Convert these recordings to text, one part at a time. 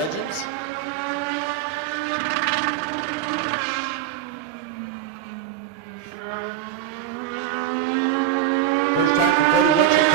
Legends. First time for Cody Winchell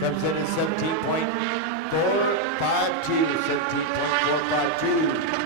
comes in at 17.452, 17.452.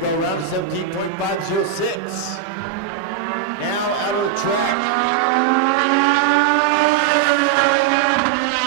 Go around 17.506. Now out of the track.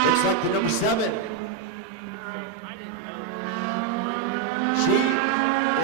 Looks like the number 7. She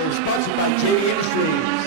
is sponsored by JD Industries.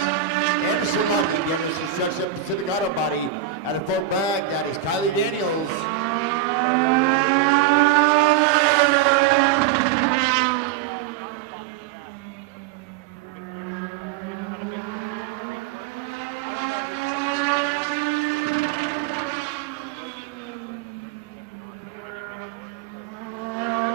Anderson Lucky, Anderson Construction, Pacific Auto Body. Out of Fort Bragg, that is Kylie Daniels.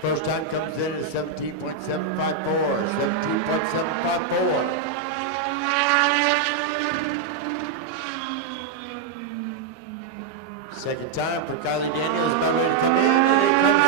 First time comes in at 17.754, 17.754. Second time for Kylie Daniels, about ready to come in, and it comes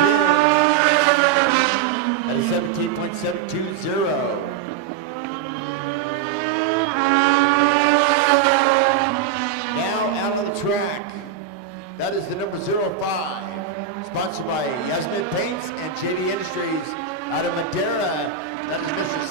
in at a 17.720. Now out on the track, that is the number 05. Sponsored by Yasmin Paints and JD Industries out of Madeira. That is Mr.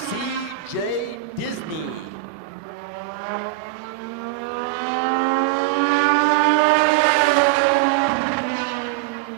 C.J. Disney.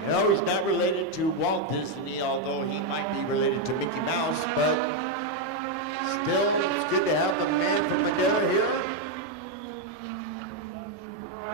No, he's not related to Walt Disney, although he might be related to Mickey Mouse, but still, it's good to have the man from Madeira here.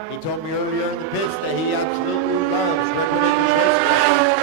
He told me earlier in the pits that he absolutely loves Redwood Raceway.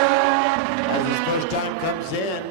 As his first time comes in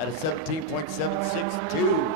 at a 17.762.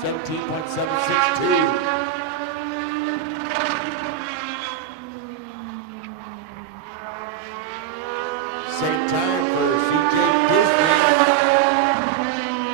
17.762. Same time for CJ Disney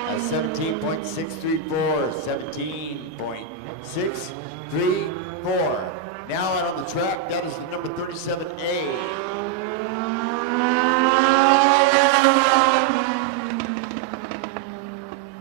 at 17.634. 17.634. Now out on the track, that is the number 37A.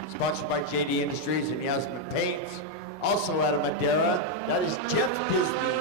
Sponsored by JD Industries and Yasmin Paints. Also out of Madeira, that is Jeff Disney.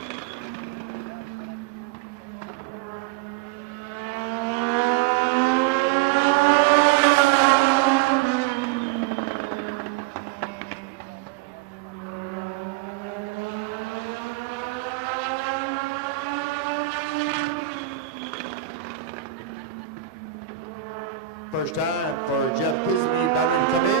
First time for Jeff Disney, about ready to come in.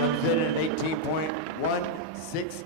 Comes in at 18.160.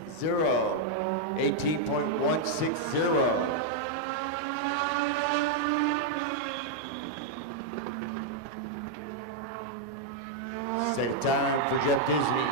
18.160. Second time for Jeff Disney.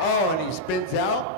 Oh, and he spins out.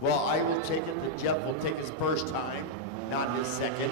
Well, I will take it that Jeff will take his first time, not his second.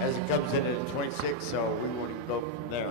As it comes in at 26, so we won't even go from there.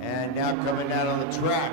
And now coming out on the track,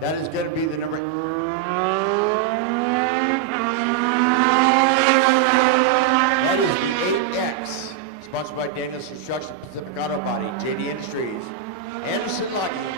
that is going to be the number. That is the 8X, sponsored by Daniels Construction, Pacific Auto Body, JD Industries, Anderson Lucky.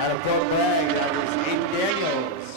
Out of Fort Bragg, that is Aiden Daniels.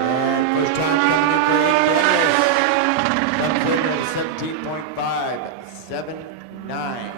And first time coming in for Aiden Daniels. Comes in at 17.579.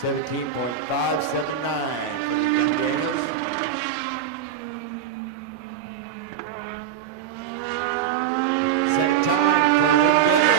17.579 for the young Daniels. Second time for Aiden Daniels.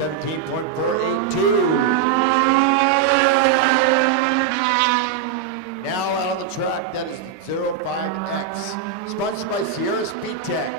17.482. Now out on the track, that is 05X, sponsored by Sierra Speed Tech,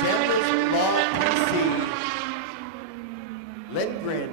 Sanders Law PC, Lindgren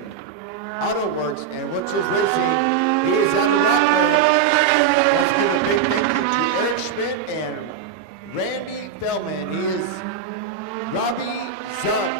Auto Works, and Witchell's Racing. He is out of Redwood. Let's give a big thank you to Eric Schmidt and Randy Feldman. He is Robbie Zub.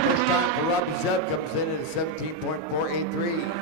First time for Robbie Zub comes in at a 17.483.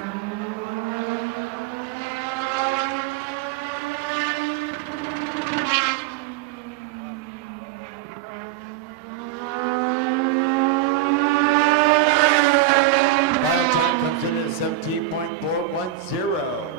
Final time comes in at a 17.410.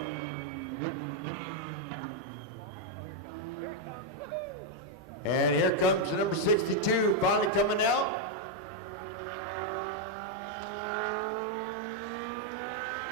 And here comes the number 62, finally coming out.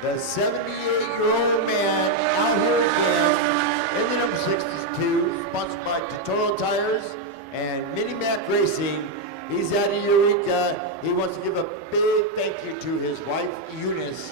The 78-year-old man out here again in the number 62, sponsored by Totoro Tires and Mini Mac Racing. He's out of Eureka. He wants to give a big thank you to his wife, Eunice.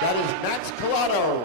That is Max Collado.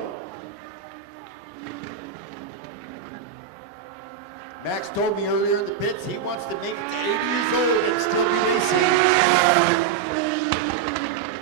Max told me earlier in the pits he wants to make it to 80 years old and still be racing.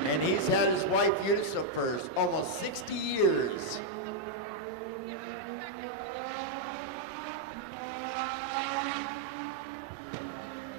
And he's had his wife Eunice for almost 60 years.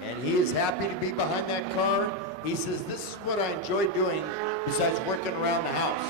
And he is happy to be behind that car. He says, this is what I enjoy doing besides working around the house.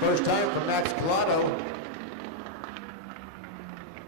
First time for Max Collado.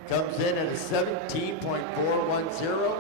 Comes in at a 17.410.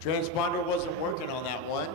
Transponder wasn't working on that one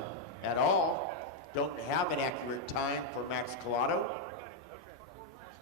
at all. Don't have an accurate time for Max Collado.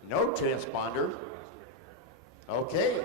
No transponder. Okay.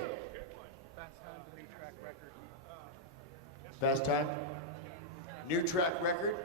Fast time? New track record?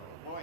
Oh boy.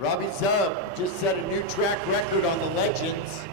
Robbie Zub just set a new track record on the Legends.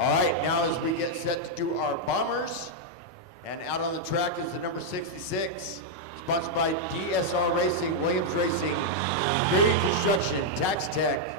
All right, now as we get set to do our bombers, and out on the track is the number 66, sponsored by DSR Racing, Williams Racing, Green Construction, Tax Tech,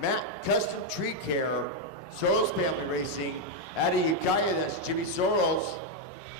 Matt Custom Tree Care, Sorrells Family Racing, out of Ukiah, that's Jimmy Sorrells.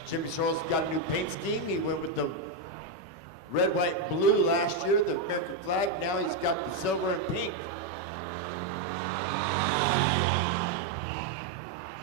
Jimmy Sorrells got a new paint scheme. He went with the red, white, blue last year, the American flag. Now he's got the silver and pink.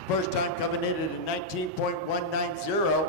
First time coming in at a 19.190.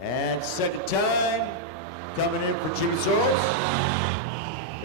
And second time coming in for Jimmy Sorrells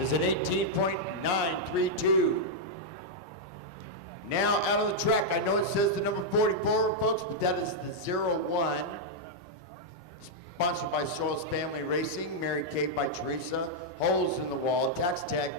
is an 18.932. Now out of the track, I know it says the number 44, folks, but that is the 01. Sponsored by Sorrells Family Racing, Mary Kay by Teresa, Holes in the Wall, Tax Tech.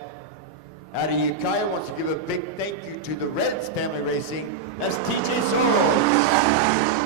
Out of Ukiah wants to give a big thank you to the Reds Family Racing. That's TJ Sorrells.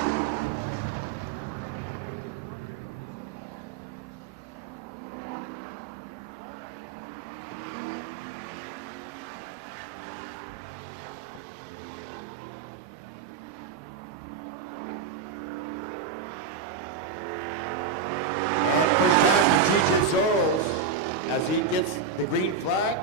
As he gets the green flag,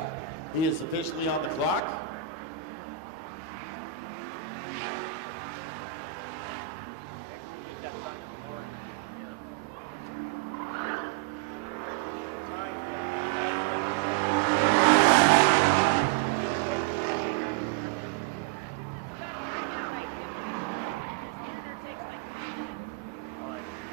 he is officially on the clock.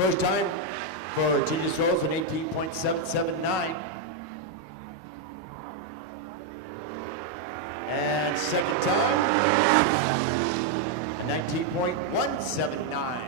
First time for Genius Rolls an 18.779. And second time, a 19.179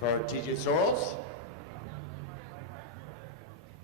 for TJ Sorrells.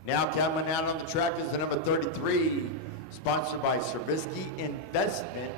Now coming out on the track is the number 33, sponsored by Serbisky Investment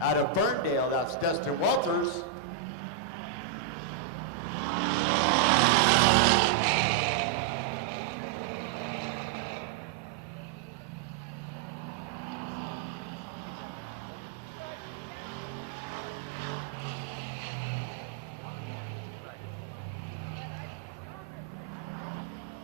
out of Ferndale. That's Dustin Walters.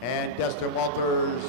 And Dustin Walters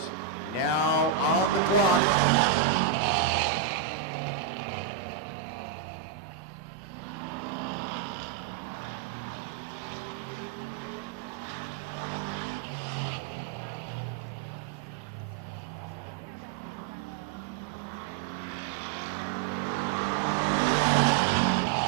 now on the clock.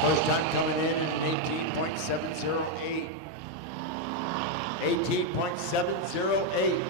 First time coming in at an 18.708. 18.708.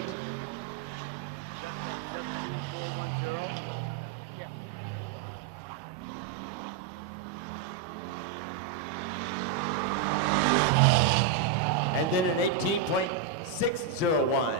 And then an 18.601.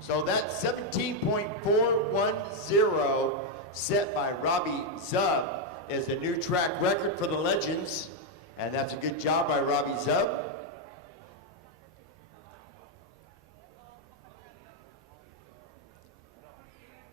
So that's 17.410 set by Robbie Zub is a new track record for the Legends. And that's a good job by Robbie Zub.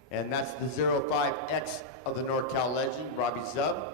And that's the 05X of the NorCal legend, Robbie Zub.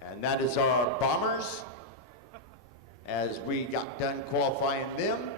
And that is our Bombers, as we got done qualifying them.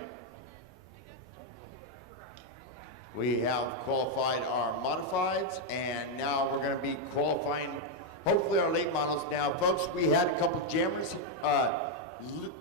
We have qualified our modifieds, and now we're going to be qualifying, hopefully, our late models. Now, folks, we had a couple jammers,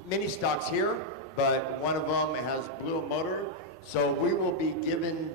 mini stocks here, but one of them has blew a motor, so we will be giving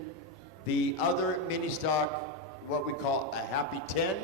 the other mini stock what we call a happy 10,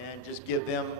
and just give them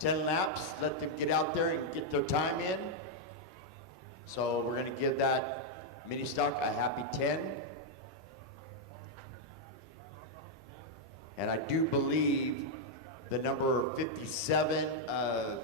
10 laps, let them get out there and get their time in. So we're going to give that mini stock a happy 10. And I do believe the number 57 of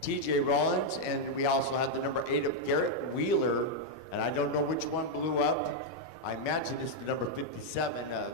TJ Rollins, and we also had the number 8 of Garrett Wheeler, and I don't know which one blew up. I imagine it's the number 57 of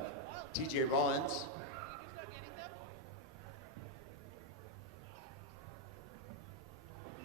TJ Rollins.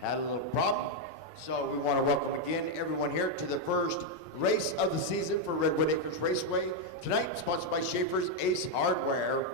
Had a little problem, so we want to welcome again everyone here to the first race of the season for Redwood Acres Raceway. Tonight, sponsored by Schaefer's Ace Hardware.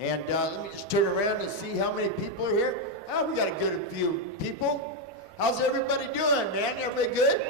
And let me just turn around and see how many people are here. Oh, we got a good few people. How's everybody doing, man? Everybody good?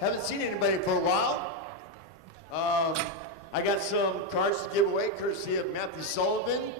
Haven't seen anybody for a while. I got some cards to give away, courtesy of Matthew Sullivan.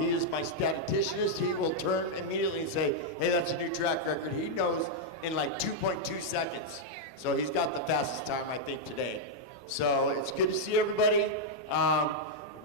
He is my statisticianist. He will turn immediately and say, hey, that's a new track record. He knows in like 2.2 seconds. So he's got the fastest time, I think, today. So it's good to see everybody.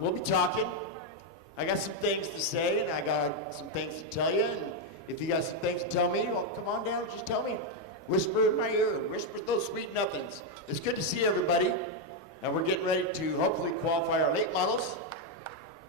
We'll be talking. I got some things to say, and I got some things to tell you. And if you got some things to tell me, well, come on down, just tell me. Whisper in my ear, whisper those sweet nothings. It's good to see everybody. And we're getting ready to hopefully qualify our late models.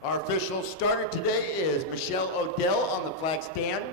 Our official starter today is Michelle Odell on the flag stand.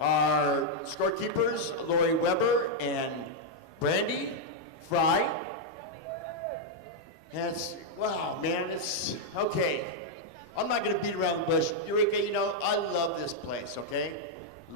Our scorekeepers, Lori Weber and Brandy Fry. Yes, wow, man, it's, okay. I'm not gonna beat around the bush. Eureka, you know, I love this place, okay?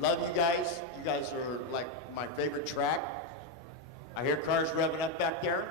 Love you guys. You guys are like my favorite track. I hear cars revving up back there.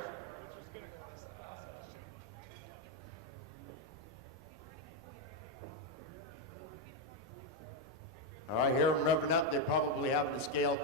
All right, here I'm revving up. They're probably having a scale.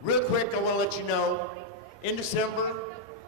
Real quick, I want to let you know, in December,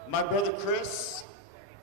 my brother Chris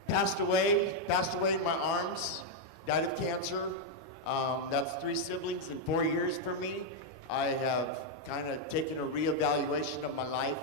passed away in my arms, died of cancer. That's 3 siblings in 4 years for me. I have kind of taken a reevaluation of my life,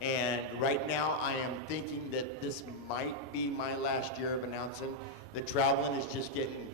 And right now, I am thinking that this might be my last year of announcing. The traveling is just getting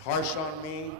harsh on me.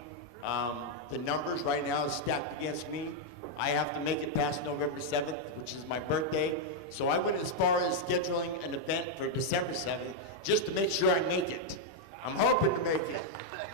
The numbers right now is stacked against me. I have to make it past November 7th, which is my birthday. So I went as far as scheduling an event for December 7th, just to make sure I make it. I'm hoping to make it.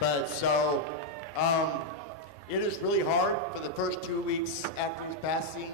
But so, it is really hard for the first 2 weeks after his passing.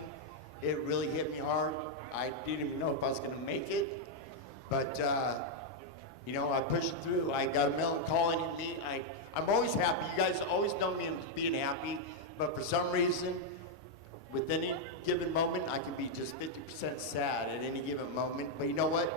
It really hit me hard. I didn't even know if I was gonna make it. But, you know, I pushed through. I got a melancholy in me. I'm always happy. You guys always know me as being happy. But for some reason, with any given moment, I can be just 50% sad at any given moment. But you know what?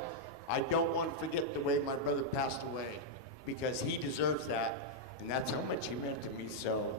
I don't want to forget the way my brother passed away, because he deserves that, and that's how much he meant to me. So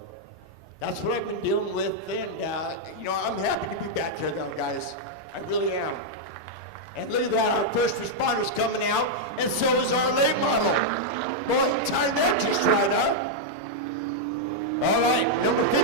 that's what I've been dealing with, and you know, I'm happy to be back here though, guys. I really am. And look at that, our first responders coming out, and so is our late model. Boy, timed that just right, huh? All right, number 56.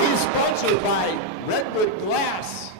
He's sponsored by Redwood Glass,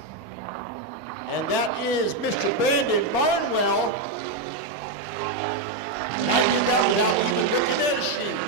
and that is Mr. Brandon Barnwell. I did that without even looking at a sheet.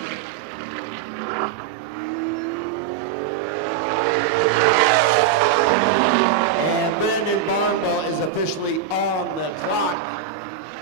And Brandon Barnwell is officially on the clock.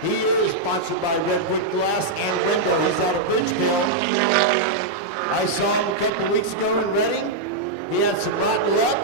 He is sponsored by Redwood Glass and Window. He's out of Bridgeville. I saw him a couple weeks ago in Reading. He had some rotten luck.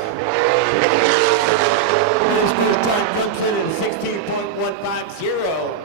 His first time comes in at a 16.150.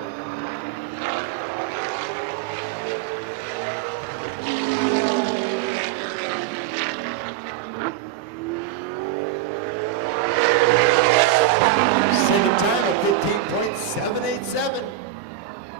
Second time at 15.787.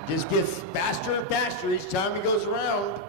Just gets faster and faster each time he goes around.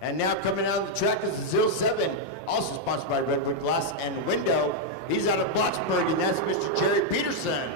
And now coming out of the track is the 07, also sponsored by Redwood Glass and Window. He's out of Bloxburg, and that's Mr. Jerry Peterson.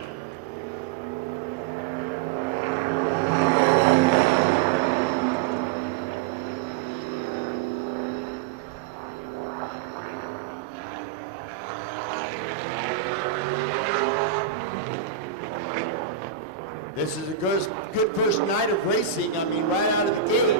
This is a good first night of racing. I mean, right out of the gate.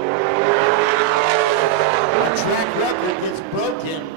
Our track record gets broken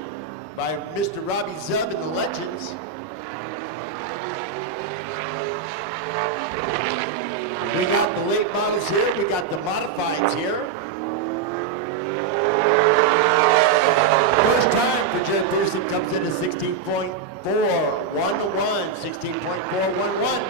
by Mr. Robbie Zub and the Legends. We got the late models here. We got the modifieds here. First time for Jerry Peterson comes in at 16.4, 1-1, 16.411.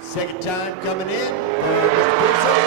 Second time coming in for Mr. Peterson,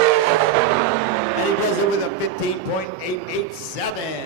and he does it with a 15.887.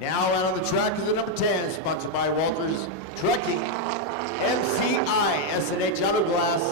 Now out on the track is the number 10, sponsored by Walters Trucking, MCI, S&H Auto Glass,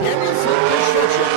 Danielson Construction.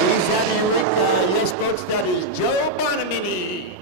He's at Eureka. Yes, folks, that is Joe Bonamini.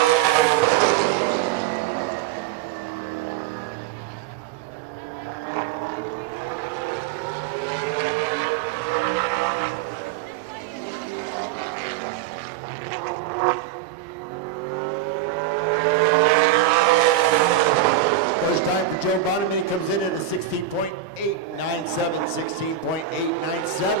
Joe Bonamini comes in at a 16.897, 16.897.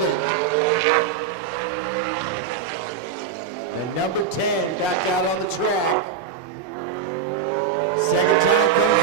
And number 10 back out on the track. Second time comes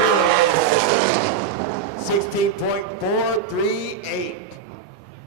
in 16.438.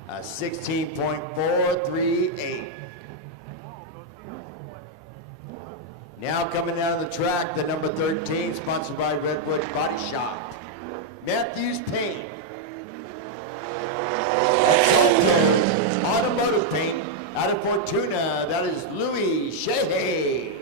A 16.438. Now coming down the track, the number 13, sponsored by Redwood Body Shop. Matthews Paint. Automotive Paint out of Fortuna. That is Louis Shehay.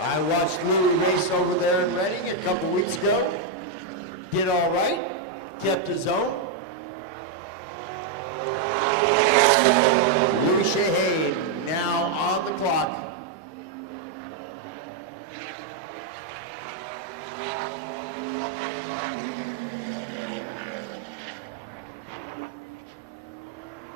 I watched Louis race over there in Reading a couple weeks ago. Did all right. Kept his own.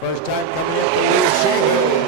First time coming up to Raceway.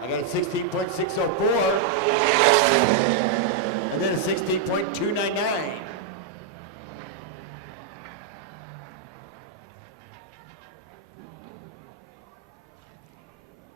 I got a 16.604 and then a 16.299.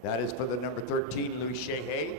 That is for the number 13, Louis Shehe,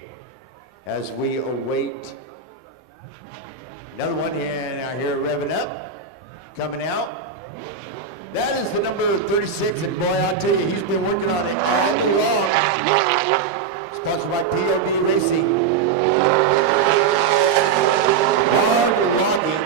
as we await another one. And I hear it revving up, coming out. That is the number 36, and boy, I'll tell you, he's been working on it all day long. Sponsored by POB Racing. Log Logging,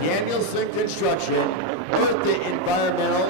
Danielson Construction, Earth Environmental,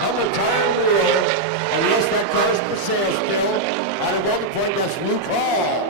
Humble Tire Wheel, and yes, that car's for sale still. Out of Golden Point, that's Luke Hall.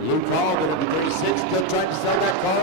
Luke Hall, with number 36, still trying to sell that car.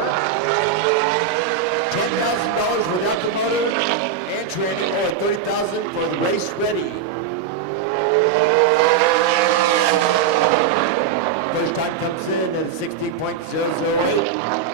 $10,000 without the motor and training, or $30,000 for the race ready. First time comes in at 16.008.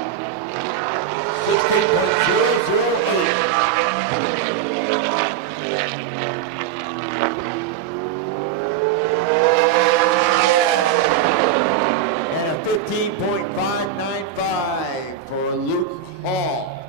16.008. And a 15.595 for Luke Hall.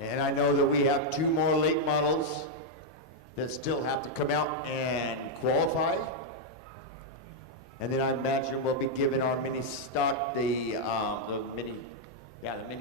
And I know that we have two more late models that still have to come out and qualify. And then I imagine we'll be giving our mini stock, the mini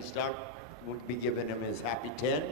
stock, we'll be giving him his Happy 10.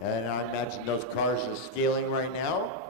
And I imagine those cars are scaling right now.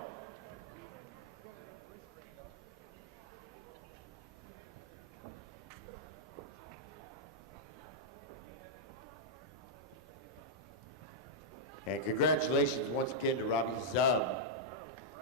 And congratulations once again to Robbie Zub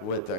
with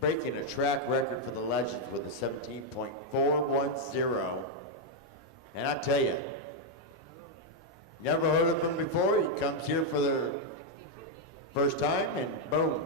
breaking a track record for the Legends with a 17.410. And I tell you, never heard of him before. He comes here for the first time and boom.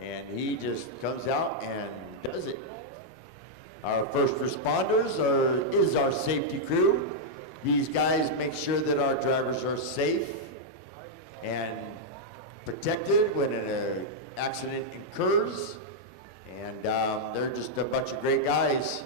And he just comes out and does it. Our first responders is our safety crew. These guys make sure that our drivers are safe and protected when an accident occurs. And they're just a bunch of great guys.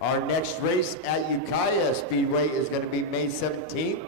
Our next race at Ukiah Speedway is going to be May 17th.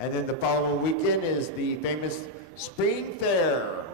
And then the following weekend is the famous Spring Fair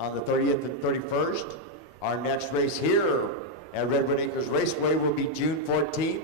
on the 30th and 31st. Our next race here at Redwood Acres Raceway will be June 14th.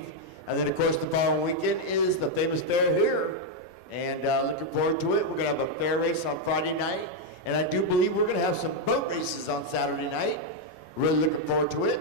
And then, of course, the following weekend is the famous fair here. And looking forward to it. We're going to have a fair race on Friday night. And I do believe we're going to have some boat races on Saturday night. Really looking forward to it.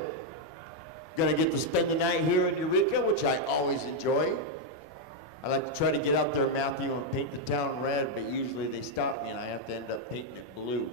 Going to get to spend the night here in Eureka, which I always enjoy. I like to try to get out there, Matthew, and paint the town red, but usually they stop me and I have to end up painting it blue.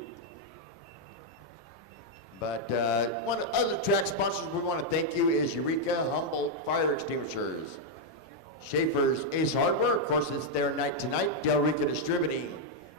But one of the other track sponsors we want to thank you is Eureka Humboldt Fire Extinguishers, Schaefer's Ace Hardware, of course it's their night tonight, Del Rica Distributing,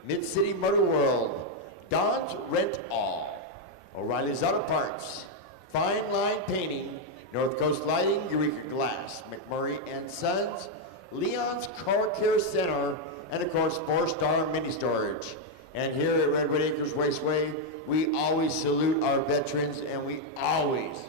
Mid-City Motor World, Don's Rent All, O'Reilly's Auto Parts, Fine Line Painting, North Coast Lighting, Eureka Glass, McMurray and Sons, Leon's Car Care Center, and of course 4-Star Mini Storage. And here at Redwood Acres Raceway, we always salute our veterans and we always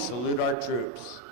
salute our troops.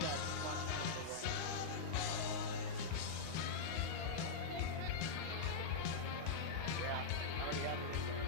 had that sponsorship. Yeah, I already have it in there.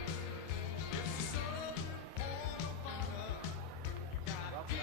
Well, that was one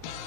from the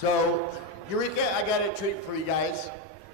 So, Eureka, I got a treat for you guys.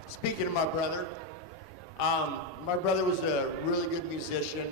Speaking of my brother was a really good musician.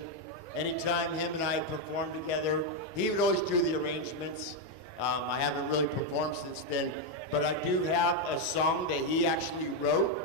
Anytime him and I performed together, he would always do the arrangements. I haven't really performed since then, but I do have a song that he actually wrote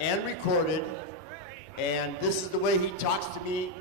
and recorded, and this is the way he talks to me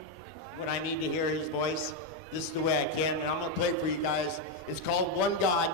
when I need to hear his voice. This is the way I can, and I'm gonna play it for you guys. It's called One God,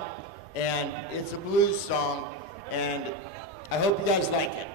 and it's a blues song, and I hope you guys like it.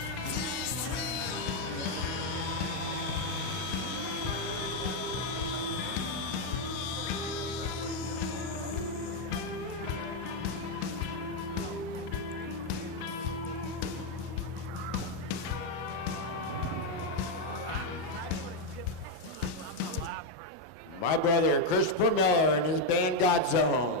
My brother, Christopher Miller, and his band Godzone.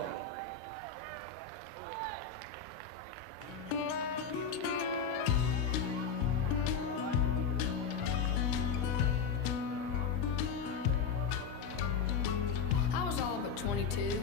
22,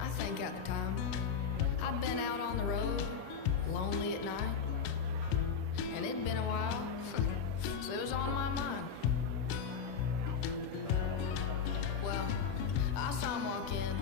I think at the time. I'd been out on the road, lonely at night, and it'd been a while, so it was on my mind. Well, I saw him walk in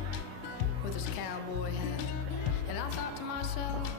with his cowboy hat, and I thought to myself,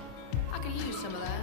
I could use some of that.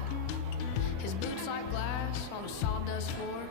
His boots like glass on a sawdust floor,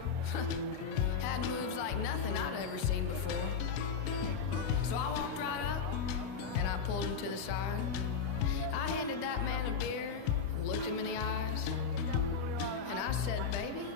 had moves like nothing I'd ever seen before. So I walked right up, and I pulled him to the side. I handed that man a beer, and looked him in the eyes, and I said, baby,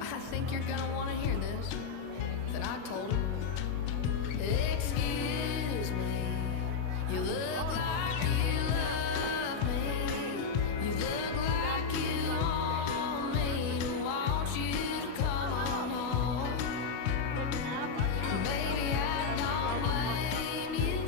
I think you're gonna want to hear this. Then I told him, excuse me, you look like you love me. You look like you want me to want you to come home. Baby, I don't blame you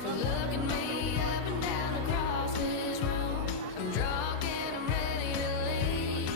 for looking me up and down across this room. I'm drunk and I'm ready to leave,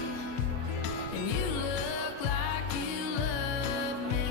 and you look like you love me.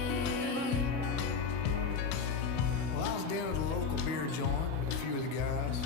Well, I was down at a local beer joint with a few of the guys,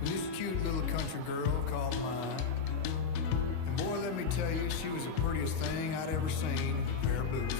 and this cute little country girl called mine. And boy, let me tell you, she was the prettiest thing I'd ever seen in a pair of boots.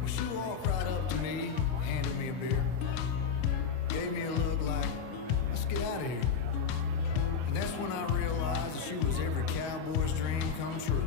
Well, she walked right up to me, handed me a beer, gave me a look like, let's get out of here. And that's when I realized that she was every cowboy's dream come true.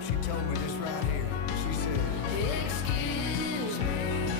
She told me this right here. She said, Excuse me,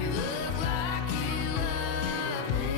you look like you love me.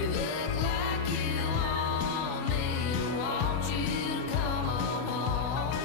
You look like you want me to want you to come home.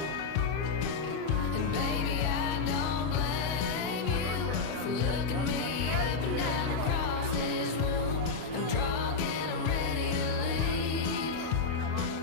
And baby, I don't blame you for looking me up and down across this room. I'm drunk and I'm ready to leave,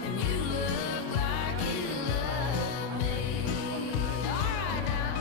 and you look like you love me. All right now.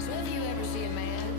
So if you ever see a man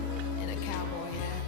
in a cowboy hat,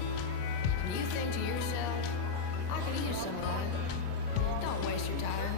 and you think to yourself, I could use some of that, don't waste your time.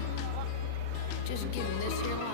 Just give him this here line.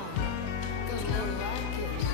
Goes a little like this.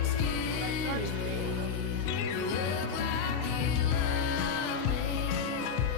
Excuse me, you look like you love me.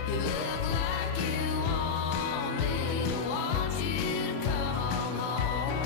You look like you want me to want you to come home.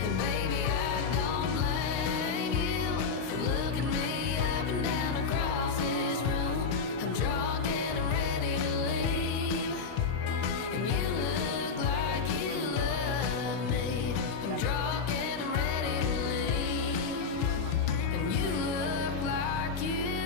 And baby, I don't blame you for looking me up and down across this room. I'm drunk and I'm ready to leave, and you look like you love me. I'm drunk and I'm ready to leave, and you look like you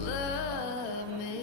love me.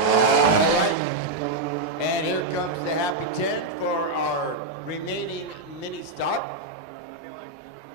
All right. And here comes the Happy 10 for our remaining mini stop.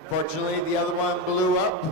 Fortunately, the other one blew up.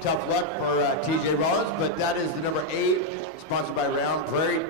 Tough luck for TJ Rollins, but that is the number 8, sponsored by Round Prairie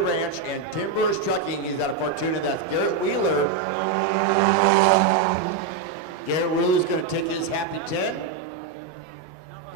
Ranch and Timbers Trucking. He's out of Fortuna. That's Garrett Wheeler. Garrett Wheeler's going to take his Happy 10,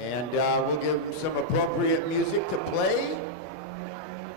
and we'll give him some appropriate music to play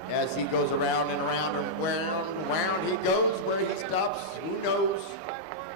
as he goes around and around and round he goes. Where he stops, who knows?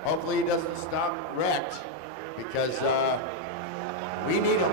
Hopefully he doesn't stop wrecked, because we need him.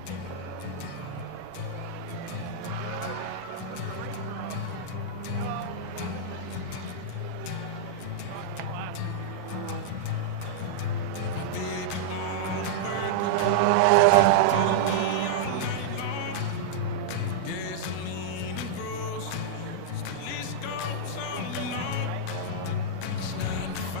It's 9 to 5.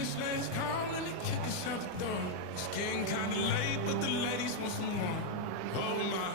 Miss Lane's calling and kick us out the door. It's getting kinda late, but the ladies want some more. Oh my,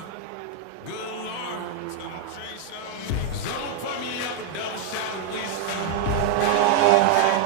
good Lord, tell them treat some. Someone pour me up a double shot of whiskey.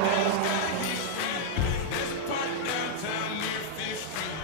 Dale's got a history. There's a party downtown near Fifth Street.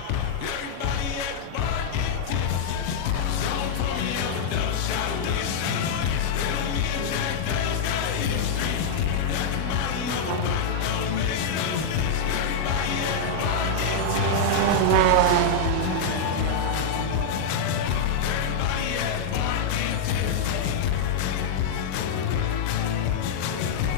Everybody at the bar get tipsy. Someone pour me up a double shot of whiskey. Tell me and Jack Dale's got a history. At the bottom of the bar, no mystery. Everybody at the bar get tipsy.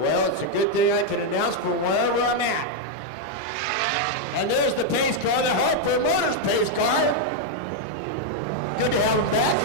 Well, it's a good thing I can announce from wherever I'm at. And there's the pace car, the Hartford Motors pace car. Good to have him back.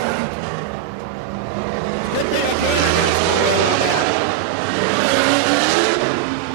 Good thing I came.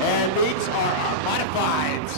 And these are our modifieds.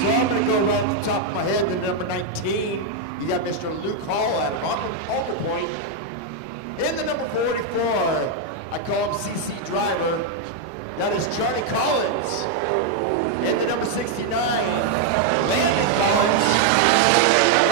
So I'm going to go right off the top of my head to number 19. You got Mr. Luke Hall at Alder Point. In the number 44, I call him CC Driver. That is Charlie Collins. In the number 69, Landon Collins.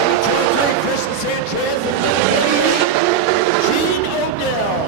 Number 23, Christian Sanchez. And Gene Odell.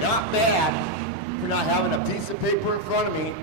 Not bad for not having a piece of paper in front of me.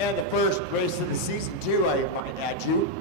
And the first race of the season, too, I might add you.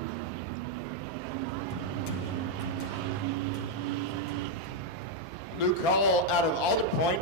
Luke Hall out of Alder Point.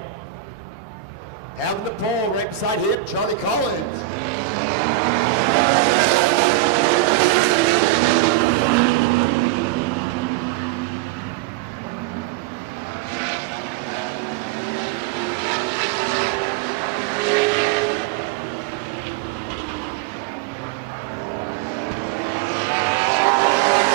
Having the pole right beside him, Charlie Collins.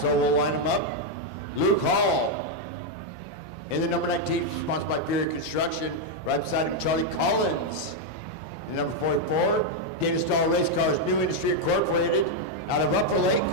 So we'll line them up. Luke Hall in the number 19, sponsored by Fury Construction. Right beside him, Charlie Collins. In the number 44, Dana Stahl Race Cars, New Industry Incorporated, out of Upper Lake.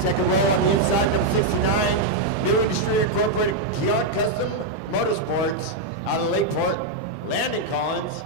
Second row on the inside, number 69, New Industry Incorporated, Keon Custom Motorsports, out of Lakeport, Landon Collins.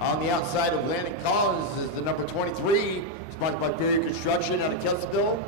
On the outside of Landon Collins is the number 23, sponsored by Fury Construction out of Kelseyville.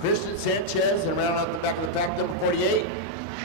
Christian Sanchez, and round out the back of the pack, number 48,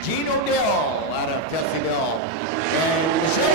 Gene Odell out of Kelseyville. And Michelle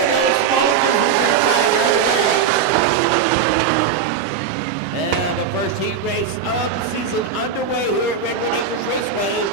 and the first heat race of the season underway here at Redwood Raceway.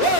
Whoa,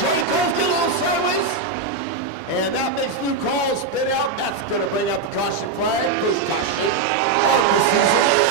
Johnny Cole's getting a little sideways. And that makes Luke Hall spin out. That's going to bring out the caution flag. First caution of the season.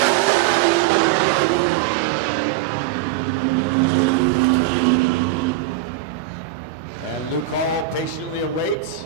Luke Hall patiently awaits.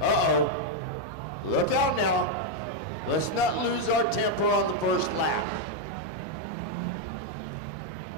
Uh-oh. Look out now. Let's not lose our temper on the first lap.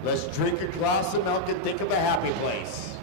Let's drink a glass of milk and think of a happy place.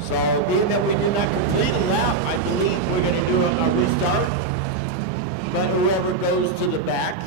So being that we did not complete a lap, I believe we're going to do a restart. But whoever goes to the back,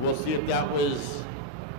we'll see if that was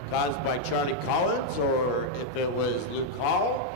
caused by Charlie Collins or if it was Luke Hall.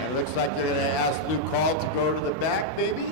And it looks like they're going to ask Luke Hall to go to the back, maybe.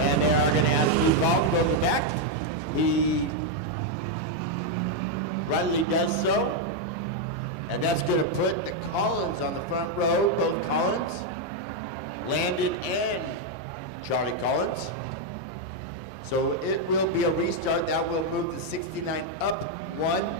And they are going to ask Luke Hall to go to the back. He rightly does so. And that's going to put the Collins on the front row, both Collins, Landon and Charlie Collins. So it will be a restart. That will move the 69 up one.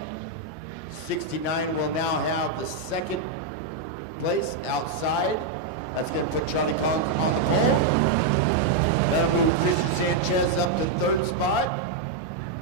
69 will now have the second place outside. That's going to put Charlie Collins on the pole. That'll move Christian Sanchez up to third spot.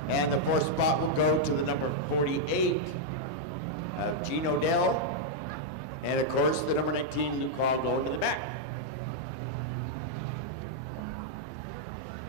And the fourth spot will go to the number 48 of Gene Odell. And of course, the number 19, Luke Hall, going to the back.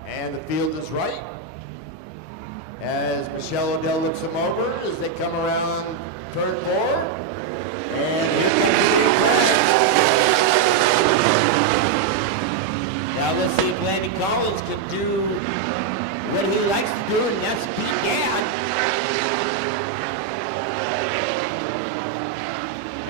And the field is right. As Michelle Odell looks them over as they come around turn 4. And here comes now let's see if Landy Collins can do what he likes to do, and that's beat Dad.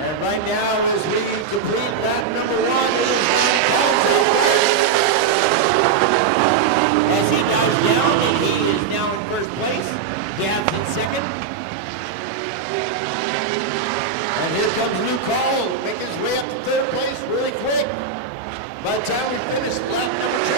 And right now, as we complete lap number 1, it is Landy Collins. As he dives down, and he is now in first place. Dad's in second. And here comes Luke Hall, making his way up to third place really quick. By the time we finish lap number 2.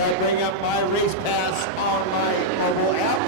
I bring up my race pass on my mobile app.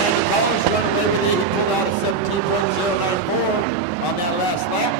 And Collins run away with it. He pulled out a 17.094 on that last lap.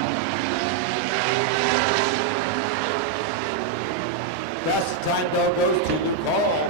Fastest time though goes to Luke Hall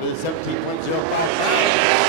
with a 17.055.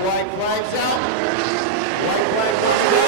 White flags out. White flag goes go.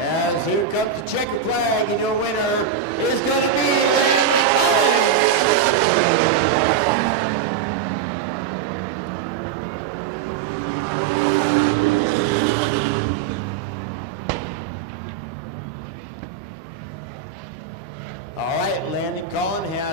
As here comes the checker flag, and your winner is going to be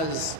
has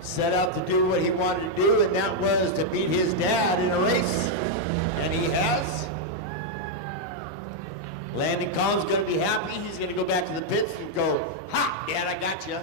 set out to do what he wanted to do, and that was to beat his dad in a race, and he has. Landon Collins going to be happy. He's going to go back to the pits and go, "Ha, Dad, I got you."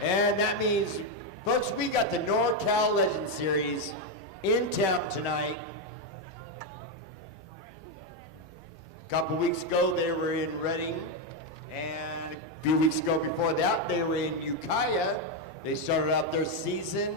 And that means, folks, we got the NorCal Legend Series in town tonight. A couple weeks ago, they were in Reading, and a few weeks ago before that, they were in Ukiah. They started out their season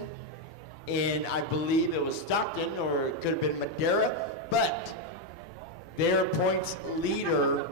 in, I believe it was Stockton, or it could have been Madera, but their points leader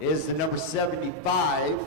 is the number 75,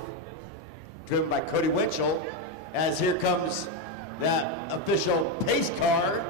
driven by Cody Winchell, as here comes that official pace car,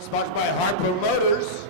sponsored by Harper Motors.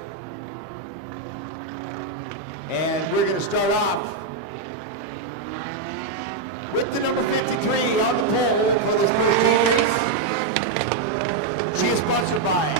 And we're going to start off with the number 53 on the pole for this first race. She is sponsored by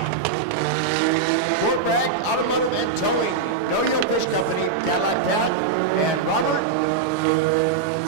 Fort Bragg Automotive and Towing, No-Yo Fish Company, Cadillac Pat, and Robert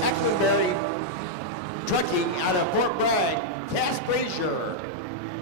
Acklenberry Trucking out of Fort Bragg, Cass Frazier.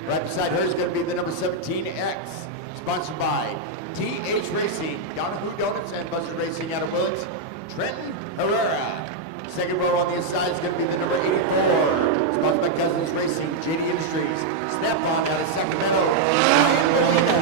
Right beside her is going to be the number 17X, sponsored by TH Racing, Donahue Donuts, and Buzzard Racing out of Willits, Trenton Herrera. Second row on the inside is going to be the number 84, sponsored by Cousins Racing, JD Industries, Snap-on out of Sacramento, Ryan Molina.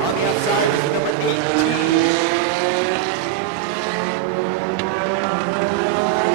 On the outside is the number 18.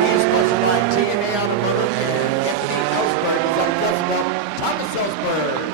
He's sponsored by TNA Automotive and Anthony Ellsberg. He's out of Pleasantville, Thomas Ellsberg.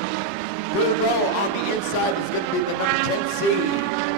Third row on the inside is going to be the number 10C.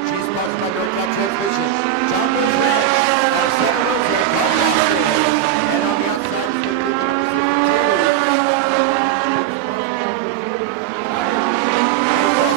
She's sponsored by NorCal Transmission, John Red, out of Santa Rosa, and on the outside is going to be the number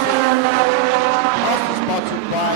52. Also sponsored by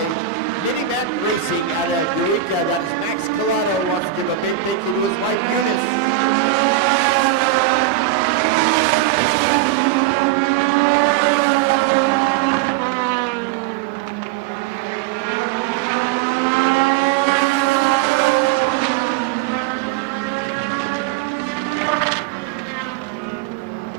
Minivan Racing out of Eureka. That is Max Collado, who wants to give a big thank you to his wife Eunice.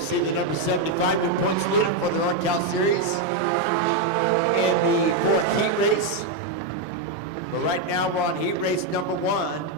See the number 75 new points leader for the NorCal Series in the fourth heat race. But right now we're on heat race number 1.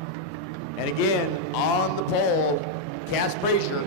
And again, on the pole, Cass Frazier.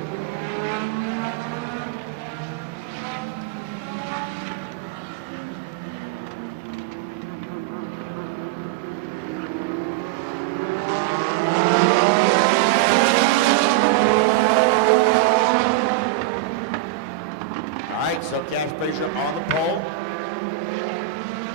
Cass Frazier on the pole,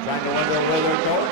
trying to wonder where they're going.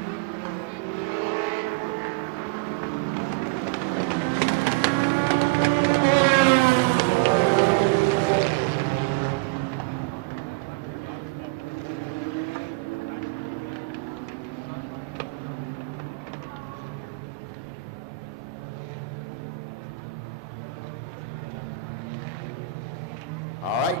All right,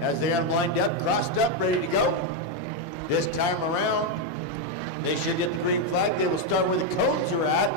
as they are lined up, crossed up, ready to go. This time around, they should get the green flag. They will start where the cones are at.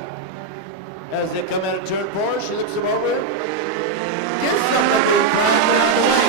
As they come out of turn 4, she looks them over, gives them the green flag, they're on the way.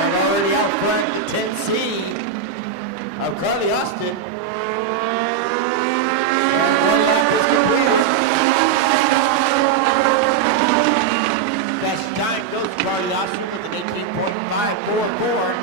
And already out front, the 10C. Of Carly Austin. And one lap is complete. Best time goes to Carly Austin with an 18.544.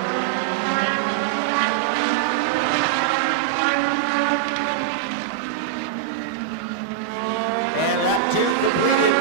And lap 2 completed.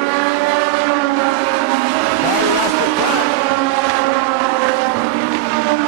Carly Austin front.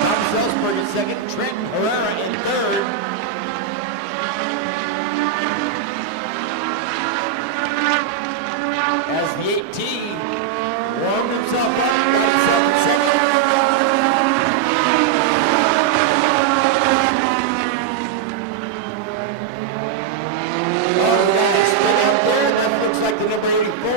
Thomas Ellsberg in second. Trenton Herrera in third.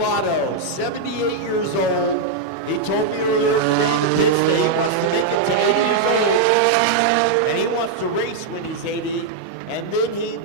Collado, 78 years old. He told me earlier during the pits that he wants to make it to 80 years old. And he wants to race when he's 80. And then he's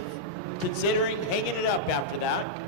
considering hanging it up after that.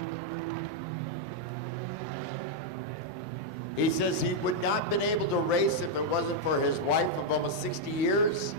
He says he would not have been able to race if it wasn't for his wife of almost 60 years,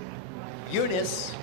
Eunice.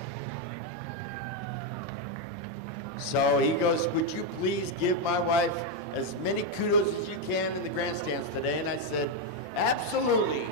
So he goes, would you please give my wife as many kudos as you can in the grandstands today? And I said, absolutely.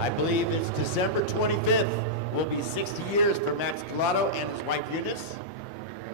I believe it's December 25th. Will be 60 years for Max Collado and his wife Eunice.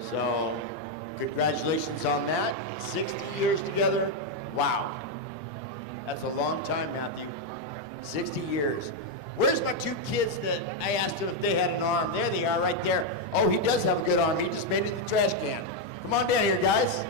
So congratulations on that. 60 years together. Wow. That's a long time, Matthew. 60 years. Where's my two kids that I asked them if they had an arm? There they are, right there. Oh, he does have a good arm. He just made it in the trash can. Come on down here, guys.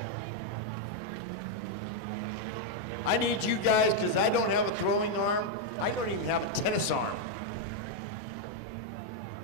I need you guys because I don't have a throwing arm. I don't even have a tennis arm.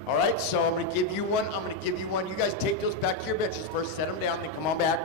All right, so I'm going to give you one. I'm going to give you one. You guys take those back to your benches first. Set them down, then come on back.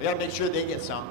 We got to make sure they get some.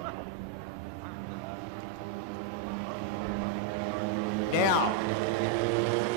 Now,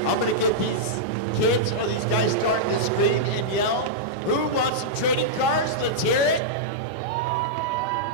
I'm going to get these kids or these guys starting to scream and yell. Who wants some trading cars? Let's hear it.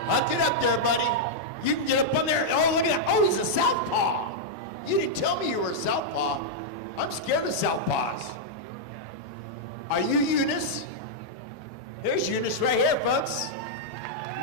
Huck it up there, buddy. You can get up on there. Oh, look at that. Oh, he's a southpaw. You didn't tell me you were a southpaw. I'm scared of southpaws. Are you Eunice? Here's Eunice right here, folks.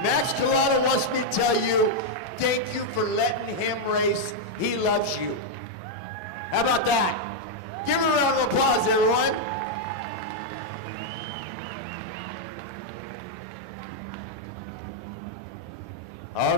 Max Collado wants me to tell you, thank you for letting him race. He loves you. How about that? Give him a round of applause, everyone.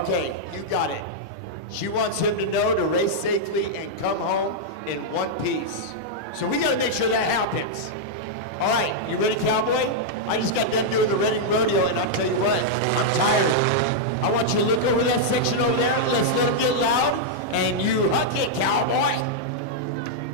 Okay, you got it. She wants him to know to race safely and come home in one piece. So we got to make sure that happens. All right, you ready, cowboy? I just got done doing the Reading Rodeo, and I'll tell you what, I'm tired. I want you to look over that section over there. Let's let them get loud, and you huck it, cowboy.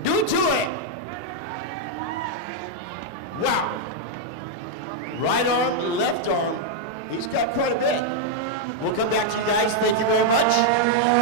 Do it to it. Wow. Right arm, left arm. He's got quite a bit. We'll come back to you guys. Thank you very much.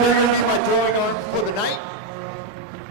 They're going to be my throwing arm for the night.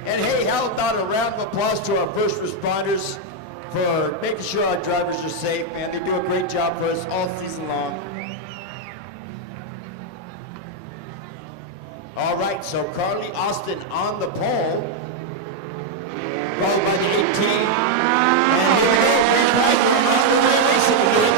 And hey, how about a round of applause to our first responders for making sure our drivers are safe, man. They do a great job for us all season long. All right, so Carly Austin on the pole, followed by the 18. And here we go, green flag on the way racing again.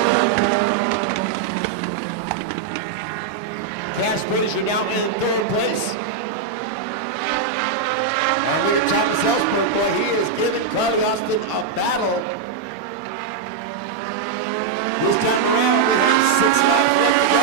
Cash British are now in third place. And look at Thomas Ellsberg, boy, he is giving Carly Austin a battle. This time around, we have 6 laps left to go.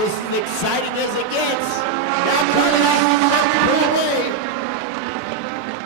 this is exciting as it gets. Now coming out to pull away.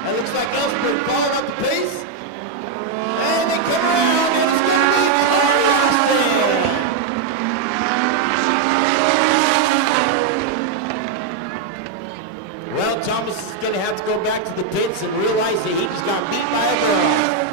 It looks like Ellsberg following up the pace. And they come around, and it's going to be Corey Austin. Well, Thomas is going to have to go back to the pits and realize that he just got beat by a girl.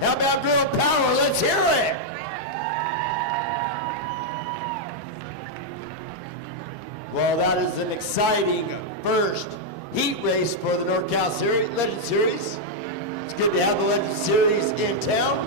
How about girl power? Let's hear it. Well, that is an exciting first heat race for the NorCal Series, Legend Series. It's good to have the Legend Series in town.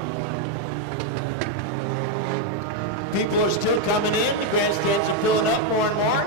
People are still coming in. The grandstands are filling up more and more.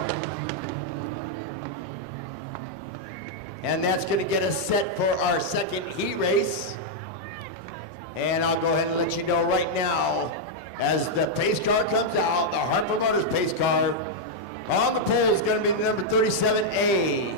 And that's going to get us set for our second heat race. And I'll go ahead and let you know right now, as the pace car comes out, the Harper Motors pace car, on the pole is going to be the number 37A.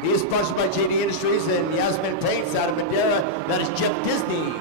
He is sponsored by JD Industries and Yasmin Paints out of Madeira. That is Jeff Disney.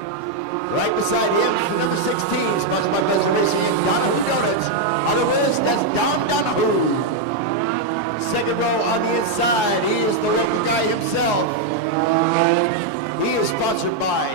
Right beside him is the number 16, sponsored by Buzzer Racing and Donahue Donuts. Out of Willis, that's Don Donahue. Second row on the inside, he is the local guy himself. He is sponsored by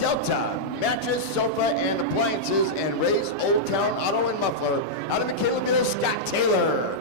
Delta Mattress, Sofa, and Appliances, and Ray's Old Town Auto and Muffler. Out of McKayla, Scott Taylor.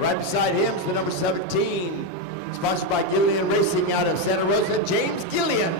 Right beside him is the number 17, sponsored by Gillian Racing out of Santa Rosa, James Gillian.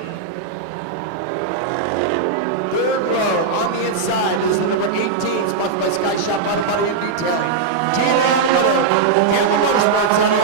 Third row on the inside is the number 18, sponsored by Sky Shop Auto Body and Detailing. TNA Motor, Campbell Motorsports out of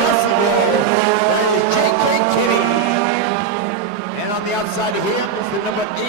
Russellville. That is J.K. Kitty. And on the outside of him is the number 87.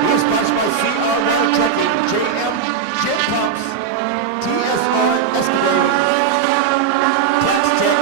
He is sponsored by CR Water Trucking, JM Jet Pumps, TSR Excavating, Tax Tech,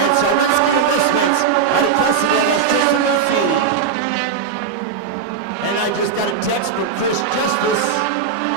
and Sarensky Investments out of President as Jason Lucy. And I just got a text from Chris Justice,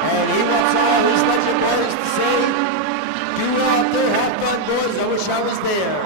and he wants all his Legend boys to say, do well out there, have fun, boys. I wish I was there.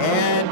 And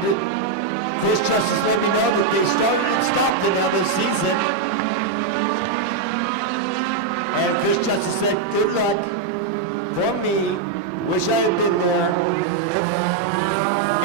Chris Justice let me know that they started and stopped another season. And Chris Justice said, good luck from me. Wish I had been there.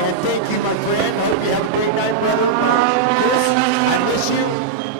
And thank you, my friend. Hope you have a great night, brother. Chris, I miss you.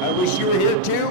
I wish you were here too.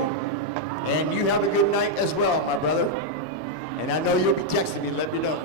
And you have a good night as well, my brother. And I know you'll be texting me. Let me know.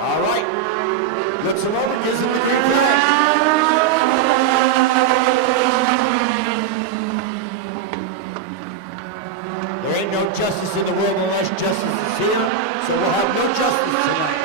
All right. Looks him over, gives him the green flag. There ain't no justice in the world unless justice is here, so we'll have no justice tonight.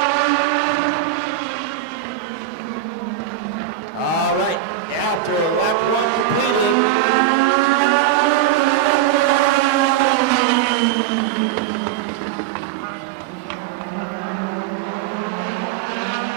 All right, after lap one completed,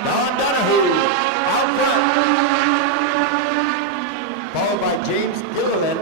Don Donahue out front, followed by James Gilliland.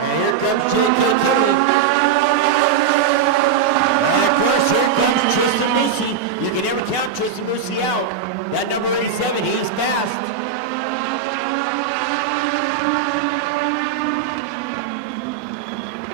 And here comes J.K. Kelly. And of course, here comes Tristan Lucy. You can never count Tristan Lucy out. That number 87, he's fast.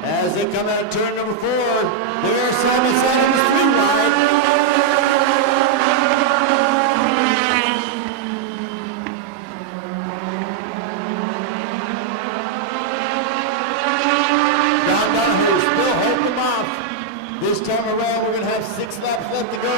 As they come out turn number 4, they're side by side on the street line. Don Donahue still holding them off. This time around, we're going to have 6 laps left to go.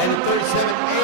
And the 37A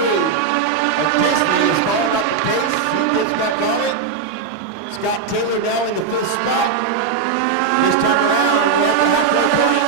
of Disney is falling off the pace. He gets back on it. Scott Taylor now in the 5th spot. This time around, we're at the halfway point.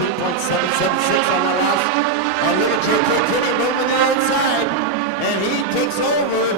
17.776 on the last. And look at J.K. Kinney moving the inside. And he takes over.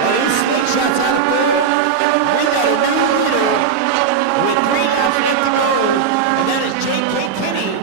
And he slingshots out of there. We got a new leader with 3 laps left to go. And that is J.K. Kinney.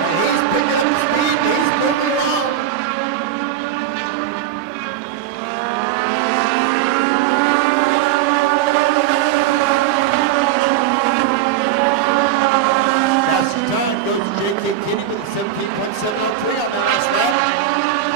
And he's picking up the speed. He's moving along. Kinney with a 17.703 on the last lap.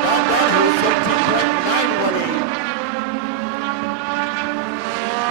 Don Donahue, 17.918.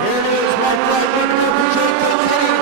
Here it is, right flag running over J.K. Kinney.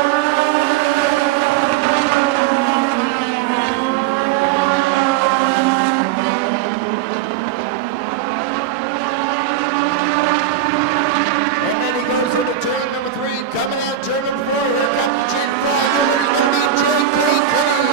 And then he goes into turn number 3, coming out turn number 4. Here comes the change flag. It's going to be J.K. Kinney.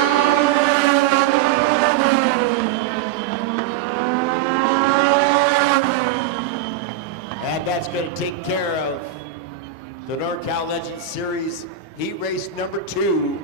That's going to take care of the NorCal Legends Series heat race number 2.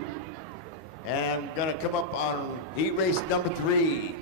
And going to come up on heat race number 3.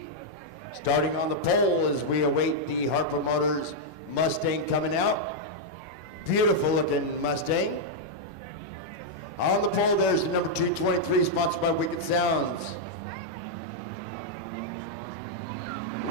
Starting on the pole as we await the Harper Motors Mustang coming out. Beautiful looking Mustang. On the pole there's the number 223 sponsored by Wicked Sounds.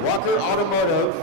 Walker Automotive.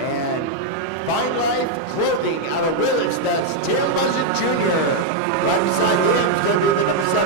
And Fine Life Clothing out of Willits, that's Tim Buzzard Jr. Right beside him is going to be the number 7.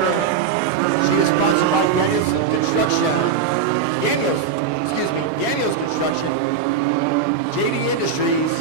She is sponsored by Daniels Construction. Daniels Construction. JD Industries,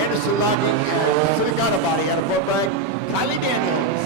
Anderson Logging, and Pacific Auto Body out of Fort Bragg, Kylie Daniels.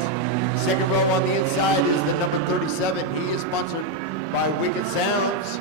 Second row on the inside is the number 37. He is sponsored by Wicked Sounds,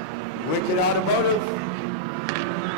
Wicked Automotive.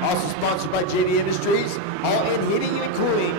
Also sponsored by JD Industries, All In Heating and Cooling.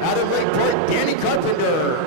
Out of Lakeport, Danny Carpenter.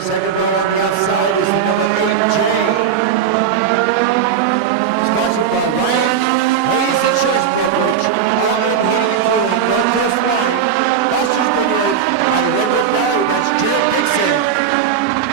Second row on the outside is the number 8, Jay. Sponsored by Ryan Hayes Insurance Brokerage. All In Heating and Cooling, Northwest One. Foster's Vineyard, out of Redwood Valley, that's Jared Dixon.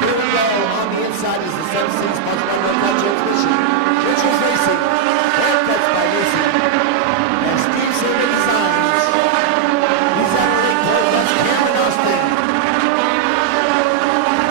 Third row on the inside is the 7-6, sponsored by NorCal Transmission. Richards Racing, Haircuts by Racing. Designs. He's out of Lakeport, that's Cameron Austin.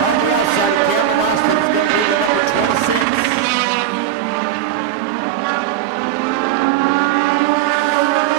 On the outside, Cameron Austin is going to be the number 26.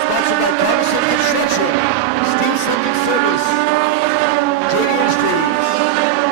Sponsored by Carson Construction, Steve Septic Service, JD Industries,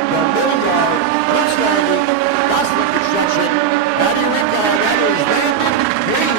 The Middle Yard, Roots Landing, Gosling Construction, Matty Rico, that is Landon Green.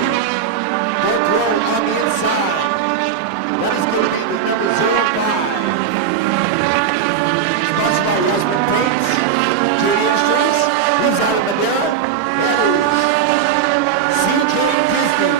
Fourth row on the inside. That is going to be the number 05. Sponsored by Yasmin Paints, JD Industries. He's out of Madeira. That is CJ Disney.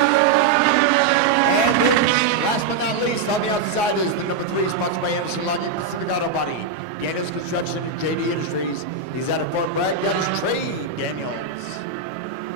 And then, last but not least, on the outside is the number 3, sponsored by Anderson Logging, Pacific Auto Body, Daniels Construction, and JD Industries. He's out of Fort Bragg. That is Trey Daniels.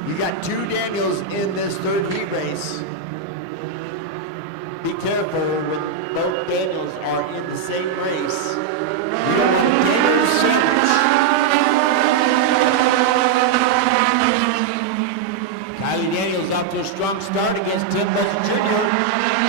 You got 2 Daniels in this third heat race. Be careful when both Daniels are in the same race. You don't want Daniels sandwich. Kylie Daniels off to a strong start against Tim Buzzard Jr.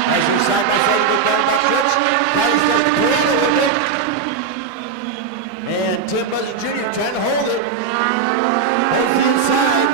As you're side by side with down back stretch. Kylie starts to pull out a little bit. And Tim Buzzard Jr. trying to hold it. Holds the inside.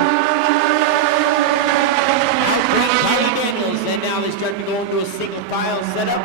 And now they start to go into a single file setup.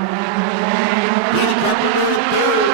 Danny Carpenter in third.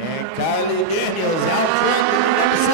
And Kylie Daniels out front with number 7.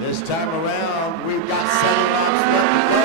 This time around, we've got 7 laps left to go.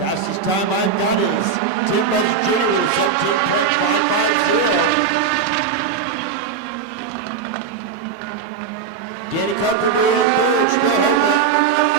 Fastest time I've got is Tim Buzzard Jr. 17.550. Danny Carpenter in third, still holding.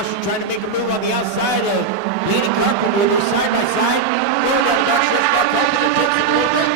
Austin trying to make a move on the outside of Danny Carpenter. They're side by side. Going down the back stretch. Now Carpenter takes it a little bit.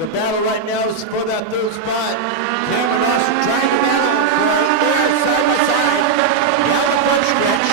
The battle right now is for that third spot. Cameron Austin trying to battle for there side by side. Down the front stretch.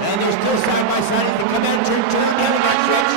And they're still side by side as they come in turn two down the back stretch.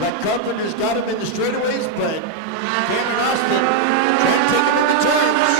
But Carpenter's got him in the straightaways, but Cameron Austin trying to take him in the turns.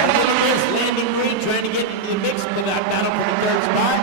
And look at this, Landon Green trying to get into the mix for that battle for the third spot.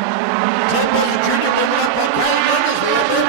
Ted Buzzer Jr. moving up on Kylie Daniels a little bit.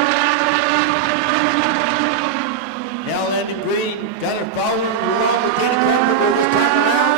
Now Landon Green got her following along with Danny Carpenter this time around.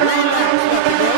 3 laps left to go.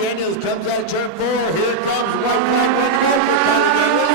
Daniels comes out of turn 4. Here comes white flag running out for Kylie Daniels.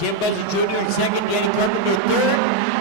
Tim Buzzer Jr. in second, Danny Carpenter third,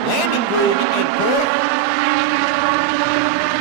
Landon Green in fourth.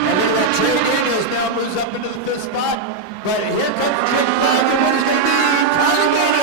And look at that, Trey Daniels now moves up into the 5th spot. But here comes the trick flag, and what is going to be Kylie Daniels.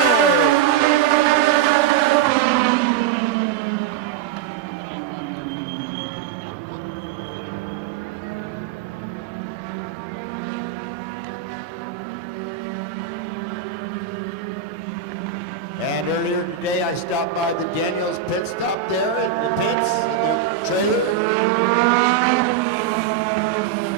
And earlier today, I stopped by the Daniels pit stop there in the pits, the trailer.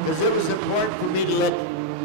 Because it was important for me to let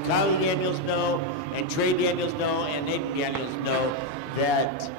Kylie Daniels know, and Trey Daniels know, and Nathan Daniels know that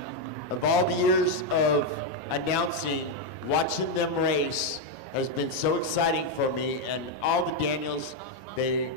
of all the years of announcing, watching them race has been so exciting for me. And all the Daniels, they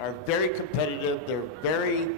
are very competitive. They're very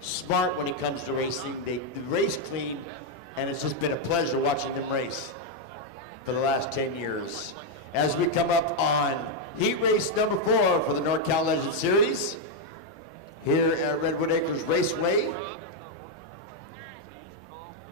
smart when it comes to racing. They race clean, and it's just been a pleasure watching them race for the last 10 years. As we come up on heat race number 4 for the NorCal Legend Series here at Redwood Acres Raceway,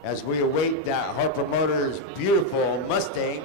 as we await that Harper Motors beautiful Mustang.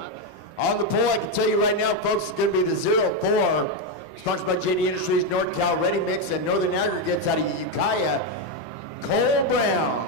On the pole, I can tell you right now, folks, it's going to be the 04, sponsored by JD Industries, NorCal Ready Mix, and Northern Aggregates out of Ukiah. Cole Brown.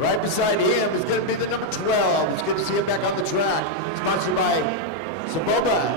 Right beside him is going to be the number 12. It's good to see him back on the track. Sponsored by Saboba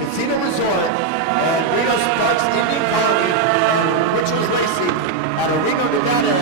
Casino Resort and Reno Sparks Indian Colony and Richards Racing out of Reno, Nevada.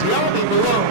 Tiami Malone.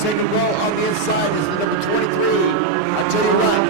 Second row on the inside is the number 23. I'll tell you what,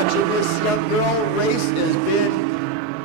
watching this young girl race has been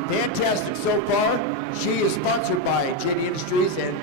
fantastic so far. She is sponsored by JD Industries and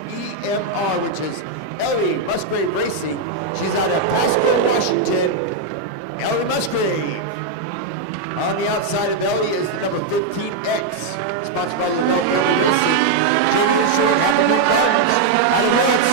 EMR, which is Ellie Musgrave Racing. She's out of Pasco, Washington. Ellie Musgrave. On the outside of Ellie is the number 15X, sponsored by the Ellie Racing. JD Industries, Happy New Gardens. Out of Woods,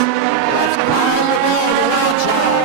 that's Kyle Lavelle, the wild child.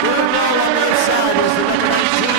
Third row on the inside is the number 19.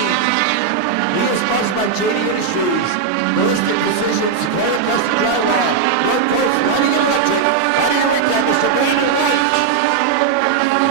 He is sponsored by JD Industries. Ballistic Precision, Sequoia Custom Drywall, Road Coast, Lighting and Electric, out of Eureka, Mr. Brandon White.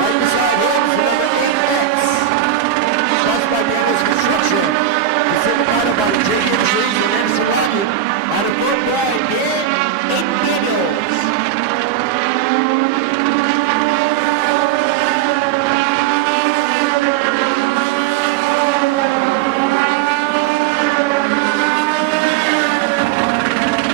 Right beside him is the number 8X, sponsored by Daniels Construction, considered battle by JD Industries and Anderson Logging, out of Fort Bragg, and Nathan Daniels.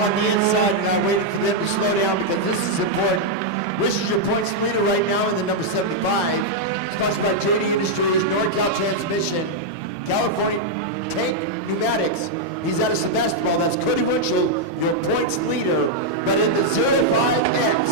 On the inside, and I'm waiting for them to slow down because this is important. This is your points leader right now in the number 75. Sponsored by JD Industries, NorCal Transmission, California Tank Pneumatics. He's out of Sebastopol. That's Cody Winchell, your points leader. But in the 05X,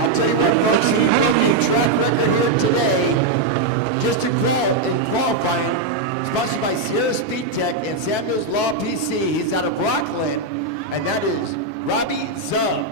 I'll tell you what, folks, he broke a track record here today. Just in qualifying, sponsored by Sierra Speed Tech and Samuel's Law PC. He's out of Rockland. And that is Robbie Zub.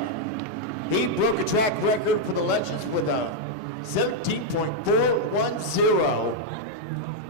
He broke a track record for the Legends with a 17.410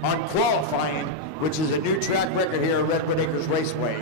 on qualifying, which is a new track record here at Redwood Acres Raceway.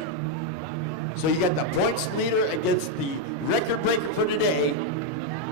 So you got the points leader against the record breaker for today,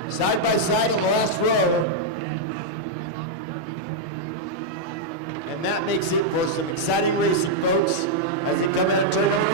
side by side on the last row. And that makes it for some exciting racing, folks, as they come out of turn number 4.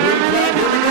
Green flag, here we go.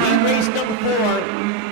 Heat race number 4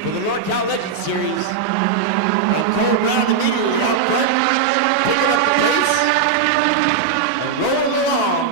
for the NorCal Legends Series. And Cole Brown immediately out front, picking up the pace and rolling along.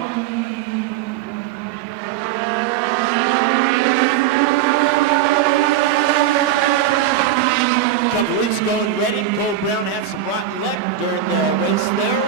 A couple weeks ago in Reading, Cole Brown had some rotten luck during the race there.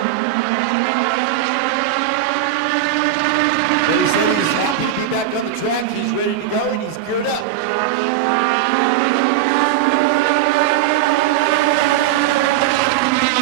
But he said he's happy to be back on the track, he's ready to go, and he's geared up.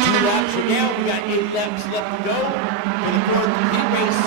2 laps from now, we got 8 laps left to go for the 4th heat race.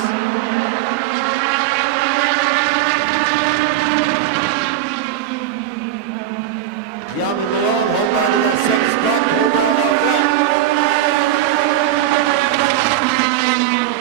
Yami Malone, hold on to that second spot, hold on to that.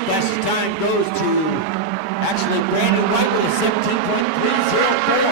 Fastest time goes to actually Brandon White with a 17.304.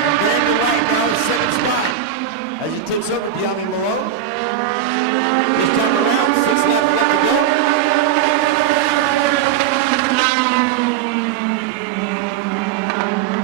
And Brandon White now is 7th spot as he takes over Yami Malone. This time around, 6 laps left to go.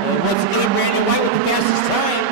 And once again, Brandon White with the fastest time.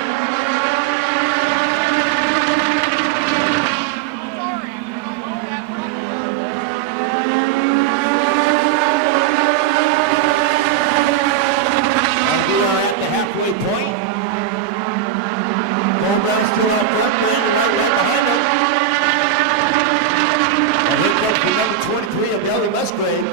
And we are at the halfway point. Cole Brown still out front, Brandon White right behind him. And here comes the number 23 of Ellie Musgrave.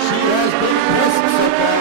She has been impressive so far.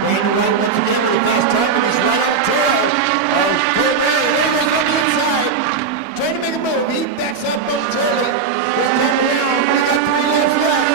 Brandon White once again with a fast time, and he's right on tail of Cole Brown. And there he goes on the inside, trying to make a move. He backs up momentarily. This time around, we got 3 laps left.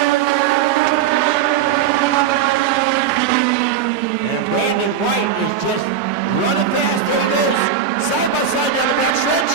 And Brandon White is just running fast. There he goes, side by side down the back stretch.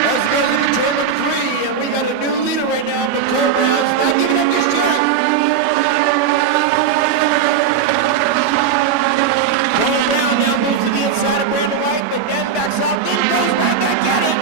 As we go into turn number 3, and we got a new leader right now, but Cole Brown's not giving up this track. Cole Brown now moves to the inside of Brandon White, but then backs out, then goes right back at it.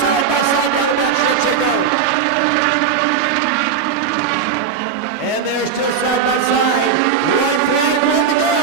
Side by side down the back stretch they go. And they're still side by side. White flag, ready to go.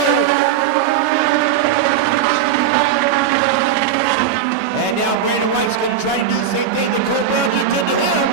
And now Brandon White's going to try to do the same thing that Cole Brown just did to him.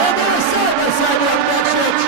And they're side by side down the back stretch.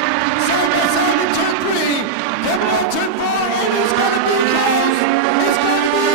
Side by side in turn 3. Coming on turn 4, and it's going to be close. It's going to be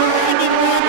Brandon White.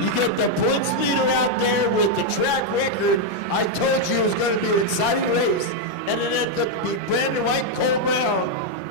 You get the points leader out there with the track record. I told you it was going to be an exciting race, and it ended up to be Brandon White and Cole Brown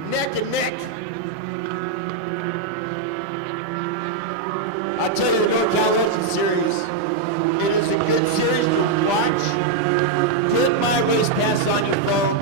neck and neck. I tell you, the NorCal Legends Series, it is a good series to watch. Put my race pass on your phone.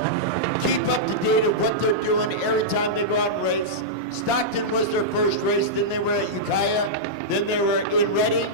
Keep up to date of what they're doing every time they go out and race. Stockton was their first race, then they were at Ukiah, then they were in Reading.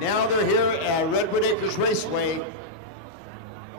Now they're here at Redwood Acres Raceway.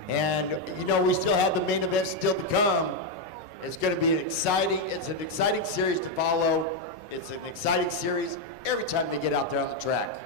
And you know, we still have the main event still to come. It's going to be an exciting series to follow. It's an exciting series every time they get out there on the track.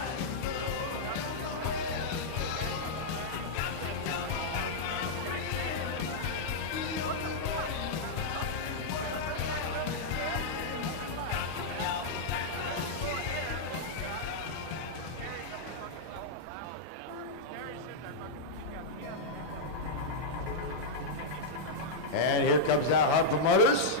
And here comes out Harper Motors.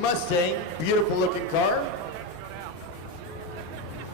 Mustang, beautiful looking car.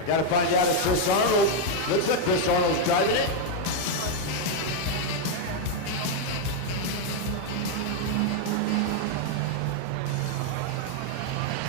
Got to find out if Chris Arnold, looks like Chris Arnold's driving it.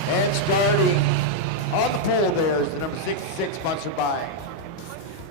And starting on the pole there is the number 66, sponsored by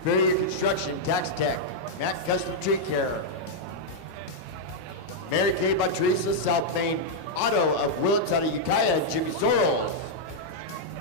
Barrier Construction, Tax Tech, Mac Custom Tree Care, Mary Kay by Teresa, South Main Auto of Willits out of Ukiah, Jimmy Sorrells.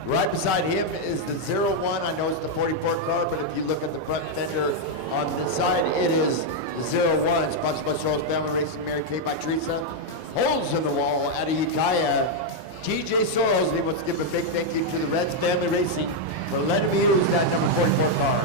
Right beside him is the 01. I know it's the 44 car, but if you look at the front fender on this side, it is the 01, sponsored by Sorrells Family Racing, Mary Kay by Teresa. Holes in the wall out of Ukiah, TJ Sorrells. And he wants to give a big thank you to the Reds Family Racing for letting me use that number 44 car.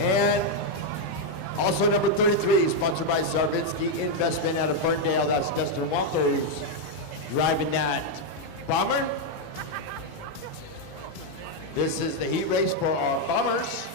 And also number 33, sponsored by Sarvinsky Investment out of Ferndale. That's Dustin Walters driving that Bomber. This is the heat race for our Bombers.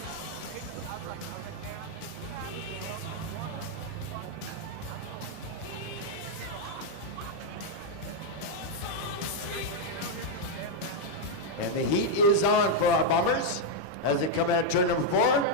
And the heat is on for our Bombers as they come out of turn number 4.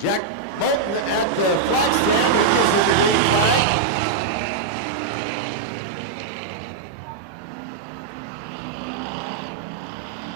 Jack Bolton at the flag stand. This is the green flag.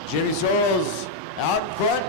Jimmy Sorrells out in front.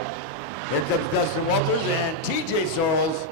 Here comes Dustin Walters and TJ Sorrells.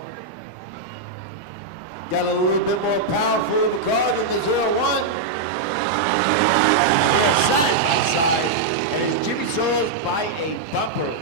Got a little bit more powerful of a car than the 01. They're side by side. And it's Jimmy Sorrells by a bumper.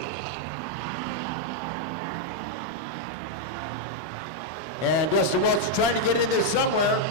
And Dustin Walters trying to get in there somewhere.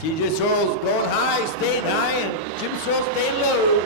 TJ Sorrells going high, staying high, and Jimmy Sorrells staying low.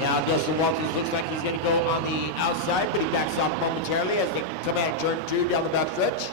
Now Dustin Walters looks like he's going to go on the outside, but he backs off momentarily as they come out of turn 2 down the back stretch.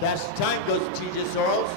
Fastest time goes to TJ Sorrells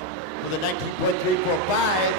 with a 19.345.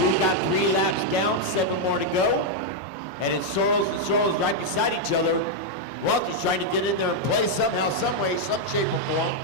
We've got 3 laps down, 7 more to go. And it's Sorrells and Sorrells right beside each other. Walters trying to get in there and play somehow, some way, some shape or form.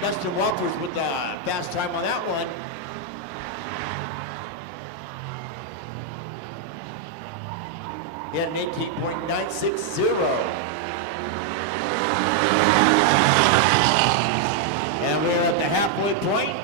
Dustin Walters with the fast time on that one. He had an 18.960. And we're at the halfway point.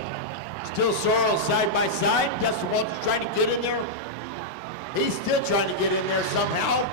Still Sorrells side by side. Dustin Walters trying to get in there. He's still trying to get in there somehow.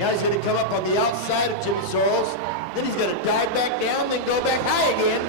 Now he's going to come up on the outside of Jimmy Sorrells. Then he's going to dive back down, then go back high again.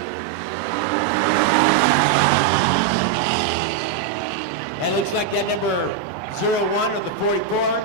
And it looks like that number 01 of the 44.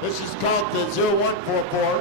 Let's just call it the 0144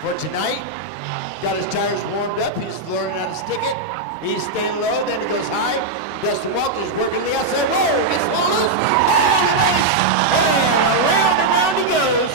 for tonight. Got his tires warmed up. He's learning how to stick it. He's staying low, then he goes high. Dustin Walters working the outside. Whoa, gets loose. And around and around he goes.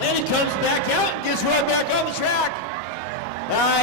And he comes back out and gets right back on the track.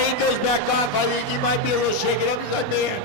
He goes back off. I think he might be a little shaken up. He's like, man,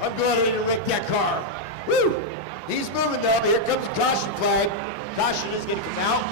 I'm glad I didn't wreck that car. Woo! He's moving though, but here comes the caution flag. Caution is going to come out.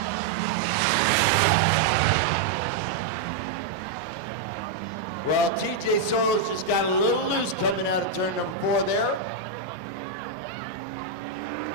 Well, TJ Sorrells just got a little loose coming out of turn number 4 there.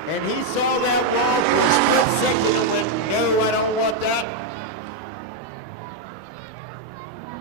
And he saw that wall for a split second and went, no, I don't want that.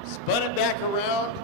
Spun it back around.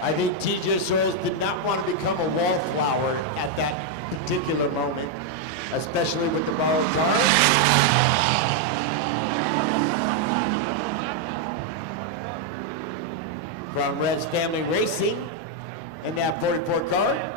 I think TJ Sorrells did not want to become a wallflower at that particular moment, especially with the borrowed car. From Reds Family Racing in that 44 car.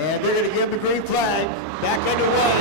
And they're going to give him the green flag. Back underway.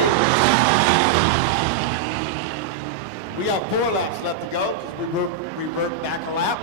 We got 4 laps left to go because we revert back a lap.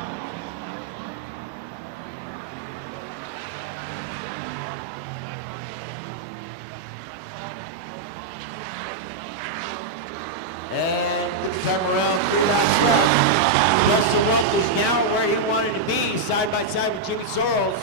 And this time around, 3 laps left. Russell Wolf is now where he wanted to be, side by side with Jimmy Sorrells.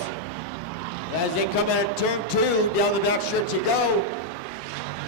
As they come out of turn 2, down the back stretch you go.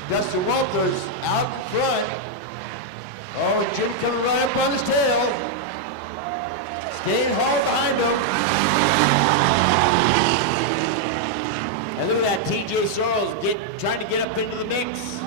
Dustin Walters out in front. Oh, Jim coming right up on his tail. Staying hard behind him. And look at that, TJ Sorrells trying to get up into the mix.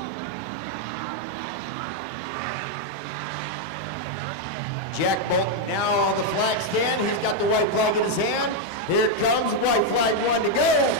Jack Bolton now on the flag stand. He's got the white flag in his hand. Here comes white flag 1 to go.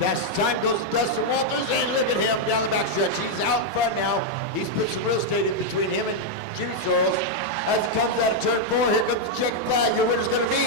Fastest time goes to Dustin Walters, and look at him down the backstretch. He's out in front now. He's put some real estate in between him and Jimmy Sorrells. As he comes out of turn 4, here comes the checkered flag. Your winner's going to be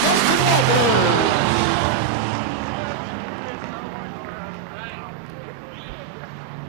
Dustin Walters.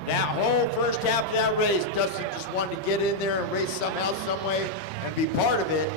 That whole first half of that race, Dustin just wanted to get in there and race somehow, some way, and be part of it.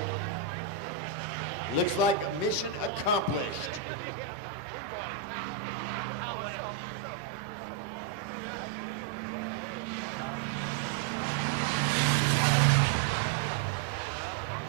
Looks like a mission accomplished.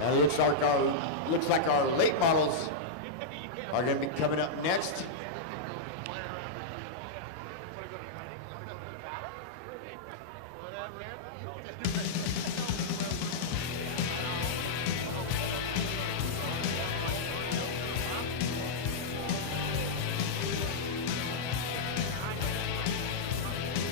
Now looks like our late models are going to be coming up next.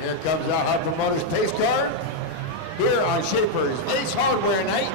Here comes our Hard Promoters pace car here on Schaefer's Ace Hardware Night.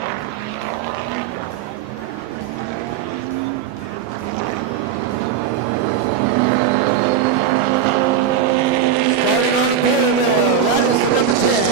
Starting on the Porterville, that is number 10.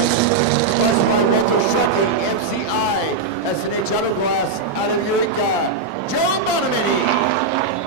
Sponsored by Walter Trucking, MCI, SNH Auto Glass out of Eureka, Joe Bonamini.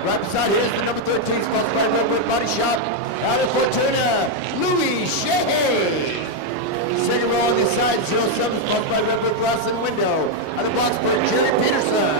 Right beside here is the number 13, sponsored by Redwood Body Shop out of Fortuna, Louis Shea. Second row on the side, 07, sponsored by Redwood Glass and Window. Out of Boxburg, Jerry Peterson.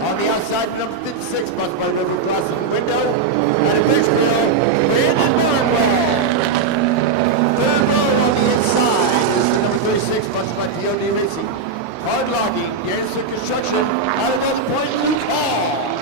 On the outside, number 56, sponsored by Redwood Glass and Window. Out of Bridgeville, Brandon Barnwell. 6, sponsored by POD Racing. Hard Logging, Garrison Construction, out of North Point, Luke Hall.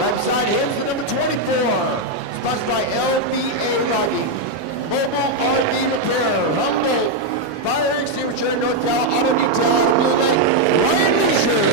Right beside him is the number 24, sponsored by LBA Logging. Mobile RV Repair, Humboldt, Fire Extinguisher, NorCal, Auto Detail, out of Blue Lake, Ryan Leisure.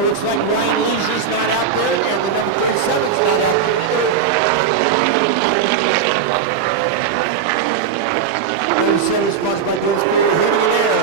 Looks like Ryan Leisure's not out there, and the number 37's not out there. Number 7 sponsored by Good Spirit Heating and Air.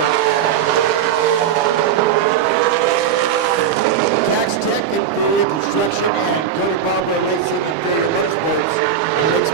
Tax Tech and Korea Construction and Cody Barbara Racing and Korea Motorsports. Next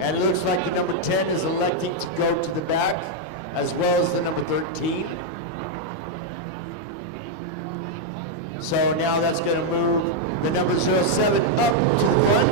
And it looks like the number 10 is electing to go to the back, as well as the number 13. So now that's going to move the number 07 up to the front.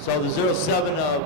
So the 07 of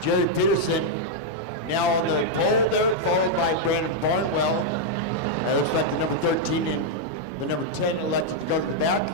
Jerry Peterson now on the pole there, followed by Brandon Barnwell. It looks like the number 13 and the number 10 elected to go to the back.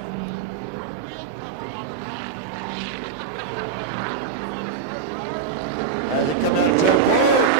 As they come out of turn 4,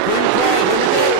green flag, here we go.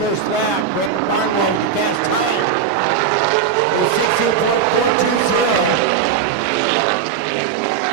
First lap, Brandon Barnwell with the fast time. It was 16.420.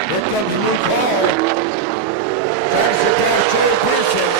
Here comes Luke Hall. Trying to surpass Joey Pearson.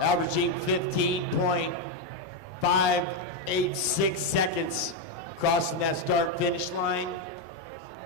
Averaging 15.586 seconds crossing that start-finish line.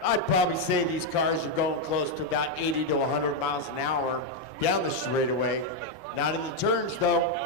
I'd probably say these cars are going close to about 80 to 100 miles an hour down the straightaway. Not in the turns, though.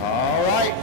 All right.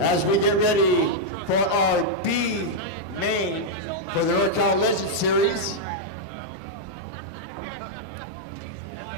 As we get ready for our B main for the NorCal Legend Series.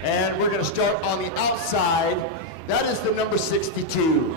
And we're going to start on the outside. That is the number 62.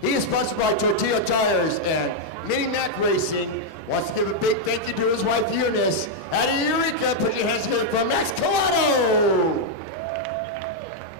He is sponsored by Tortilla Tires, and Mini Mac Racing wants to give a big thank you to his wife Eunice. Out of Eureka, put your hands together for Max Collado.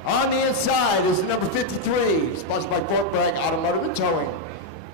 On the inside is the number 53, sponsored by Fort Bragg Automotive and Towing.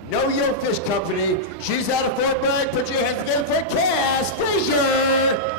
No Yo Fish Company. She's out of Fort Bragg. Put your hands together for Cass Frazier.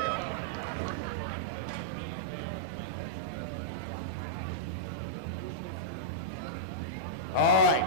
All right,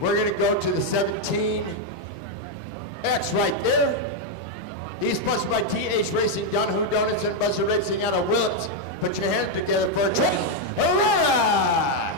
we're gonna go to the 17X right there. He's sponsored by TH Racing, Donahue Donuts, and Buzzer Racing out of Williams. Put your hands together for Trey Herrera.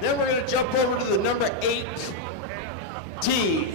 Then we're gonna jump over to the number 8T.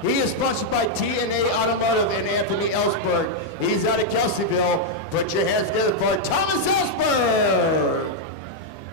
He is sponsored by TNA Automotive and Anthony Ellsberg. He's out of Kelseyville. Put your hands together for Thomas Ellsberg.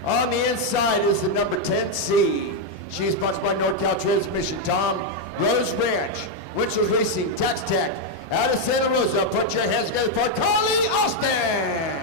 On the inside is the number 10C. She's sponsored by NorCal Transmission, Tom Rose Ranch, Winchell's Racing, Tex Tech, out of Santa Rosa. Put your hands together for Carly Austin.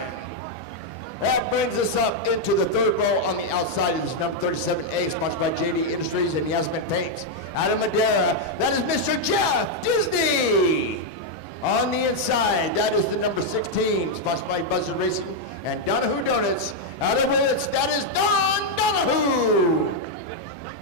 That brings us up into the third row. On the outside is number 37A, sponsored by JD Industries and Yasmin Paints. Out of Madera, that is Mr. Jeff Disney. On the inside, that is the number 16, sponsored by Buzzer Racing and Donahue Donuts. Out of Willits, that is Don Donahue.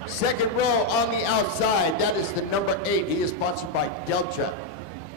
Second row on the outside, that is the number 8. He is sponsored by Delta.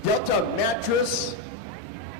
Delta Mattress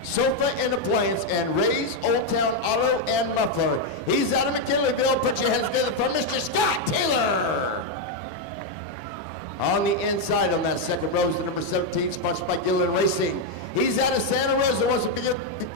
Sofa and Appliance, and Ray's Old Town Auto and Muffler. He's out of McKinleyville. Put your hands together for Mr. Scott Taylor. On the inside on that second row is the number 17, sponsored by Gilliland Racing. He's out of Santa Rosa. Wants to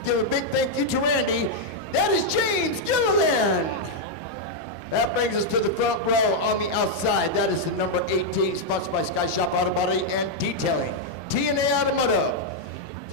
give a big thank you to Randy. That is James Gilliland. That brings us to the front row on the outside. That is the number 18, sponsored by Sky Shop Auto Body and Detailing. TNA Automotive.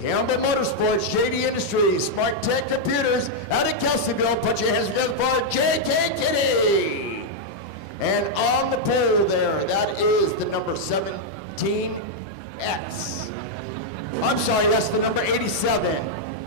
Campbell Motorsports, JD Industries, Smart Tech Computers, out of Kelseyville. Put your hands together for J.K. Kitty. And on the pole there, that is the number 17X. I'm sorry, that's the number 87.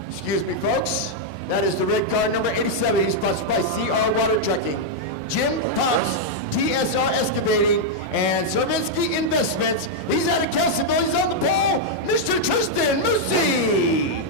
Excuse me, folks. That is the red car, number 87. He's sponsored by CR Water Trucking, Jim Pumps, TSR Excavating, and Servinsky Investments. He's out of Kelseyville. He's on the pole, Mr. Tristan Moosey.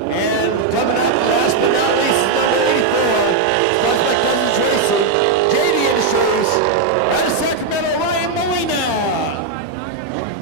And coming up, last but not least, number 84, sponsored by Cousins Racing, JD Industries, out of Sacramento, Ryan Molina.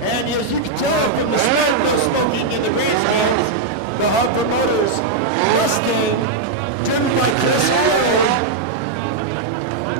And as you can tell from the smell of no smoking in the grandstands, the Harper Motors Mustang, driven by Chris Howard.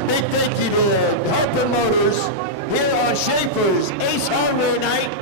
Big thank you to Harper Motors here on Schaefer's Ace Hardware Night.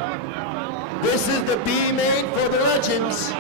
This is the B main for the Legends.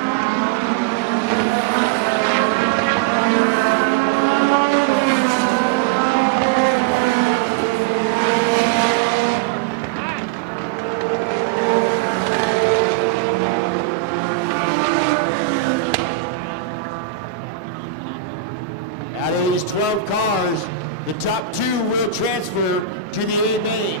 Out of these 12 cars, the top 2 will transfer to the A main.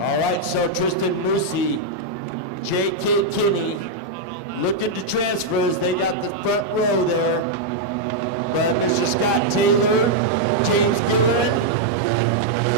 All right, so Tristan Moosey, J.K. Kinney, looking to transfers. They got the front row there. But Mr. Scott Taylor, James Gilliland,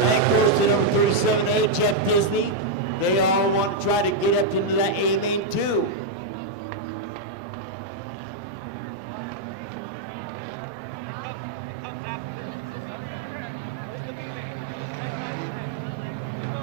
and goes to number 37A, Jeff Disney. They all want to try to get up into that A main too.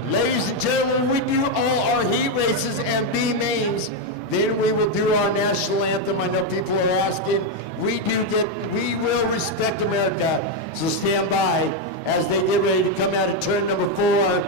Ladies and gentlemen, we do all our heat races and B mains. Then we will do our national anthem. I know people are asking. We will respect America. So stand by as they get ready to come out of turn number 4.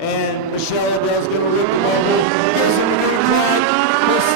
And Michelle Adele's going to look them over. Here's a new flag. This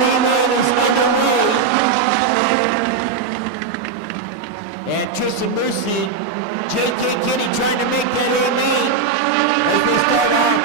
B-main is underway. And Tristan Moosey, J.K. Kinney trying to make that A-main as they start off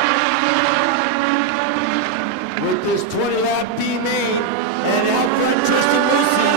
with this 20-lap B-main. And out front, Tristan Moosey.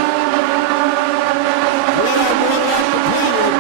Well, 1 lap completed.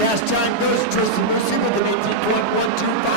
Fast time goes to Tristan Moosey with an 18.125.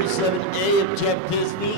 37A of Jeff Disney.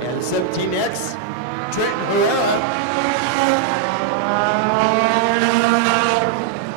And 17X, Trenton Herrera.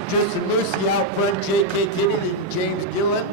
Tristan Lucy out front, J.K. Kinney, then James Gillen.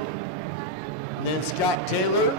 And then Scott Taylor.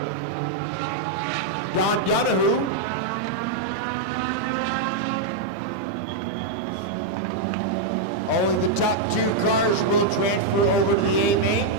Don Donahue. Only the top two cars will transfer over to the A main.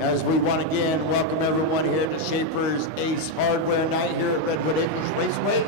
As we want again welcome everyone here to Schaefer's Ace Hardware Night here at Redwood Acres Raceway.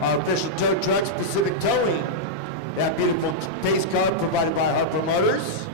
Our official tow trucks, Pacific Towing. That beautiful pace car provided by Harper Motors.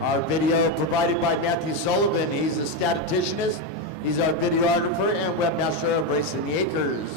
Our video provided by Matthew Sullivan. He's a statisticianist. He's our videographer and webmaster of Racing the Acres.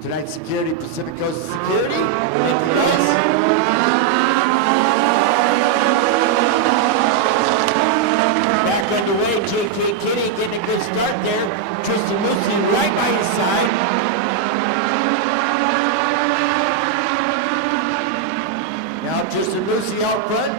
Tonight's security, Pacific Coast Security. Thank you guys. Back underway, J.K. Kinney getting a good start there. Tristan Lucy right by his side. Now Tristan Lucy out front,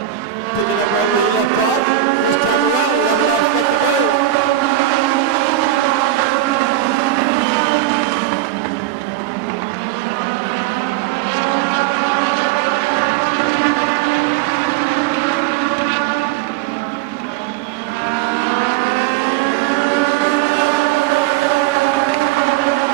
picking up right where he left off. This time around, 11 laps left to go.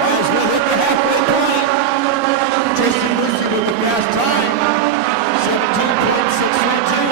As we hit the halfway point, Tristan Lucy with the fast time. 17.632.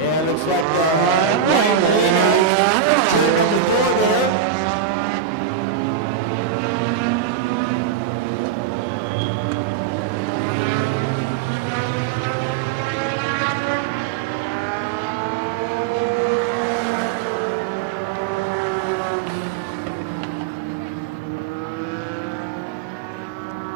And it looks like Ryan Molina, turn number 4 there.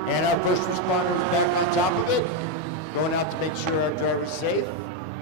And our first responder is back on top of it, going out to make sure our driver's safe.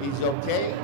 He's okay.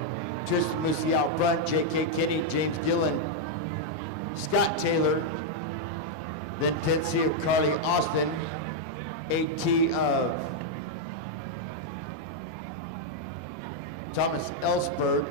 Tristan Lucy out front, J.K. Kinney, James Gillen, Scott Taylor, then 10C of Carly Austin, 8T of Thomas Ellsberg,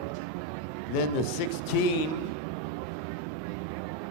then the 16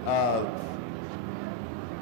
of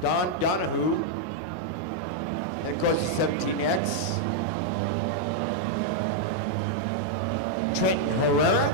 Don Donahue, and of course the 17X. Trenton Herrera.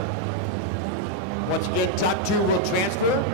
Once again, top two will transfer.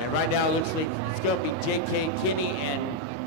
And right now it looks like it's going to be J.K. Kinney and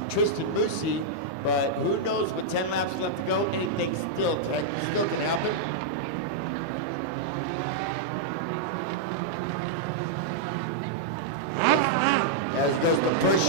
Tristan Lucy, but who knows with 10 laps left to go, anything still can happen. As does the push.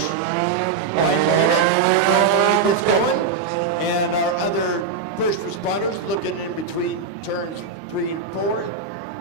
It's going. And our other first responders looking in between turns 3 and 4,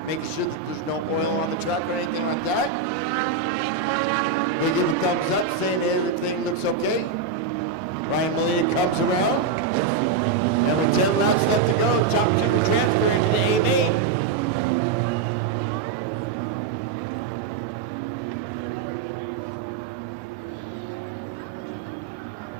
making sure that there's no oil on the track or anything like that. They give a thumbs up saying that everything looks okay. Ryan Molina comes around. And with 10 laps left to go, top two will transfer into the A main.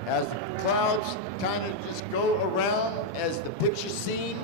As the clouds kind of just go around as the picture scene.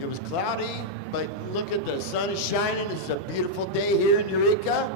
It was cloudy, but look at the sun is shining. It's a beautiful day here in Eureka.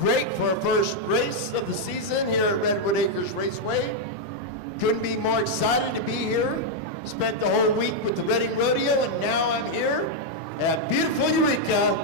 Great for our first race of the season here at Redwood Acres Raceway. Couldn't be more excited to be here. Spent the whole week with the Reading Rodeo, and now I'm here at beautiful Eureka,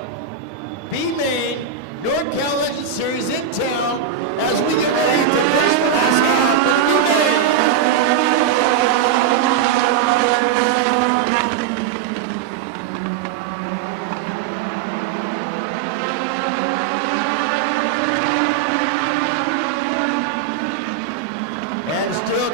B-Main, NorCal Legend Series in town as we get ready to finish the last half of B-Main.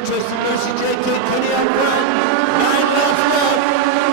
Tristan Lucy, JK Kenny up front. 9 laps left.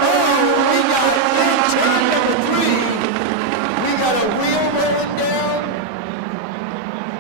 Oh, we got in turn number 3. We got a wheel rolling down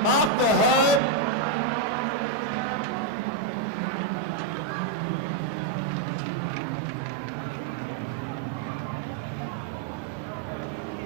off the hub.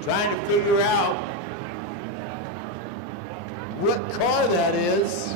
Trying to figure out what car that is.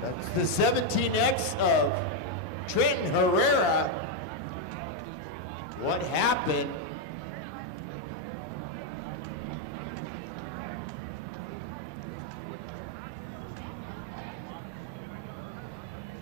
That's the 17X of Trenton Herrera. What happened?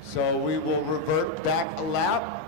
So we will revert back a lap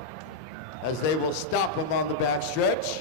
as they will stop him on the backstretch.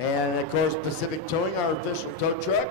And of course, Pacific Towing, our official tow truck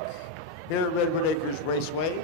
here at Redwood Acres Raceway.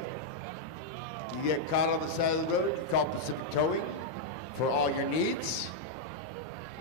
You get caught on the side of the road, you call Pacific Towing for all your needs.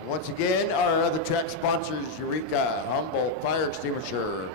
Once again, our other track sponsors, Eureka, Humboldt Fire Extinguisher,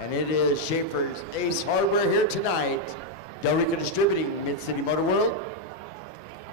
and it is Schaefer's Ace Hardware here tonight, Del Rica Distributing, Mid-City Motor World,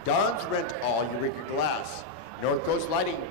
Don's Rent All, Eureka Glass, North Coast Lighting,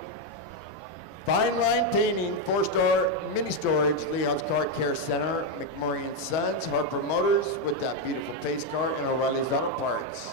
Fine Line Painting, 4-Star Mini Storage, Leon's Car Care Center, McMurray & Sons, Harper Motors with that beautiful pace car, and O'Reilly's Auto Parts.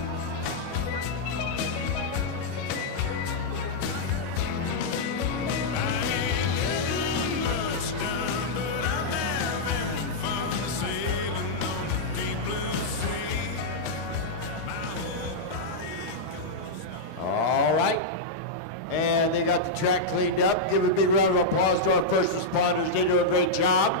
They got the track cleaned up. Give a big round of applause to our first responders. They do a great job.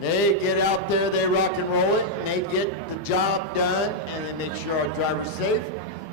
They get out there, they rock and roll it, and they get the job done, and they make sure our driver's safe.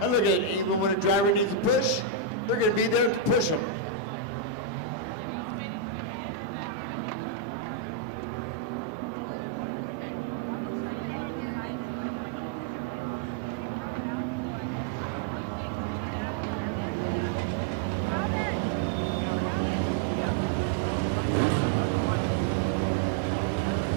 And look at it, even when a driver needs a push, they're going to be there to push them.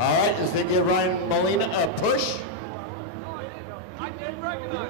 All right, does they give Ryan Molina a push?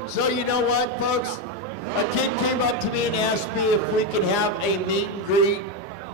So you know what, folks? A kid came up to me and asked me if we could have a meet and greet.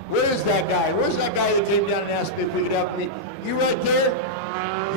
Where's that guy? Where's that guy that came down and asked me if we could have a meet? You right there?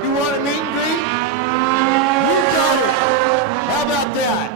You want a meet and greet? You got it. How about that?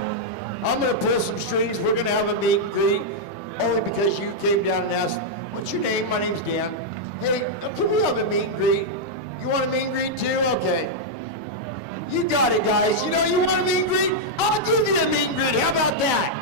I'm gonna pull some strings. We're gonna have a meet and greet, only because you came down and asked, what's your name? My name's Dan. Hey, can we have a meet and greet? You want a meet and greet too? Okay. You got it, guys. You know, you want a meet and greet? I'll give you a meet and greet. How about that?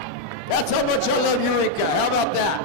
That's how much I love Eureka. How about that?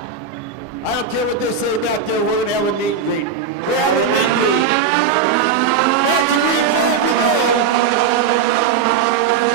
I don't care what they say back there. We're going to have a meet and greet. We're having a meet and greet. That's a green flag to go.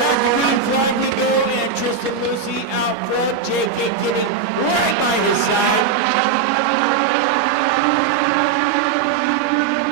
That's a green flag to go. And Tristan Lucy out front. JK getting right by his side.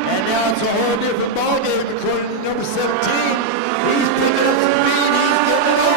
And now it's a whole different ballgame according to number 17. He's picking up some speed. He's getting it on.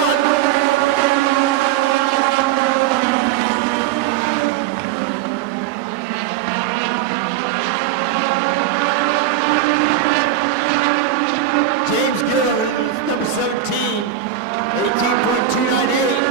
James Gill, number 17, 18.298.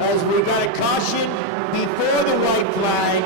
As we got a caution before the white flag.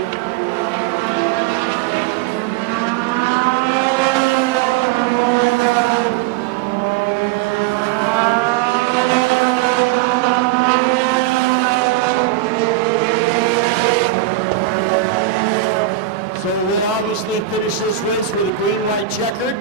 So we'll obviously finish this race with a green-white checkered.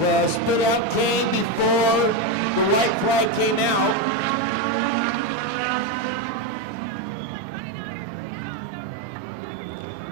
The spit out came before the white flag came out.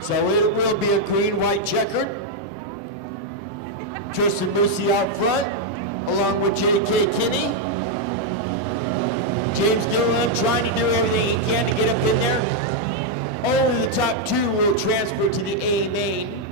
So it will be a green-white checkered. Tristan Lucy out front, along with J.K. Kinney. James Gilliland trying to do everything he can to get up in there. Only the top two will transfer to the A main.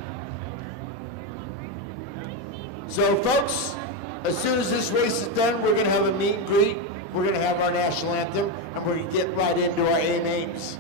So folks, as soon as this race is done, we're going to have a meet and greet. We're going to have our national anthem, and we're going to get right into our A mains.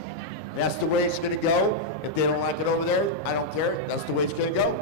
That's the way it's going to go. If they don't like it over there, I don't care. That's the way it's going to go.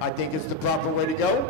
I think it's the proper way to go.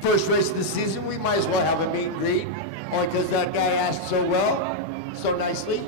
First race of the season, we might as well have a meet and greet, only because that guy asked so well. so nicely.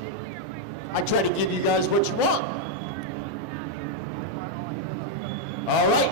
I try to give you guys what you want. All right,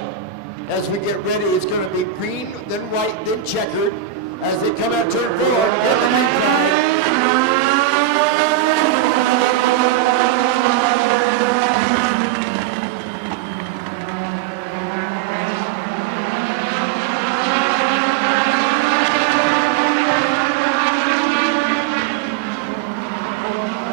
as we get ready, it's going to be green, then white, then checkered. As they come out turn 4, in the meantime,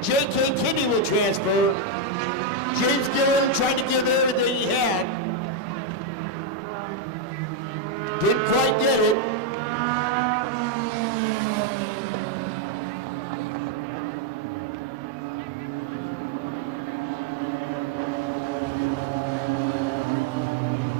J.K. Kinney will transfer. James Gillen tried to give everything he had. Didn't quite get it.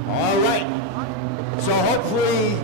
All right. So hopefully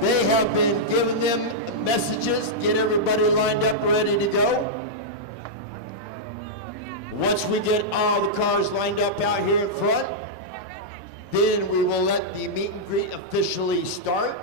they have been giving them messages, get everybody lined up, ready to go. Once we get all the cars lined up out here in front, then we will let the meet and greet officially start.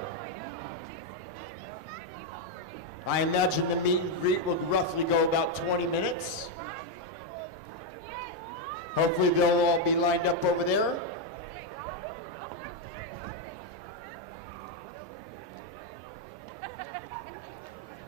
I imagine the meet and greet will roughly go about 20 minutes. Hopefully they'll all be lined up over there.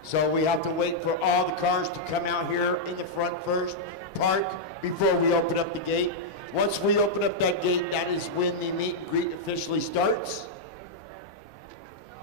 So we have to wait for all the cars to come out here in the front first, park, before we open up the gate. Once we open up that gate, that is when the meet and greet officially starts.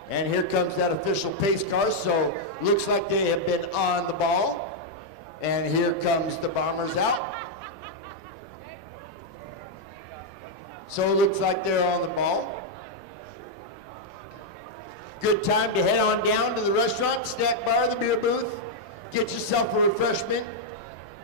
And here comes that official pace car, so looks like they have been on the ball. And here comes the Bombers out. So it looks like they're on the ball. Good time to head on down to the restaurant, snack bar, the beer booth. Get yourself a refreshment.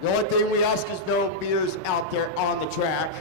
The only thing we ask is no beers out there on the track.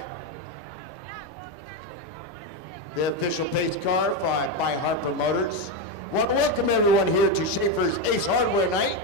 The official pace car by Harper Motors. Want to welcome everyone here to Schaefer's Ace Hardware Night.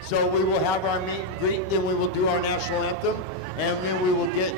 So we will have our meet and greet, then we will do our national anthem, and then we will get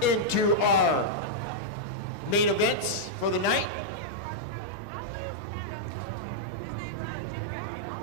into our main events for the night.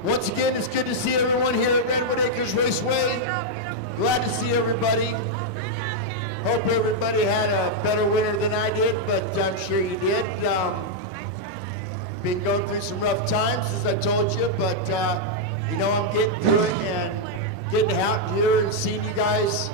Once again, it's good to see everyone here at Redwood Acres Raceway. Glad to see everybody. Hope everybody had a better winter than I did, but I'm sure you did. Been going through some rough times, as I told you, but you know, I'm getting through it, and getting out here and seeing you guys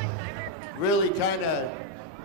really kind of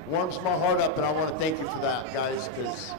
warms my heart up, and I want to thank you for that, guys, because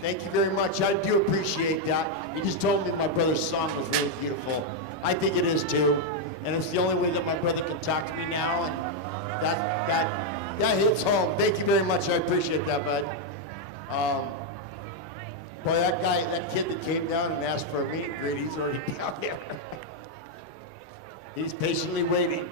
thank you very much. I do appreciate that. He just told me my brother's song was really beautiful. I think it is too, and it's the only way that my brother can talk to me now, and that hits home. Thank you very much. I appreciate that, bud. Boy, that kid that came down and asked for a meet and greet, he's already down there. He's patiently waiting.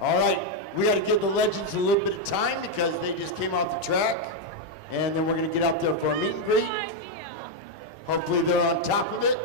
All right, we got to give the legends a little bit of time because they just came off the track, and then we're going to get out there for a meet and greet. Hopefully they're on top of it.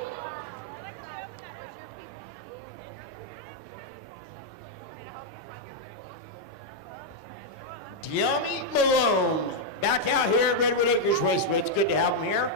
Gianni Malone, back out here at Redwood Acres Raceway. It's good to have him here.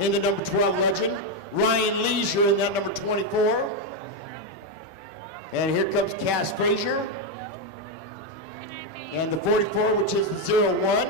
In the number 12 legend, Ryan Leisure in that number 24. And here comes Cass Frazier. And the 44, which is the 01.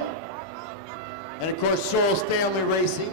And of course, Sorrell's Family Racing.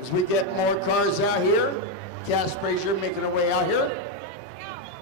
As we get more cars out here, Cass Frazier making her way out here.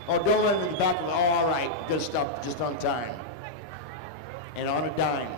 Oh, don't let him in the back of it. Oh, all right, good stuff, just on time. And on a dime.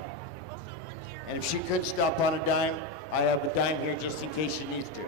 And if she couldn't stop on a dime, I have a dime here just in case she needs to.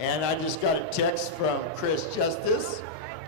And I just got a text from Chris Justice.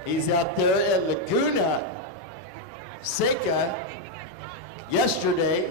He's out there at Laguna Seca yesterday.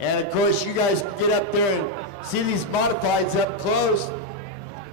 And of course, you guys get up there and see these modifieds up close.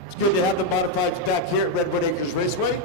It's good to have the modifieds back here at Redwood Acres Raceway.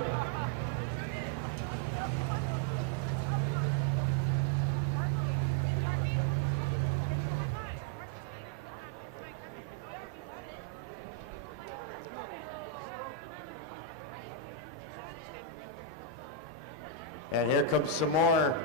And here comes some more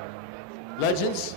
legends.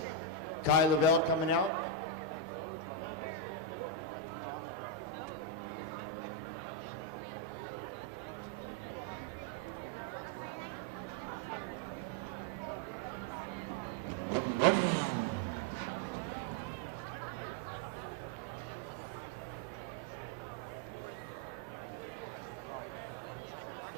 Kai Lavelle coming out.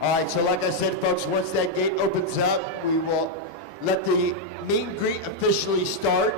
All right, so like I said, folks, once that gate opens up, we will let the meet and greet officially start.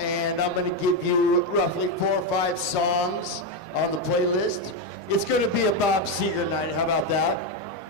And I'm gonna give you roughly 4 or 5 songs on the playlist. It's gonna be a Bob Seger night, how about that?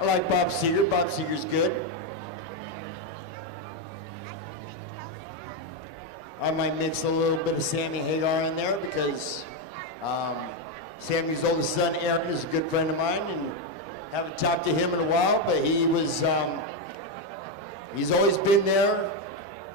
I like Bob Seger, Bob Seger's good. I might mix a little bit of Sammy Hagar in there because Sammy's oldest son, Aaron, is a good friend of mine, and haven't talked to him in a while, but he's always been there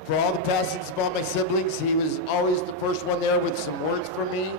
for all the passings of all my siblings. He was always the first one there with some words for me,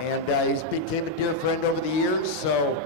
and he's became a dear friend over the years, so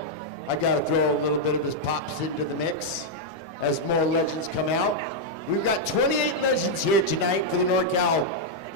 I gotta throw a little bit of his pops into the mix as more legends come out. We've got 28 legends here tonight for the NorCal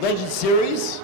Legend Series.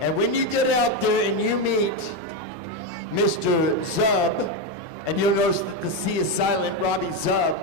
And when you get out there and you meet Mr. Zub, and you'll notice that the C is silent, Robbie Zub,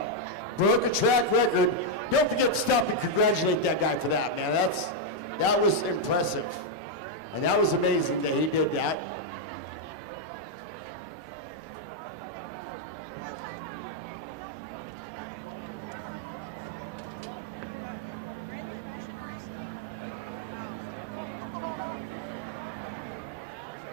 broke a track record. Don't forget to stop and congratulate that guy for that, man. That was impressive. And that was amazing that he did that.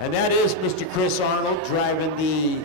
And that is Mr. Chris Arnold driving the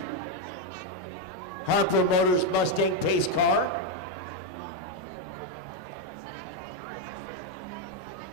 Harper Motors Mustang pace car.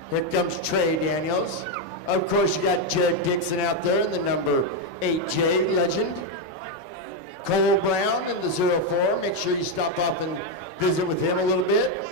Here comes Trey Daniels. Of course, you got Jared Dixon out there in the number 8J legend. Cole Brown in the 04. Make sure you stop up and visit with him a little bit.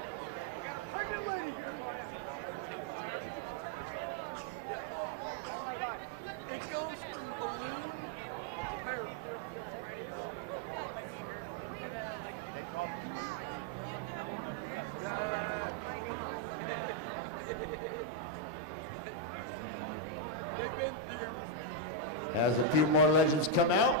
As a few more legends come out.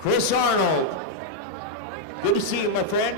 Chris Arnold. Good to see you, my friend.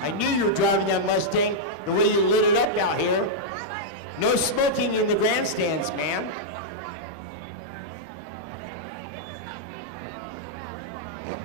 I knew you were driving that Mustang the way you lit it up out here. No smoking in the grandstands, man.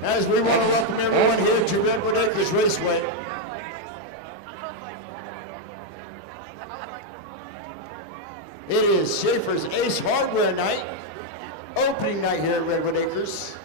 As we want to welcome everyone here to Redwood Acres Raceway. It is Schaefer's Ace Hardware Night. Oh opening night here at Redwood Acres.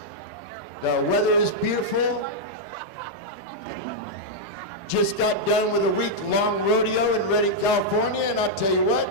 The weather is beautiful. Just got done with a week-long rodeo in Redding, California, and I'll tell you what,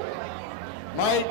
my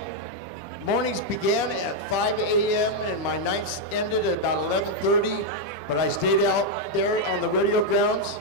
mornings began at 5 a.m. and my nights ended at about 11:30, but I stayed out there on the rodeo grounds.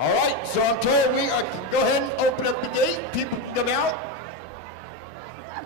All right, so I'm told we go ahead and open up the gate. People can come out.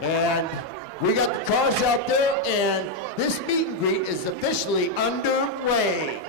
And we got the cars out there, and this meet and greet is officially underway.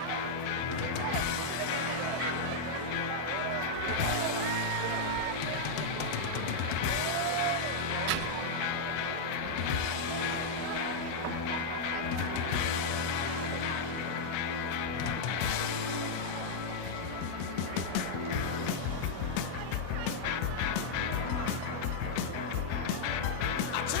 I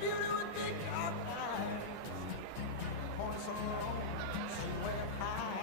beauty with big dark eyes. Points on her own, she's way up high.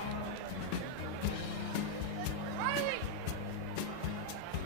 Riley!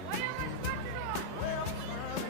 Why you have my sweatshirt on? Way up further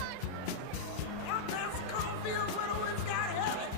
high. Out there in cornfields where the winds got heavy.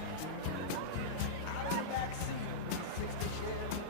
Out in the backseat of the 60 Chevy.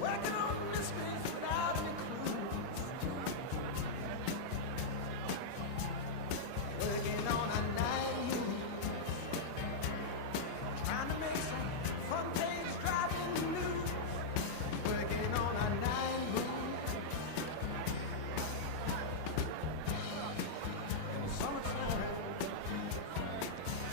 Working on mysteries without any clues. Well,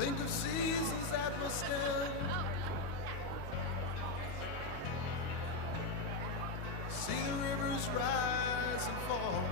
Think of seasons at my stem. See the rivers rise and fall.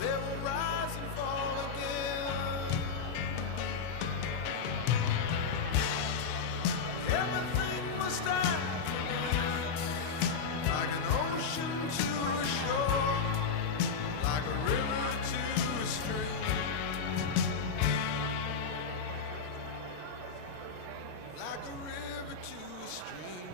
They will rise and fall again. Everything must happen like an ocean to a shore, like a river to a stream, like a river to a stream.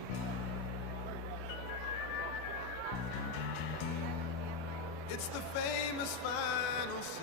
It's the famous final scene.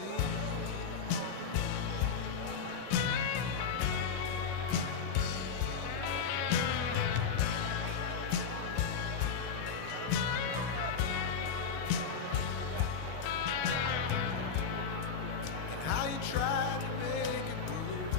And how you tried to make it move.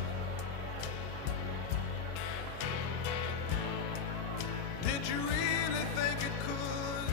Did you really think it could?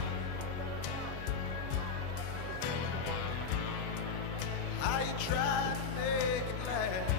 How you tried to make it last.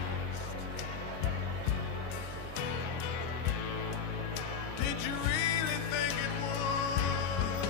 Did you really think it would?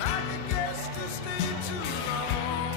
Like a guest who stayed too long.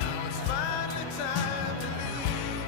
Now it's finally time to leave.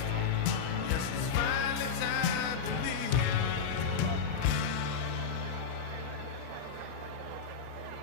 Yes, it's finally time to leave.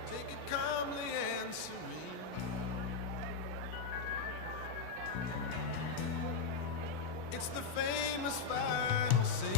Take it calmly and serene. It's the famous final scene.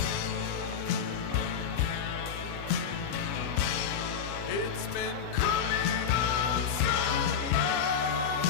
It's been coming on so long.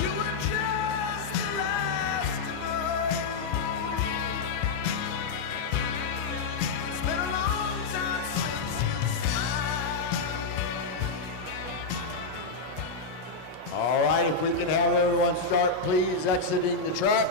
You were just the last to know. It's been a long time since you smiled. All right, if we can have everyone start, please, exiting the track,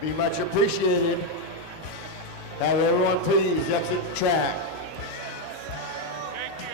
be much appreciated. Have everyone please exit the track. Thank you.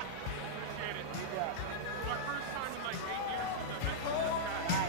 Appreciate it. It's my first time in like 8 years since I've been to this guy.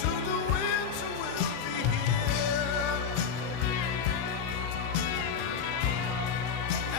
Soon the winter will be here,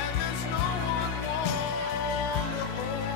and there's no one warm to hold.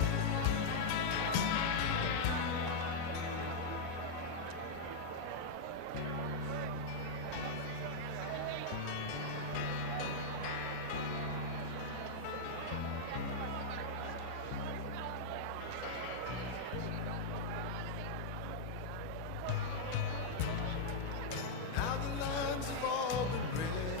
Now the lines have all been read,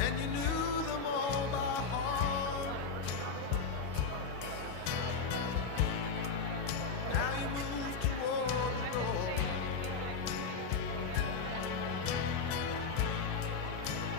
and you knew them all by heart. Now you move toward the road.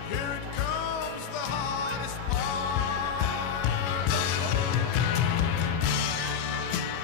Here it comes, the hardest part.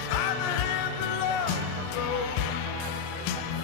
Try to handle up the road,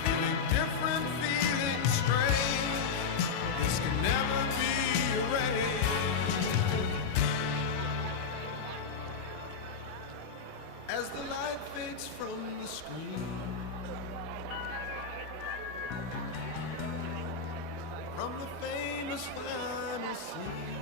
feeling different, feeling strange. This can never be arranged. As the light fades from the screen, from the famous final scene.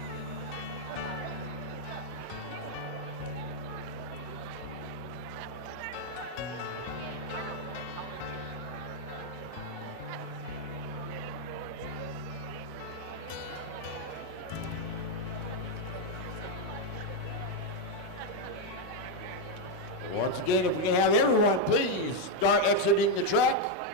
Once again, if we can have everyone please start exiting the track.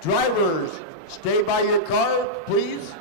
Drivers, stay by your car, please.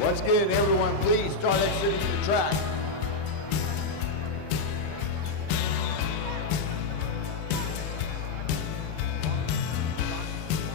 Once again, everyone please start exiting the track.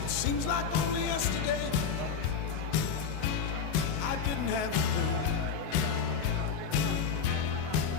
It seems like only yesterday didn't have a clue.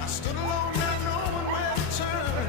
I stood alone, not knowing where to turn.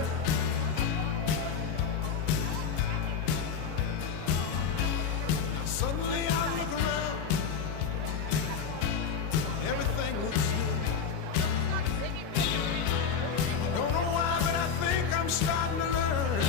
Now suddenly I look around, everything looks new. I don't know why, but I think I'm starting to learn.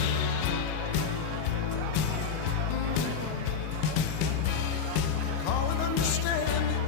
Call it understanding,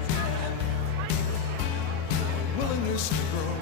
willingness to grow.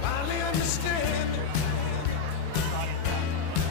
Finally understanding,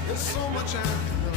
there's so much I can know.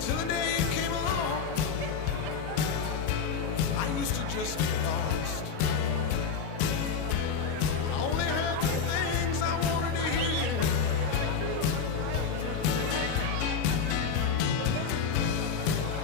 Till the day came along, I used to just get lost. I only heard the things I wanted to hear.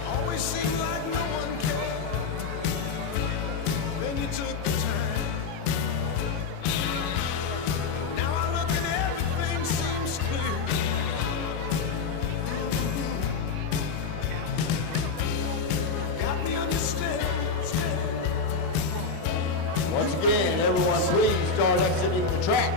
Always seemed like no one cared. Then you took the time. Now I look and everything seems clear. Got me understanding. Once again, everyone please start exiting the track.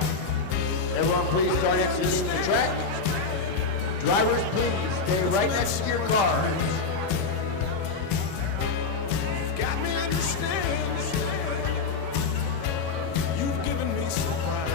Everyone please start exiting the track. Drivers, please stay right next to your cars. Got me understanding. You've given me some pride.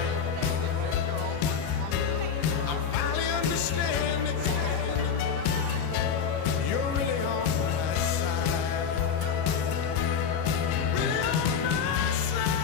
I'm finally understanding. You're really on my side. Really on my side.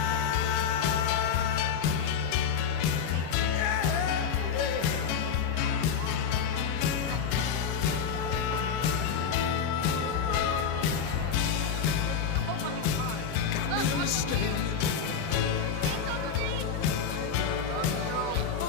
Yeah, yeah. Got me understanding.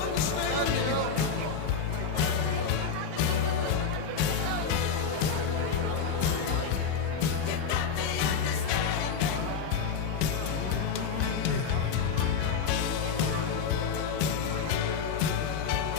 Understanding.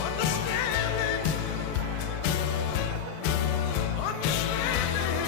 Understanding. Understanding.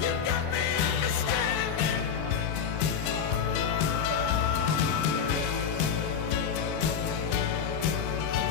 You got me understanding.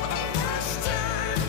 For the first time.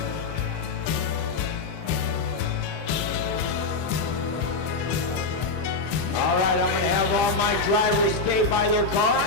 All right, I'm going to have all my drivers stay by their car.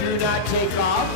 Do not take off.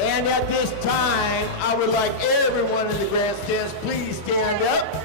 And at this time, I would like everyone in the grandstands, please stand up.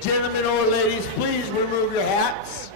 Gentlemen or ladies, please remove your hats.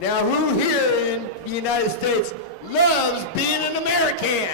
Now, who here in the United States loves being an American?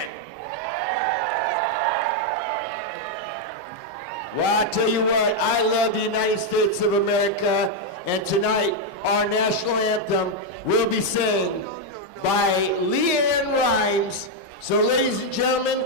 Well, I tell you what, I love the United States of America, and tonight our national anthem will be sung by Leanne Rimes. So, ladies and gentlemen,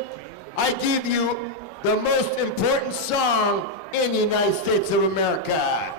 I give you the most important song in the United States of America.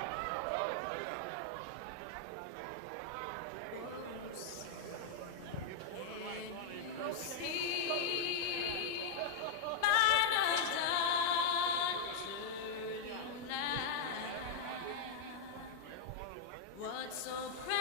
What so proudly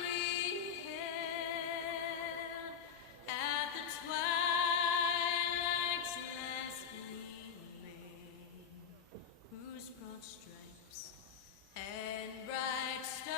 we hailed at the twilight's last gleaming, whose broad stripes and bright stars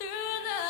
through the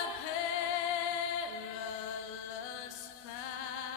perilous fight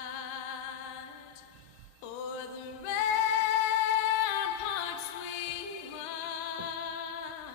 o'er the ramparts we watched.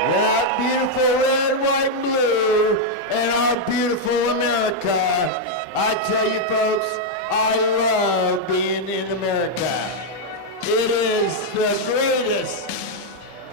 Yeah, beautiful red, white, and blue, and our beautiful America. I tell you folks, I love being in America. It is the greatest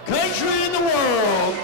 country in the world.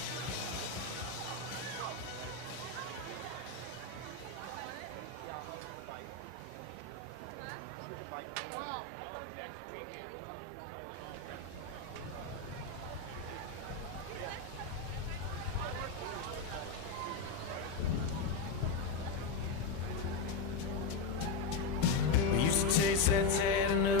Taste that Chattanooga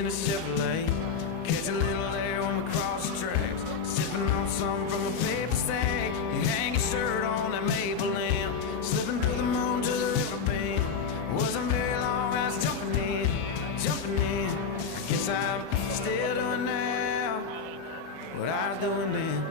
in a Chevrolet. Catch a little air when we cross the tracks. Sipping on something from a paper stack. You hang your shirt on that maple lamp. Slipping through the moon to the river bend. Wasn't very long, I was jumping in. I guess I'm still doing now what I was doing then.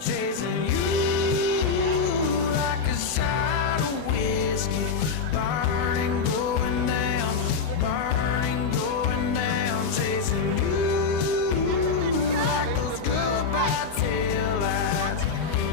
Chasing you like a shot of whiskey. Burning, going down. Burning, going down. Chasing you like those goodbye taillights.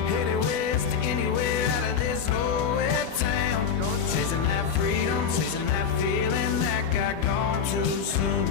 Headed west to anywhere out of this old wet town. Chasing that freedom, chasing that feeling that got gone too soon.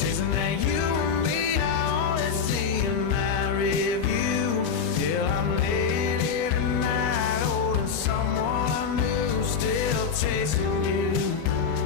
Chasing that you and me, I only see in my review. Till I'm laying here tonight, holding someone new. Still chasing you,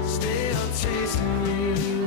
still chasing you.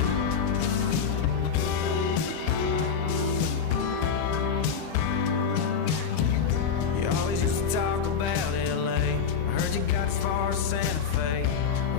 You always used to talk about LA. I heard you got as far as Santa Fe.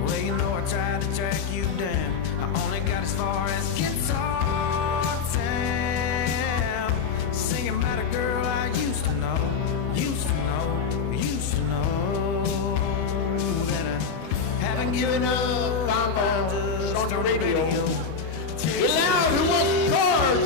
Well, you know I tried to track you down. I only got as far as Guitar Town. Singing about a girl I used to know. That I haven't given up. I'm just on the radio. Get Get loud, who wants cars?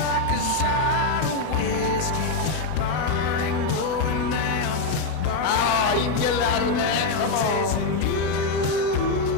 like a shot of whiskey. Burning, going down. Ah, you can get louder than that, come on. Chasing you.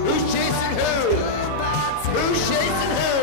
Who's chasing who? Who's chasing who?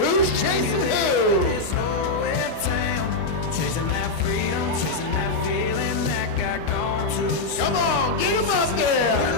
Who's chasing who? This old wet town. Chasing that freedom, chasing that feeling that got gone too soon. Come on, get him up there.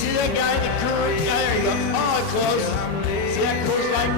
See that guy in the Coors? There you go. Oh, close. See that Coors Light?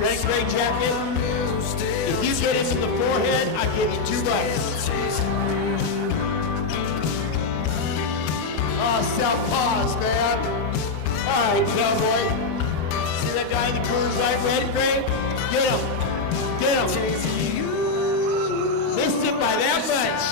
Red gray jacket? If you get him in the forehead, I give you $2. Oh, Southpaws, man. All right, cowboy. See that guy in the Coors Light, red and gray? Get him. Get him. Missed him by that much.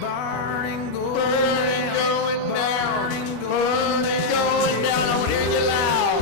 Burning, going Burning, going down. Burning, going down. I want to hear you loud.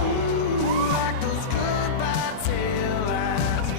like those goodbye taillights.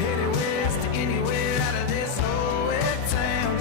Headed west to anywhere out of this old wet town.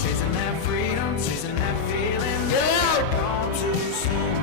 Chasing that freedom, chasing that feeling. Get out. Gone too soon.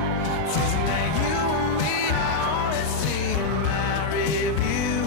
Chasing that you and me, I only see in my review.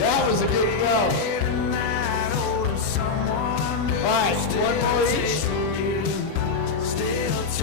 That was a good throw. Here tonight, holding someone new. All right, one more each.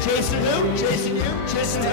Chasing who? Chasing you? Chasing who?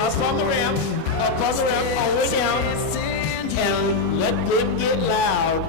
Up on the ramp. Up on the ramp. All the way down. And let them get loud.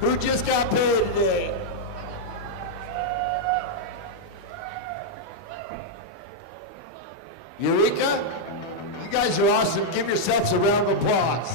Who just got paid today? Eureka? You guys are awesome. Give yourselves a round of applause.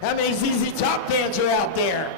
How many ZZ Top fans are out there?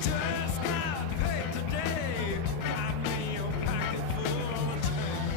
Just got paid today. Got me a pocket full of change.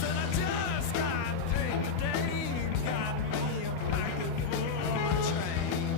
Said I just got paid today. Got me a pocket full of change.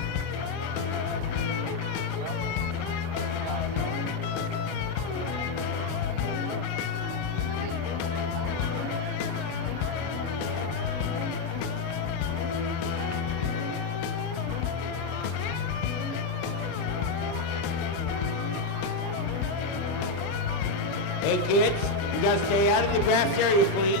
Hey kids, you gotta stay out of the grass area, please.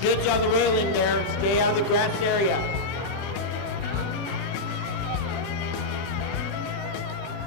Kids on the railing there, stay out of the grass area.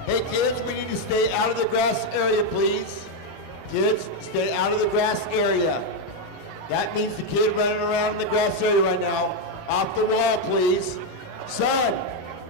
Hey kids, we need to stay out of the grass area, please. Kids, stay out of the grass area. That means the kid running around in the grass area right now. Off the wall, please. Son,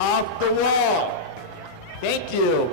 off the wall. Thank you.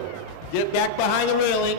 Get back behind the railing.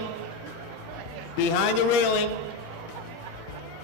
Behind the railing.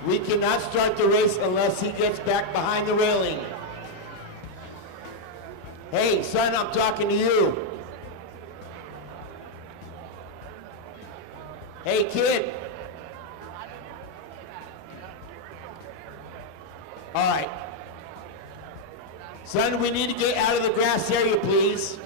We cannot start the race unless he gets back behind the railing. Hey, son, I'm talking to you. Hey, kid. All right. Son, we need to get out of the grass area, please.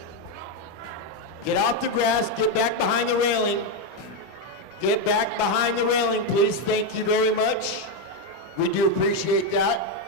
Get off the grass, get back behind the railing. Get back behind the railing, please. Thank you very much. We do appreciate that.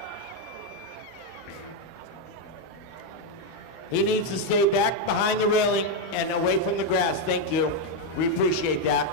He needs to stay back behind the railing and away from the grass. Thank you. We appreciate that.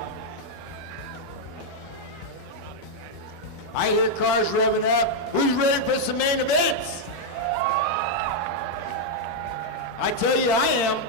I hear cars revving up. Who's ready for some main events? I tell you, I am.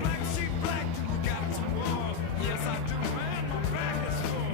Black sheep, black, you got to war. Yes, I do, man. My back is full.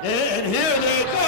And here they go.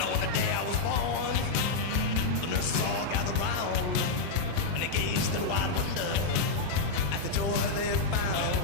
On the day I was born, the nurses all gathered round, and they gazed in wide wonder at the joy they found.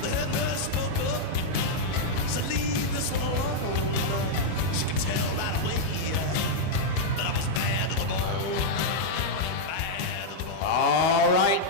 The head nurse spoke up, said, "Leave this one alone." She could tell right away that I was bad to the bone, bad to the bone. All right.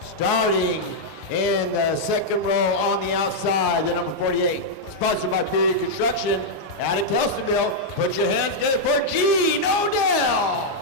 Starting in the second row on the outside, the number 48. Sponsored by Period Construction out of Kelseyville. Put your hands together for Gene Odell.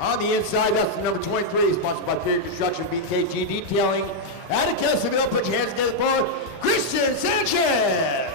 On the inside, that's the number 23. Sponsored by Period Construction, BKG Detailing out of Kelseyville. Put your hands together for Christian Sanchez.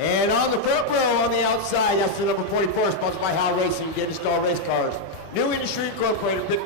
And on the front row on the outside, that's the number 44, sponsored by How Racing, Get Install Race Cars. New Industry Incorporated, Big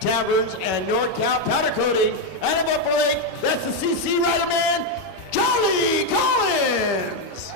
Taverns, and NorCal Powder Coating. Out of Upper Lake, that's the CC Rider Man, Charlie Collins.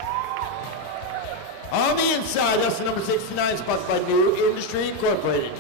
On the inside, that's the number 69, sponsored by New Industry Incorporated.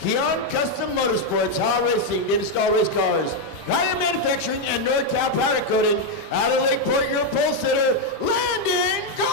Keon Custom Motorsports, How Racing, Get Install Race Cars. Tire Manufacturing and NorCal Powder Coating. Out of Lakeport, your pole sitter, Landon Collins.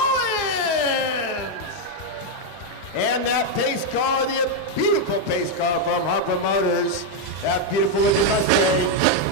And that pace car, the beautiful pace car from Harper Motors. That beautiful looking Mustang,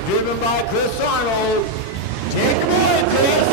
driven by Chris Arnold. Take it away, Chris.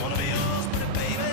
Wanna be yours, pretty baby,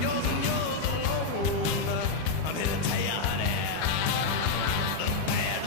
yours and yours alone. I'm here to tell you, honey, look bad.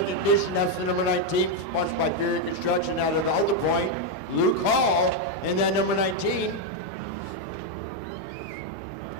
recognition. That's the number 19, sponsored by Fury Construction out of Alder Point. Luke Hall in that number 19.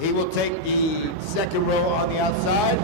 He will take the second row on the outside.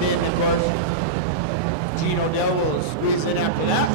Then, of course, Gene Odell will squeeze in after that.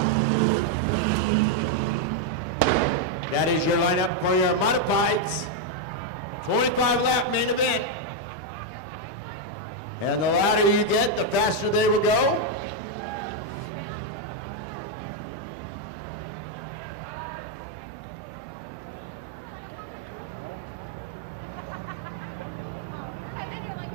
That is your lineup for your modifieds. 25 lap main event. And the louder you get, the faster they will go.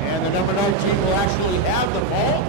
And the number 19 will actually have the ball.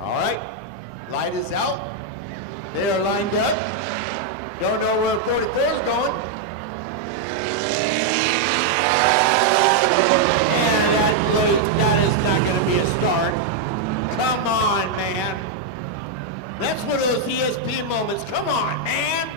All right, light is out. They are lined up. Don't know where 44 is going. And that is not going to be a start. Come on, man. That's one of those ESP moments. Come on, man.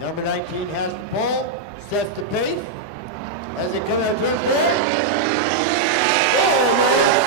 Number 19 has the pole, sets the pace as they come out turn four. Oh, man.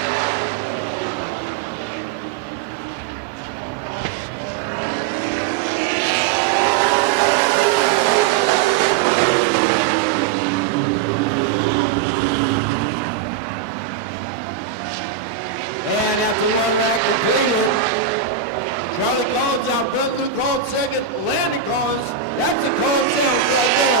Charlie Collins out front, Luke Collins second, Landon Collins, that's a Collins down right there.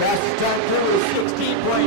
Fastest time through is 16.830.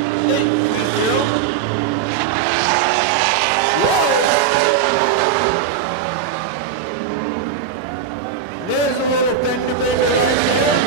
There's a little fender bender right there.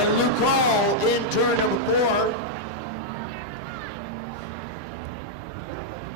And Luke Hall in turn number 4.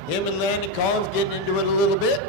Him and Landon Collins getting into it a little bit.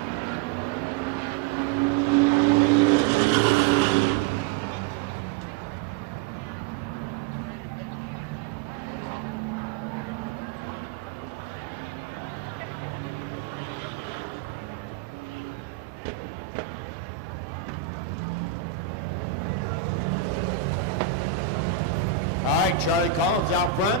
All right, Charlie Collins out front.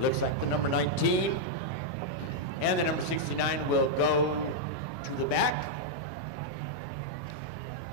Looks like the number 19 and the number 69 will go to the back,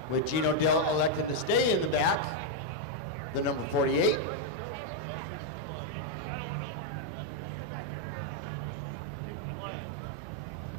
with Gino Dell elected to stay in the back, the number 48.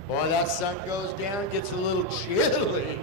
Boy, that sun goes down, gets a little chilly.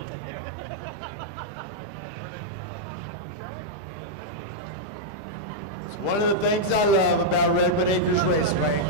It's one of the things I love about Redwood Acres Raceway.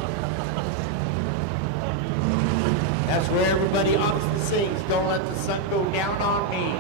That's where everybody often sings, "Don't let the sun go down on me."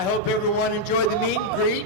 I hope everyone enjoyed the meet and greet.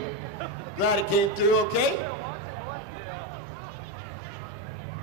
Glad it came through okay.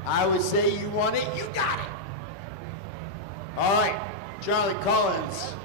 I would say you want it, you got it. All right, Charlie Collins.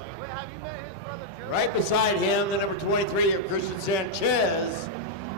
Right beside him, the number 23 of Christian Sanchez.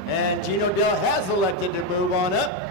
And Gino Dell has elected to move on up.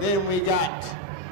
Then we got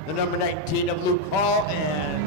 the number 19 of Luke Hall and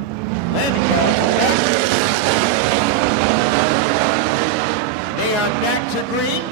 Landon. They are back to green.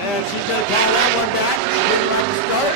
And she's going to call that one back. She didn't like the start.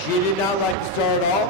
She did not like the start at all.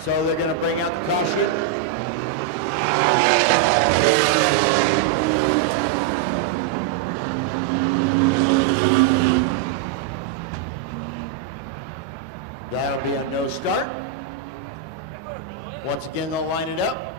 So they're going to bring out the caution. That'll be a no start. Once again, they'll line it up.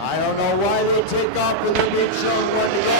I don't know why they take off when they're being shown where to go.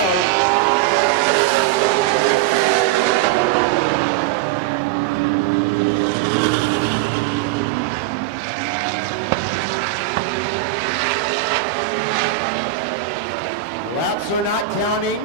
Laps are not counting.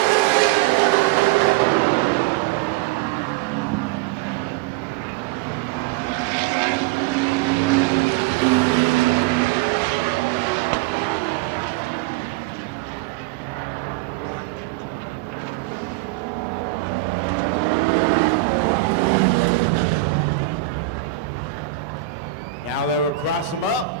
Now they will cross them up.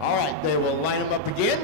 All right, they will line them up again.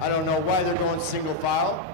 I don't know why they're going single file.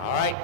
All right.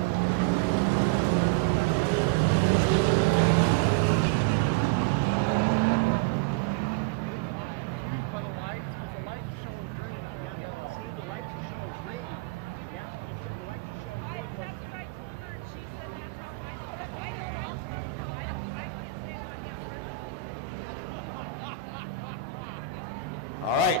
All right.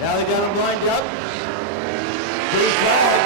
Now they got them lined up. Green flag.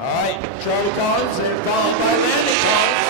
All right, Charlie Collins and followed by Landon Collins.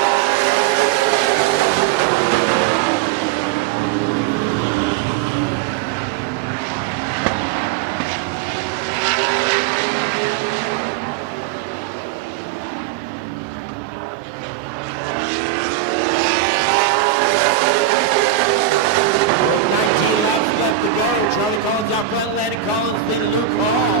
Charlie Collins out front, Landon Collins, then Luke Hall.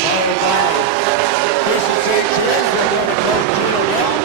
Followed by Christian Sanchez, they're going to close Gino Dell.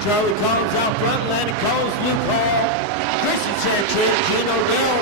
Charlie Collins out front, Landon Collins, Luke Hall, Christensen, Gino Dell.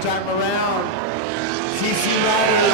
Time around, CC Ryder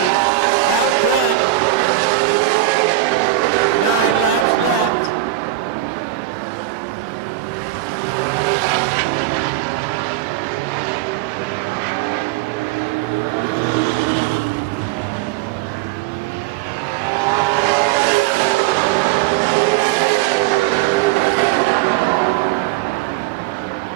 out front. 9 laps left.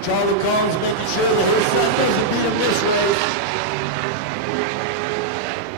Charlie Collins making sure that his son doesn't beat him this race.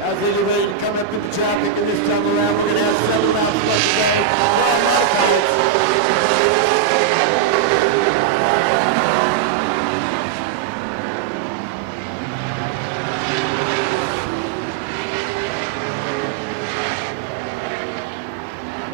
As they get ready to come up with the traffic, and this time around we're going to have 7 laps left today.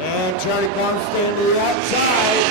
And Charlie Collins staying to the outside.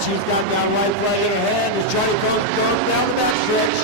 She's got that white flag in her hand as Charlie Collins goes down the backstretch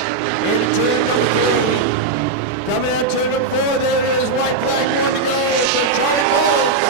into turn number 3. Coming out turn number 4, there it is, white flag, 1 to go for Charlie Collins.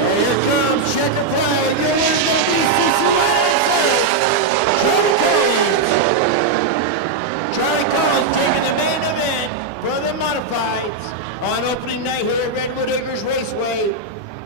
And here comes checker flag. Your winner's going to be CC Charlie Collins taking the main event for the modifieds on opening night here at Redwood Acres Raceway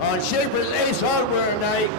on Schaefer's Ace Hardware night.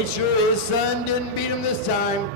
made sure his son didn't beat him this time.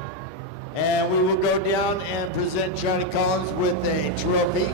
And we will go down and present Johnny Collins with a trophy.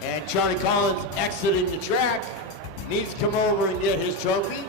And Johnny Collins exiting the track needs to come over and get his trophy.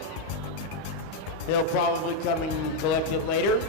He'll probably come and collect it later.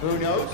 Who knows?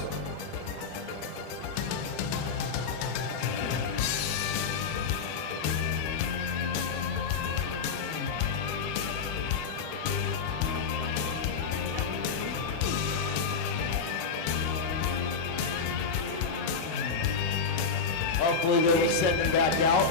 Hopefully they will send him back out.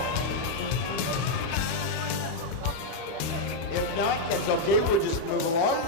If not, that's okay, we'll just move along.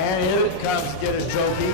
And here it comes to get his trophy.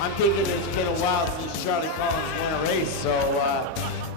I'm thinking it's been a while since Charlie Collins won a race, so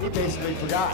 he basically forgot.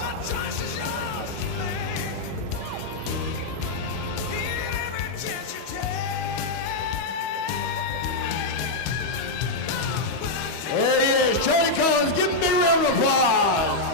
There he is, Charlie Collins, give him a big round of applause.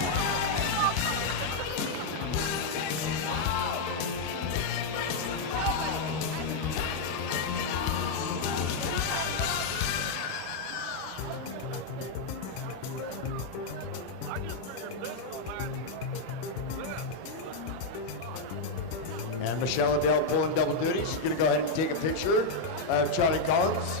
And Michelle Adele pulling double duty. She's going to go ahead and take a picture of Charlie Collins.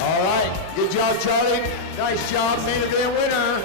All right, good job, Charlie. Nice job, main event winner.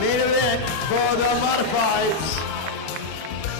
Main event for the modifieds.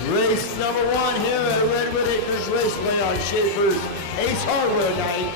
Race number 1 here at Redwood Acres Raceway on Schaefer's Ace Hardware night.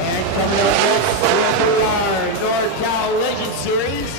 And coming up next for our NorCal Legend Series.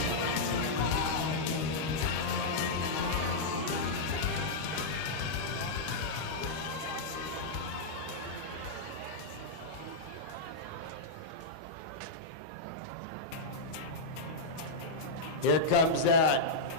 Here comes that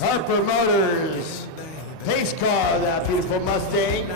Harper Motors pace car, that beautiful Mustang,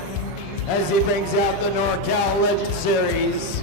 as he brings out the NorCal Legend Series.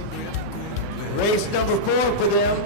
Race number 4 for them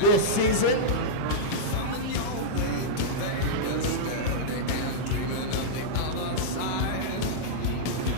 this season.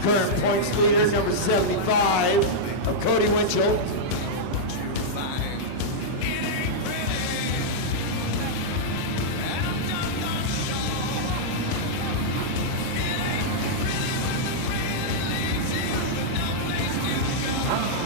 Current points leader, number 75, of Cody Winchell.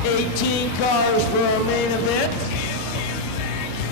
18 cars for a main event,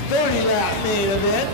30 lap main event.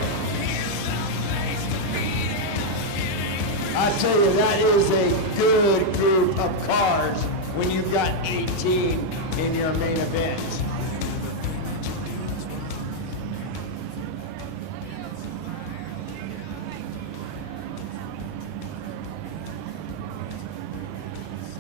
I tell you, that is a good group of cars when you've got 18 in your main event.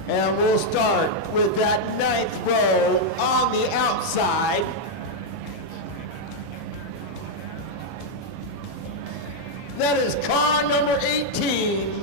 And we'll start with that 9th row on the outside. That is car number 18.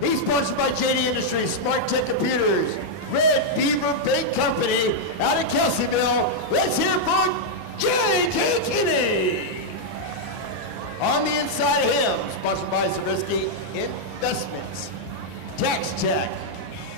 He's sponsored by JD Industries, Smart Tech Computers, Red Beaver Bake Company out of Kelseyville. Let's hear for J.K. Kinney. On the inside of him, sponsored by Zabriskie Investments, Tax Tech,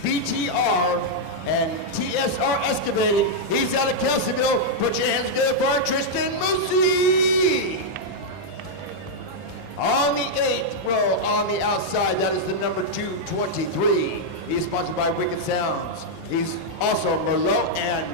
BTR, and TSR Excavating. He's out of Kelseyville. Put your hands together for Tristan Moosey. On the 8th row on the outside, that is the number 223. He's sponsored by Wicked Sounds. He's also Merlot and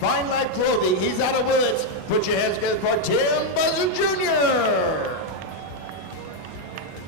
Fine Life Clothing. He's out of Willits. Put your hands together for Tim Buzzer Jr.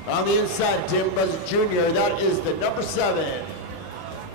On the inside, Tim Buzzer Jr., that is the number 7.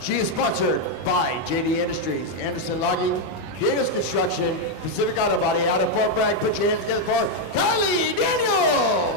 She is sponsored by JD Industries, Anderson Logging, Daniels Construction, Pacific Auto Body out of Fort Bragg. Put your hands together for Kylie Daniels.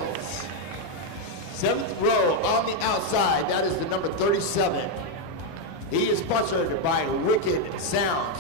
7th row on the outside, that is the number 37. He is sponsored by Wicked Sounds,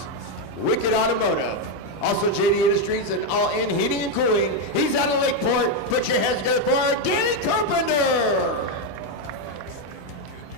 Wicked Automotive, also JD Industries and All In Heating and Cooling. He's out of Lakeport. Put your hands together for Danny Carpenter.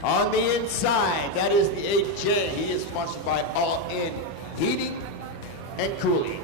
On the inside, that is the 8J. He is sponsored by All In Heating and Cooling.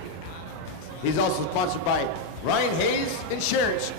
He's also sponsored by Ryan Hayes Insurance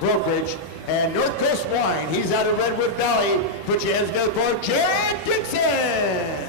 Brokerage and North Coast Wine. He's out of Redwood Valley. Put your hands together for Jared Dixon.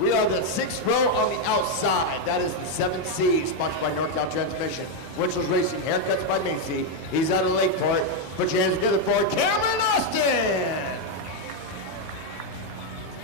We are the 6th row on the outside. That is the 7C, sponsored by NorCal Transmission. Winchell's Racing, Haircuts by Macy. He's out of Lakeport. Put your hands together for Cameron Austin.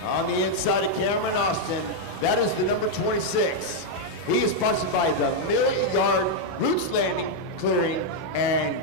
On the inside of Cameron Austin, that is the number 26. He is sponsored by the Mill Yard Roots Landing Clearing and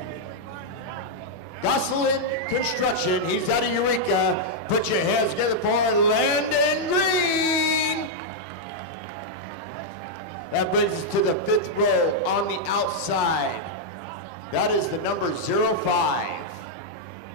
Gosselin Construction. He's out of Eureka. Put your hands together for Landon Green. That brings us to the 5th row on the outside. That is the number 05.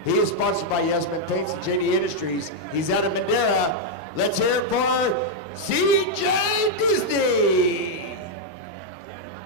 He is sponsored by Yasmin Paints and JD Industries. He's out of Madera. Let's hear it for CJ Disney.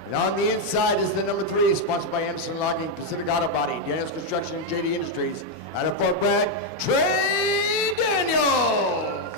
And on the inside is the number 3, sponsored by Emerson Logging, Pacific Auto Body, Daniels Construction, and JD Industries. Out of Fort Bragg, Trey Daniels.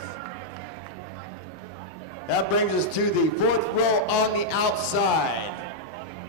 That brings us to the 4th row on the outside.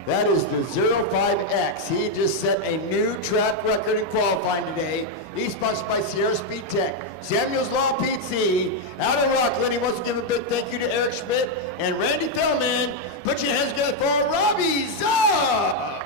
That is the 05X. He just set a new track record in qualifying today. He's sponsored by Sierra Speed Tech, Samuel's Law PC, out of Rockland. He wants to give a big thank you to Eric Schmidt and Randy Fellman. Put your hands together for Robbie Zuck.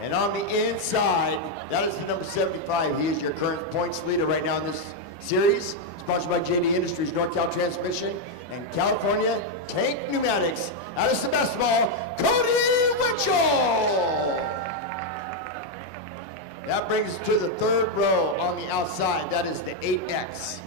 And on the inside, that is the number 75. He is your current points leader right now in this series. Sponsored by JD Industries, NorCal Transmission, and California Tank Pneumatics. Out of Sebastopol, Cody Winchell. That brings us to the 3rd row on the outside. That is the 8X.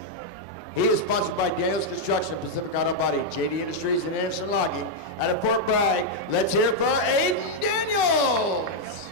He is sponsored by Daniels Construction, Pacific Auto Body, JD Industries, and Anderson Logging. Out of Fort Bragg, let's hear it for Aiden Daniels.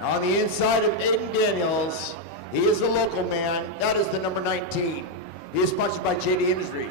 On the inside of Aiden Daniels, he is a local man. That is the number 19. He is sponsored by JD Industry,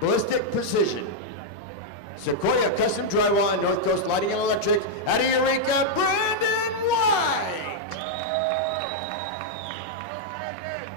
Ballistic Precision, Sequoia Custom Drywall, and North Coast Lighting and Electric. Out of Eureka, Brandon White.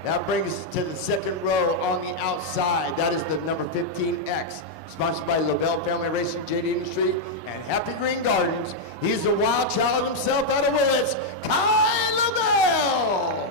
That brings us to the 2nd row on the outside. That is the number 15X, sponsored by LaBelle Family Racing, JD Industry, and Happy Green Gardens. He's a wild child himself out of Willits, Kai LaBelle.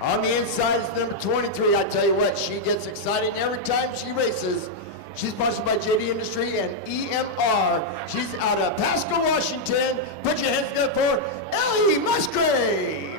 On the inside is number 23. I tell you what, she gets excited every time she races. She's sponsored by JD Industry and EMR. She's out of Pasco, Washington. Put your hands together for Ellie Musgrave.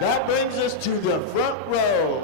That brings us to the front row.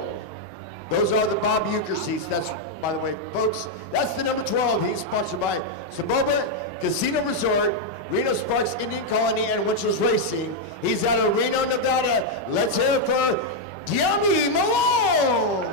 Those are the Bob Uecker seats. That's, by the way, folks, that's the number 12. He's sponsored by Saboba Casino Resort, Reno Sparks Indian Colony, and Winchell's Racing. He's out of Reno, Nevada. Let's hear it for Diami Malone.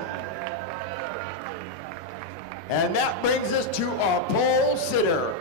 And that brings us to our pole sitter.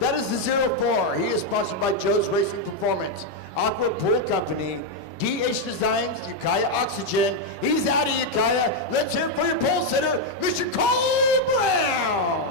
That is the 04. He is sponsored by Joe's Racing Performance, Aqua Pool Company, DH Designs, Ukiah Oxygen. He's out of Ukiah. Let's hear it for your pole sitter, Mr. Cole Brown.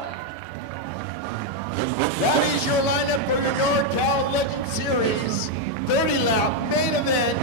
That is your lineup for your NorCal Legend Series. 30-lap main event,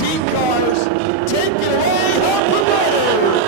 18 cars. Take it away, operator.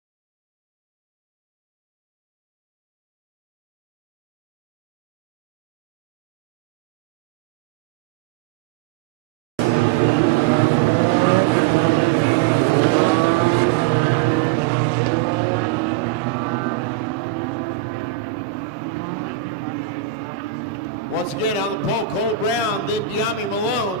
Once again on the pole, Cole Brown, then Diami Malone.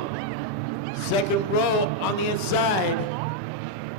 Second row on the inside,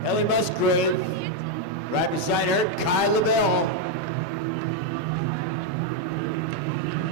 Ellie Musgrave. Right beside her, Kai LaBelle.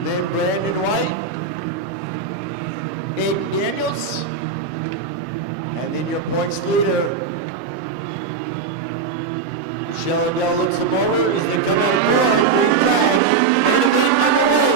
Then Brandon White, Aiden Daniels, and then your points leader, Michelle Adele looks them over as they come out of board. Green flag. Main event underway.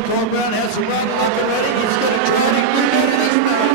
Cole Brown has a run, lock and ready. He's going to try to get out of this night.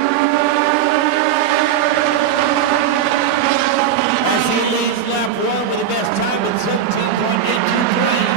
As he leads lap one with the best time at 17.823.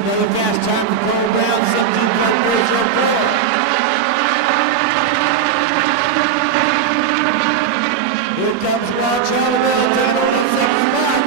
Another fast time for Cole Brown, 17.404. Here comes Rod Chalabelle, taking over the second spot.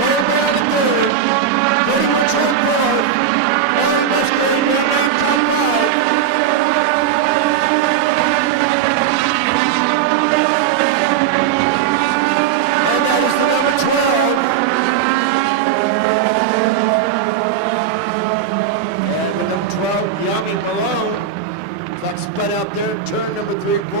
Tommy Malone. Got spun out there, turn number 3 and 4.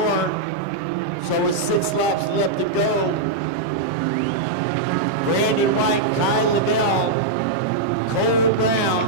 So with 6 laps left to go. Brandon White, Kai Liddell, Cole Brown,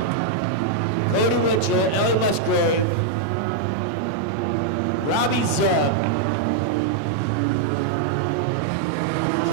Cody Mitchell, Ellie Musgrave, Robbie Zub,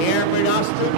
Cameron Austin,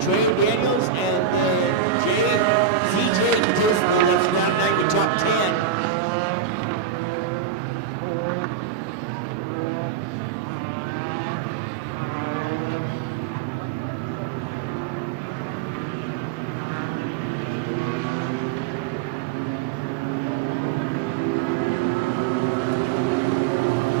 Trey Daniels, and ZJ Disney. That's round 9 your top 10.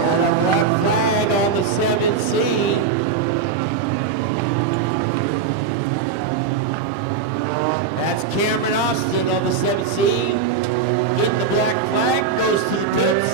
And a black flag on the 7C. That's Cameron Austin on the 7C. Getting the black flag, goes to the pits.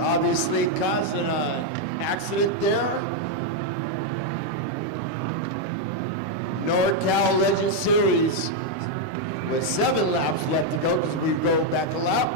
Obviously causing an accident there. NorCal Legend Series with 7 laps left to go because we go back a lap.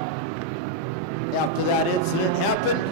After that incident happened,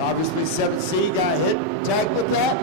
obviously 7C got hit, tagged with that.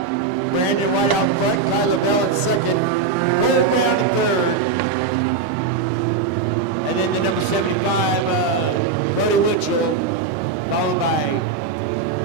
Brandon White out front, Kyla Bell in second, Cole Brown in third. And then the number 75, Cody Mitchell, followed by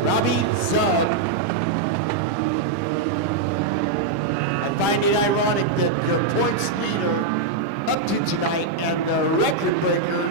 Robbie Zug. I find it ironic that the points leader up to tonight and the record breaker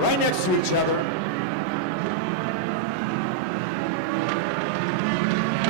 right next to each other.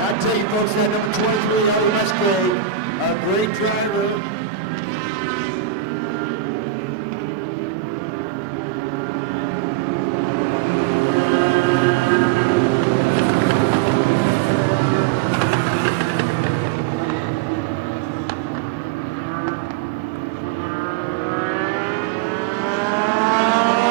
I tell you folks, that number 23, Ellie Musgrave, a great driver.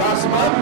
Cross him up.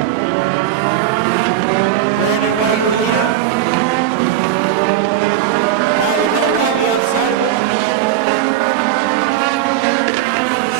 Brandon White the leader. Now we're going to be outside of him.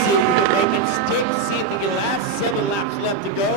See if we can make it stick. See if we can last. 7 laps left to go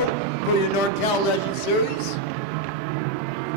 for your NorCal Legend Series.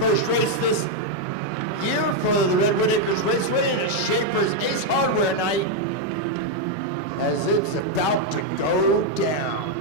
First race this year for the Redwood Acres Raceway and a Schaefer's Ace Hardware night as it's about to go down.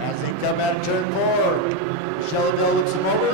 As they come out of turn 4, Shelly Bell looks him over.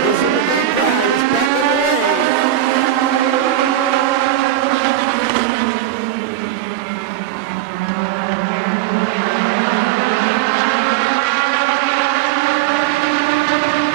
This is the big prize, back on the way.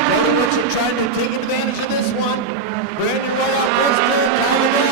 Cody Mitchell trying to take advantage of this one. Brandon White out first turn, Tyler Bell.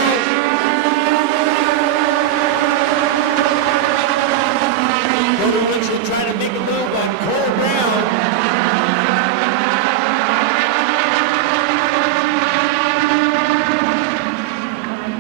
Cody Mitchell trying to make a move on Cole Brown.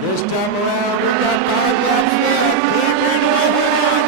This time around, we got 5 laps left. Clean Brandon White on.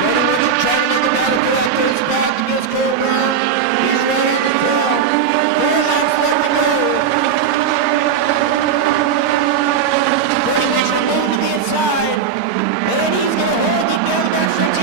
Cody Mitchell trying to make a battle for that third spot against Cole Brown. He's right on the tail. 4 laps left to go. Cody Mitchell moved to the inside. And he's going to hold it down the back stretch.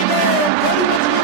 Cody Mitchell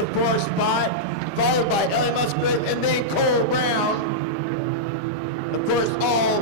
the 4th spot, followed by Ellie Musgrave and then Cole Brown. Of course, all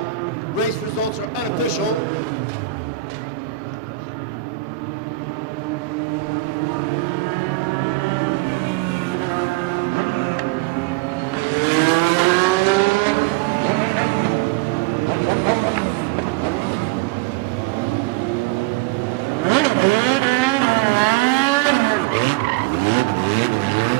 race results are unofficial.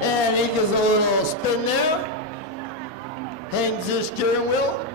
And he gives a little spin there. Hangs his steering wheel.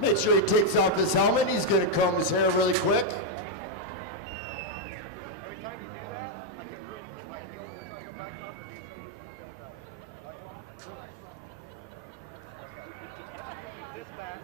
Make sure he takes off his helmet. He's going to comb his hair really quick. Every time you do that, I get really like you'll go back up and you this back.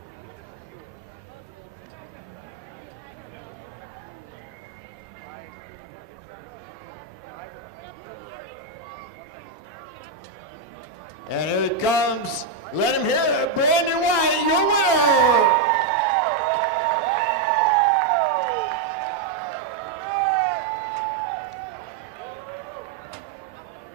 And here it comes. Let him hear it. Brandon White, your winner.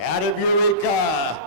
Out of Eureka,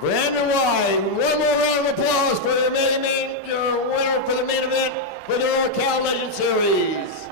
Brandon White. One more round of applause for your winner for the main event for the NorCal Legend Series.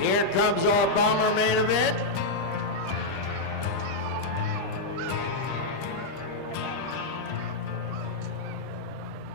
Here comes our bomber main event.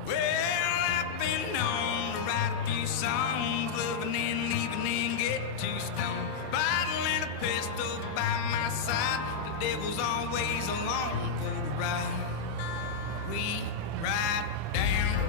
Well, I've been known to write a few songs, loving and leaving and get too stoned. Bottle and a pistol by my side, the devil's always along for the ride. We ride down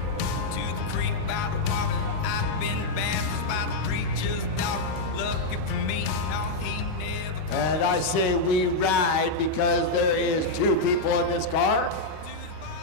to the creek by the water. I've been baptized by the preacher's daughter. Lucky for me, no, he never. And I say we ride because there is two people in this car.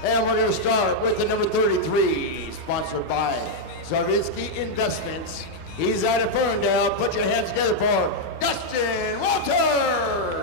And we're going to start with the number 33, sponsored by Zarvinsky Investments. He's out of Ferndale. Put your hands together for Dustin Walters.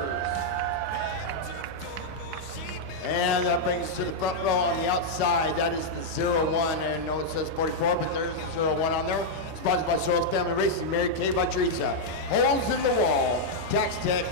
And that brings us to the front row on the outside. That is the 01. I know it says 44, but there's the 01 on there. Sponsored by Soros Family Racing, Mary Kay by Teresa. Holes in the Wall, Tax Tech,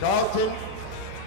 Carlton,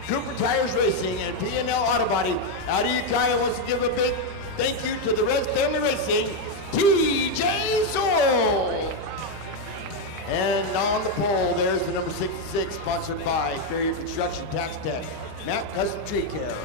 Cooper Tires Racing, and P&L Auto Body. Out of Ukiah wants to give a big thank you to the Reds Family Racing, TJ Sorrell. And on the pole, there's the number 66, sponsored by Ferry Construction, Tax Tech, Matt Custom Tree Care,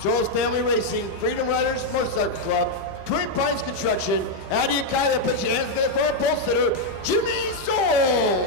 Sorrell's Family Racing, Freedom Riders Motorcycle Club, Twin Pines Construction. Out of Ukiah, put your hands together for our pole sitter, Jimmy Sorrell.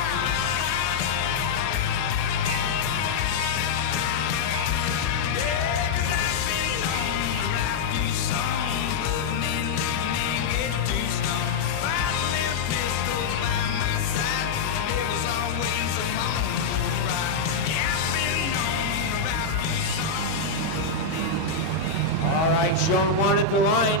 Showing one at the line,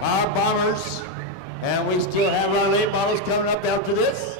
our Bombers, and we still have our late models coming up after this.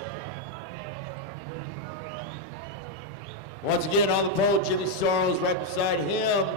Once again on the pole, Jimmy Sorrells right beside him,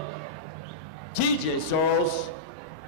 TJ Sorrells,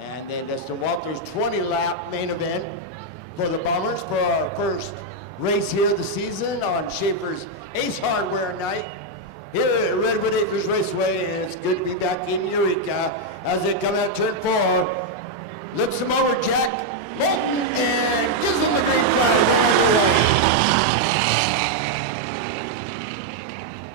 and then Dustin Walters' 20-lap main event for the Bombers for our first race here of the season on Schaefer's Ace Hardware Night here at Redwood Acres Raceway, and it's good to be back in Eureka as they come out turn 4. Looks them over, Jack Bolton, and gives them the green flag.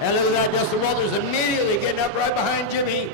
And look at that, Dustin Walters immediately getting up right behind Jimmy.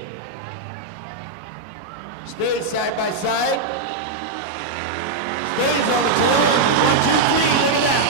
Stays side by side. Stays on the tail. 1, 2, 3, look at that.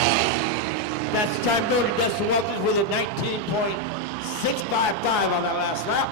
That's the time going to Dustin Walters with a 19.655 on that last lap.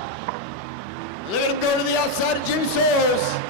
Look at him go to the outside of Jimmy Sorrells.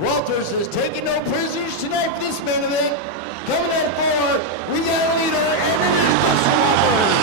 Walters is taking no prisoners tonight for this main event. Coming in for, we got a leader, and it is Dustin Walters.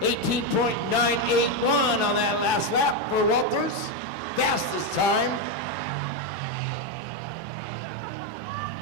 18.981 on that last lap for Walters. Fastest time.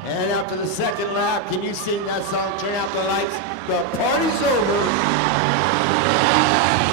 And after the second lap, can you sing that song, Turn Out the Lights? The party's over.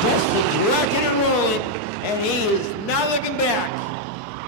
Dustin's rocking and rolling, and he is not looking back.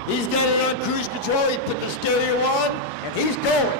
He's got it on cruise control, he put the stereo on, and he's going.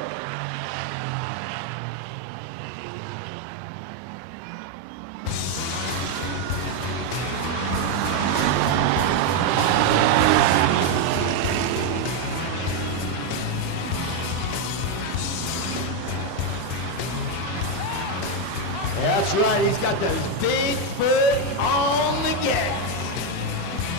That's right, he's got those big foot on the gas.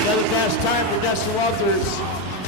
Another fast time for Dustin Walters,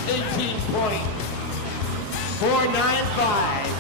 18.495.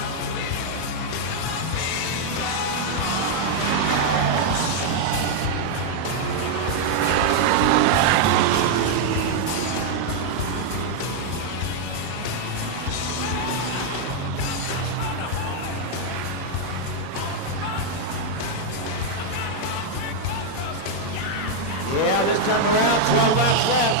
Yeah, this time around, 12 laps left.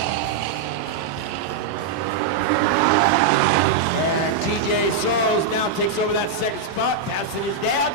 And TJ Sorrells now now takes over that second spot, passing his dad.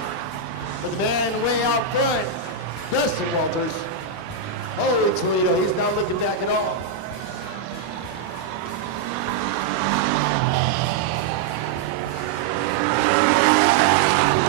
But the man way out front, Dustin Walters. Holy Toledo, he's not looking back at all.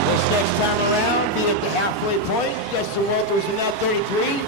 This next time around, be at the halfway point. Dustin Walters is now 33,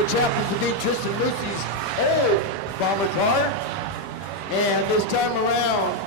which happens to be Tristan Lucy's old bomber car. And this time around,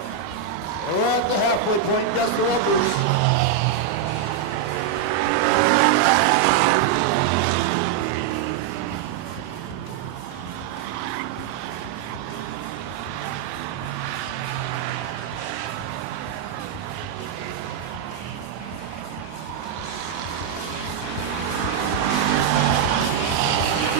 we're at the halfway point, Dustin Walters.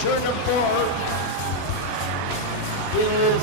Turn number 4 is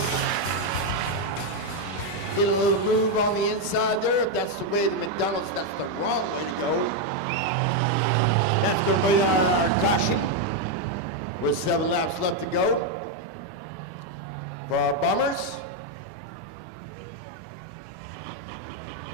get a little move on the inside there. If that's the way the McDonald's, that's the wrong way to go. That's going to be our caution with 7 laps left to go for our bombers.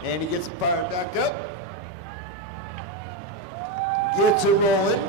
And he gets fired back up. Gets it rolling.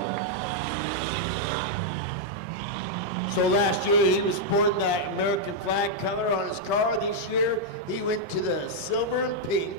So last year he was sporting that American flag color on his car. This year he went to the silver and pink.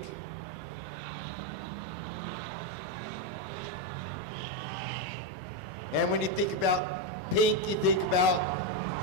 And when you think about pink, you think about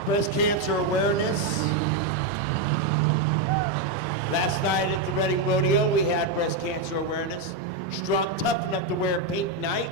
breast cancer awareness. Last night at the Reading Rodeo we had breast cancer awareness. Strong, tough enough to wear pink night.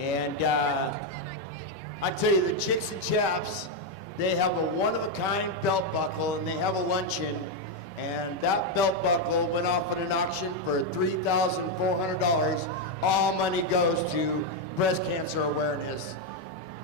And I tell you, the chicks and chaps, they have a one-of-a-kind belt buckle and they have a luncheon, and that belt buckle went off at an auction for $3,400. All money goes to breast cancer awareness.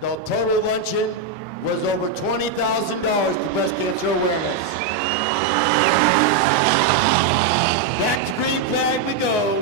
The total luncheon was over $20,000 for breast cancer awareness. Back to green flag we go.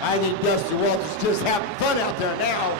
I think Dustin Walters just having fun out there now.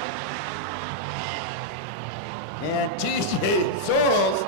And TJ Sorrells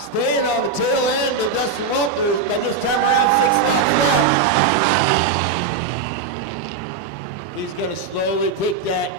staying on the tail end of Dustin Walters, but this time around 6 laps left. He's going to slowly take that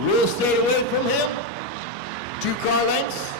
real estate away from him. 2 car lengths.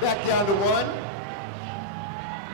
Back down to 1.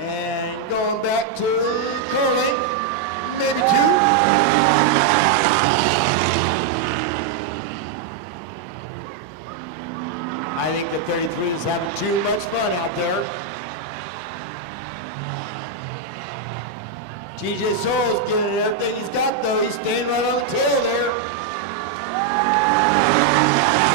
And going back to car length. Maybe 2. I think the 33 is having too much fun out there. TJ Sorrells getting everything he's got though. He's staying right on the tail there.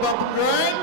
Bump and grind.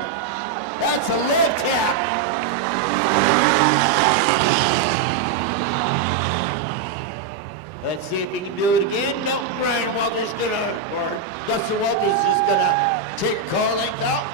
That's a leg tap. Let's see if he can do it again. No, Brian Walters or Dustin Walters is gonna take a car length out.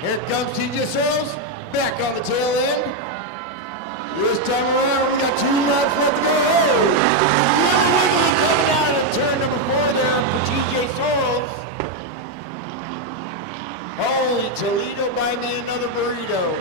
Here comes TJ Sorrells, back on the tail end. This time around, we got 2 laps left to go. Really coming out of turn number 4 there for TJ Sorrells. Holy Toledo, buy me another burrito.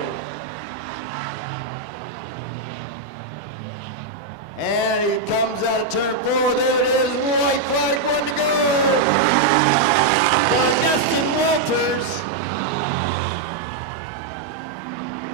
he comes out of turn 4. There it is. White flag, 1 to go. For Dustin Walters.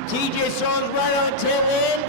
TJ Strong's right on tail end.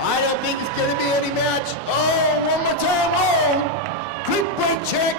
I don't think it's going to be any match. Oh, one more time. Oh, quick brake check.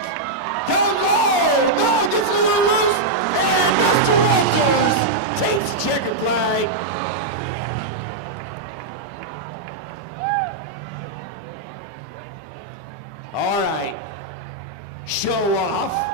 Goes low. No, gets a little loose. And Dustin Walters takes the checkered flag. All right. Show off.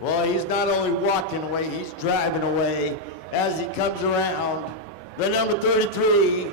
Well, he's not only walking away, he's driving away as he comes around. The number 33,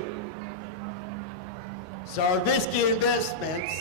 Sarvisky Investments.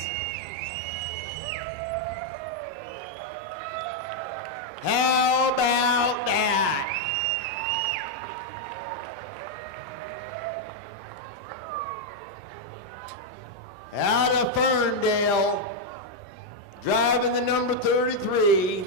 How about that? Out of Ferndale, driving the number 33.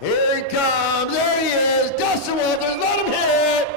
Here he comes, there he is, Dustin Walters, let him hit!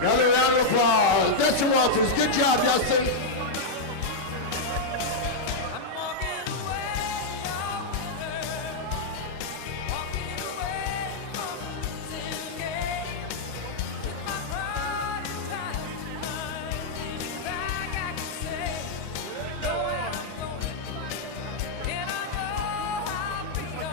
Another round of applause. Dustin Walters, good job, Dustin.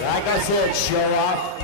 Like I said, show off.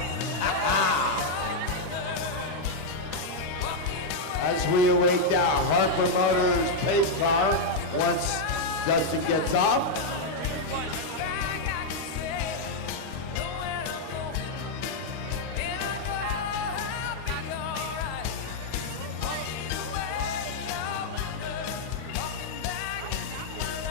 As we await down Harper Motors pace car once Dustin gets off.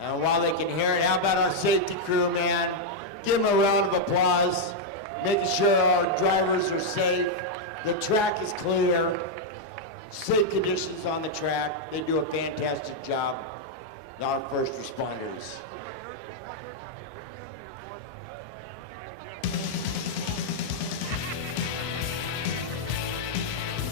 And while they can hear it, how about our safety crew, man? Give them a round of applause, making sure our drivers are safe. The track is clear. Safe conditions on the track. They do a fantastic job. Our first responders.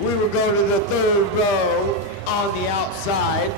We will go to the third row on the outside.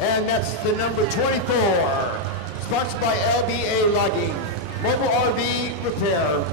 And that's the number 24. Sponsored by LBA Logging, Mobile RV Repair,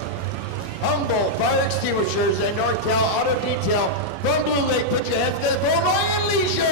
Humboldt Fire Extinguishers, and NorCal Auto Detail. From Blue Lake, put your hands together for Ryan Leisure.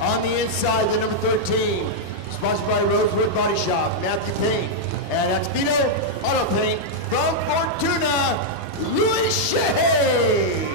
On the inside, the number 13, sponsored by Redwood Body Shop, Matthew Paint, and that's Vito Auto Paint from Fortuna, Louis Shea.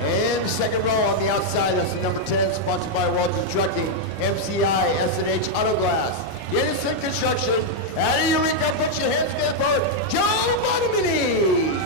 And the second row on the outside, that's the number 10, sponsored by Walter Trucking, MCI, S&H Auto Glass, Edison Construction, out of Eureka, put your hands together for Joe Bonamini.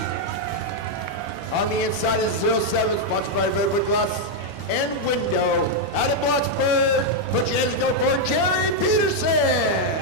On the inside is 07, sponsored by Redwood Glass and Window, out of Blacksburg, put your hands together for Jerry Peterson.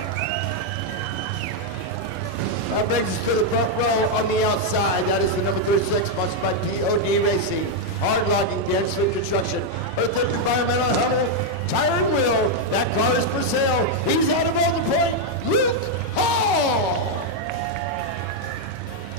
That brings us to the front row on the outside. That is the number 36, sponsored by POD Racing, Hard Logging, Danswood Construction, Earth and Environmental Huddle, Tire and Wheel. That car is for sale. He's out of Golden Point, Luke Hall.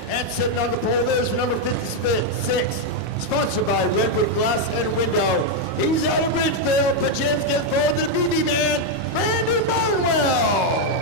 And sitting on the pole there's number 56, sponsored by Redwood Glass and Window. He's out of Ridgeville. Put your hands together for the BB man, Brandon Barnwell.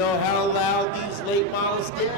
know how loud these late models get.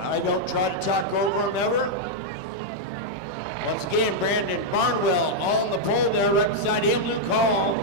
I don't try to talk over them ever. Once again, Brandon Barnwell on the pole there, right beside him, Luke Hall.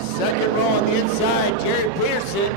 Second row on the inside, Jerry Peterson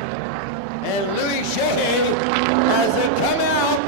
and Louis Shea as they come out.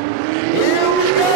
Here we go!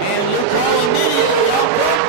And Luke Hall immediately out front.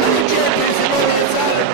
Look at Jerry Peterson on the inside of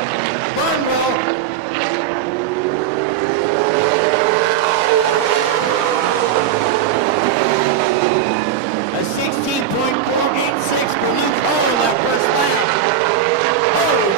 Barnwell. A 16.486 for Luke Hall in that first lap. Oh,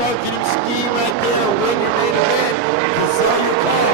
marketing scheme right there. Win your main event and sell your car.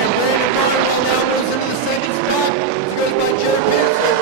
And Brandon Martin now moves into the second spot. This goes by Jared Peterson.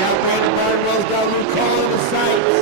Now Brandon Martin rolls down Luke Call in the sights.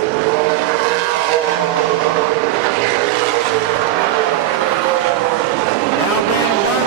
Now Brandon Martin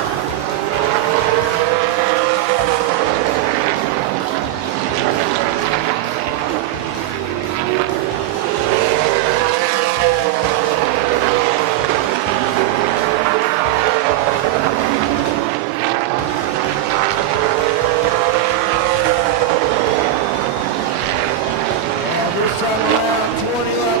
20 left.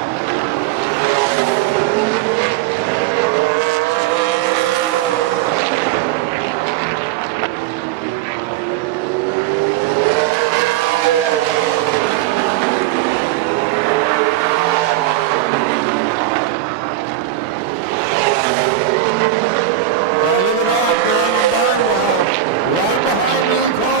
Blue call.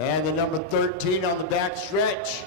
And the number 13 on the back stretch.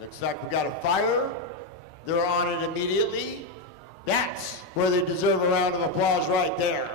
Looks like we got a fire. They're on it immediately. That's where they deserve a round of applause right there.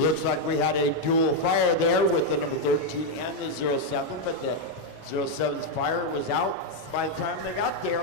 Looks like we had a dual fire there with the number 13 and the 07, but the 07's fire was out by the time they got there.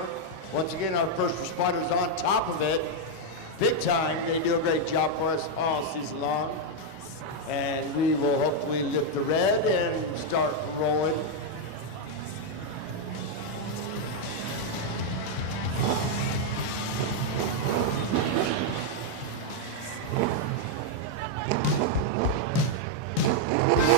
Once again, our first responders on top of it, big time. They do a great job for us all season long. And we will hopefully lift the red and start rolling.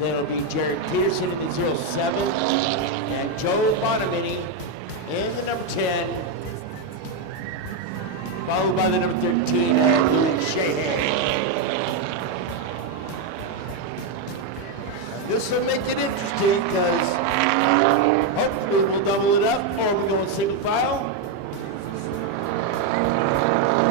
Then it'll be Jared Peterson in the 07 and Joe Bonavini in the number 10, followed by the number 13, Luke Shahan. This will make it interesting because hopefully we'll double it up or we go in single file.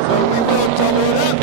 So we will double it up.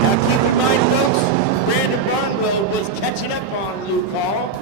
Now keep in mind, folks, Brandon Barnwell was catching up on Luke Hall.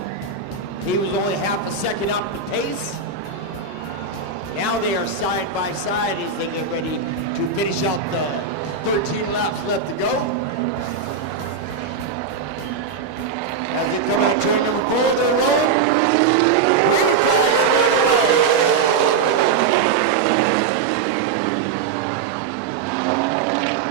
He was only half a second off the pace. Now they are side by side as they get ready to finish out the 13 laps left to go. As they come out turn number 4, they're rolling.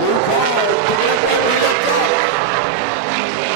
Luke Hall picking up what we left off.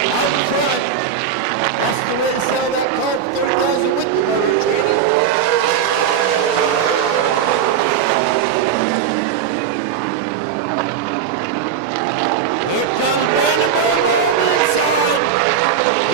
Out in front. That's the way to sell that car for $30,000 with the motor, Jamie. Here comes Brandon Barnwell.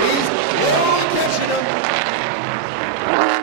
He's really catching him.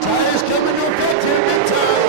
Tires coming to effect here big time.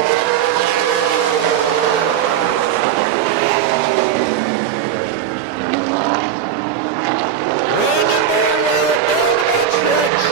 Brandon Barnwell down the backstretch.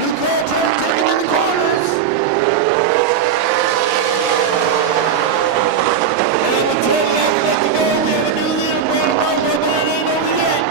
Luke Hall trying to take him in the corners. And I'm going to tell you that we let the go. We have a new leader, Brandon Barnwell, but it ain't over yet.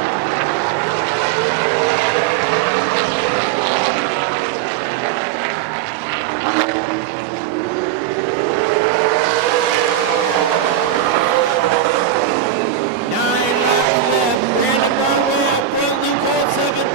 Nine laps left. Brandon Barnwell up front, Luke Hall 7.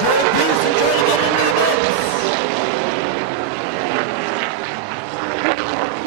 Jordan Peterson trying to get into the mix.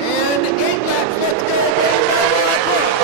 And 8 laps left to go. Brandon Barnwell up front.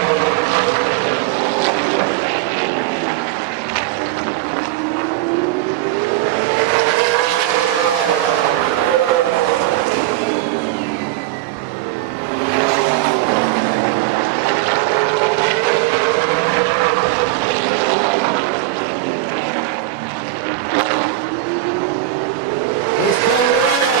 This time around,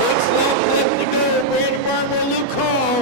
6 laps left to go. Brandon Barnwell, Luke Hall.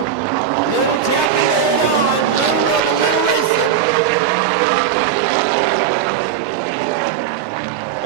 Little tapping going on. Little rubber, little racing.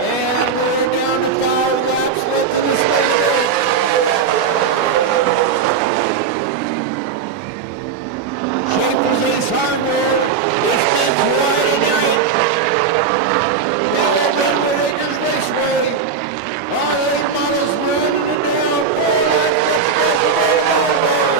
And we're down to 5 laps left in this race. Schaefer's Ace Hardware. This thing's wide and night. Now Redwood Acres Raceway. Our late models running it down. 4 laps left to go for Brandon Barnwell.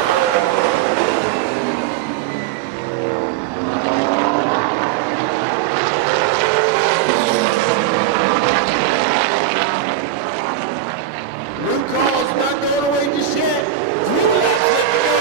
Luke Hall's not going away just yet. 3 laps left to go.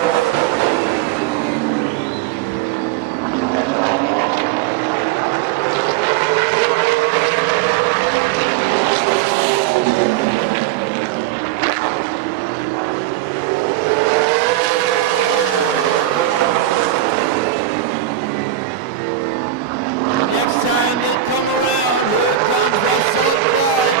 Next time they come around, here comes that solid ride.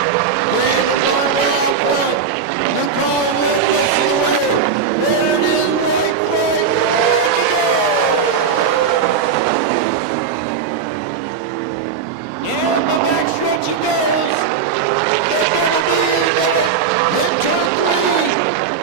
Brandon Barnwell up front. Luke Hall will race it away. There it is, right. And the back stretch it goes. They're going to be in there. Hit turn 3.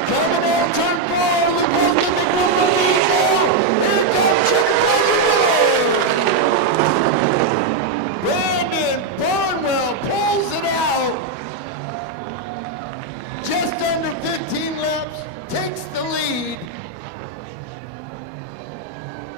Coming on turn 4. Luke Hall's looking for a lead now. Here comes Chicken Brandon Barnwell pulls it out. Just under 15 laps, takes the lead,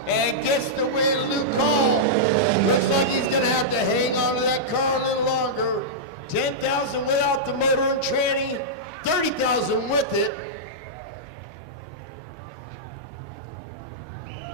and gets the win. Luke Hall. Looks like he's going to have to hang on to that car a little longer. 10,000 without the motor and tranny, 30,000 with it.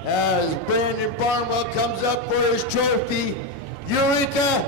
As Brandon Barnwell comes up for his trophy, Eureka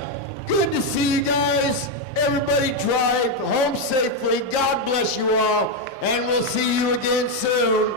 Good to see you guys. Everybody drive home safely. God bless you all. And we'll see you again soon.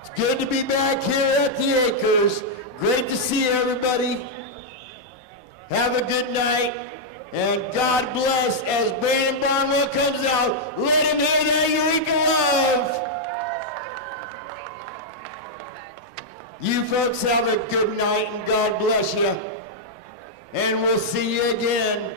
It's good to be back here at the Acres. Great to see everybody. Have a good night. And God bless as Brandon Barnwell comes out. Let him hear that Eureka love. You folks have a good night and God bless you. And we'll see you again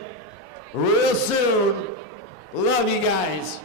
real soon. Love you guys.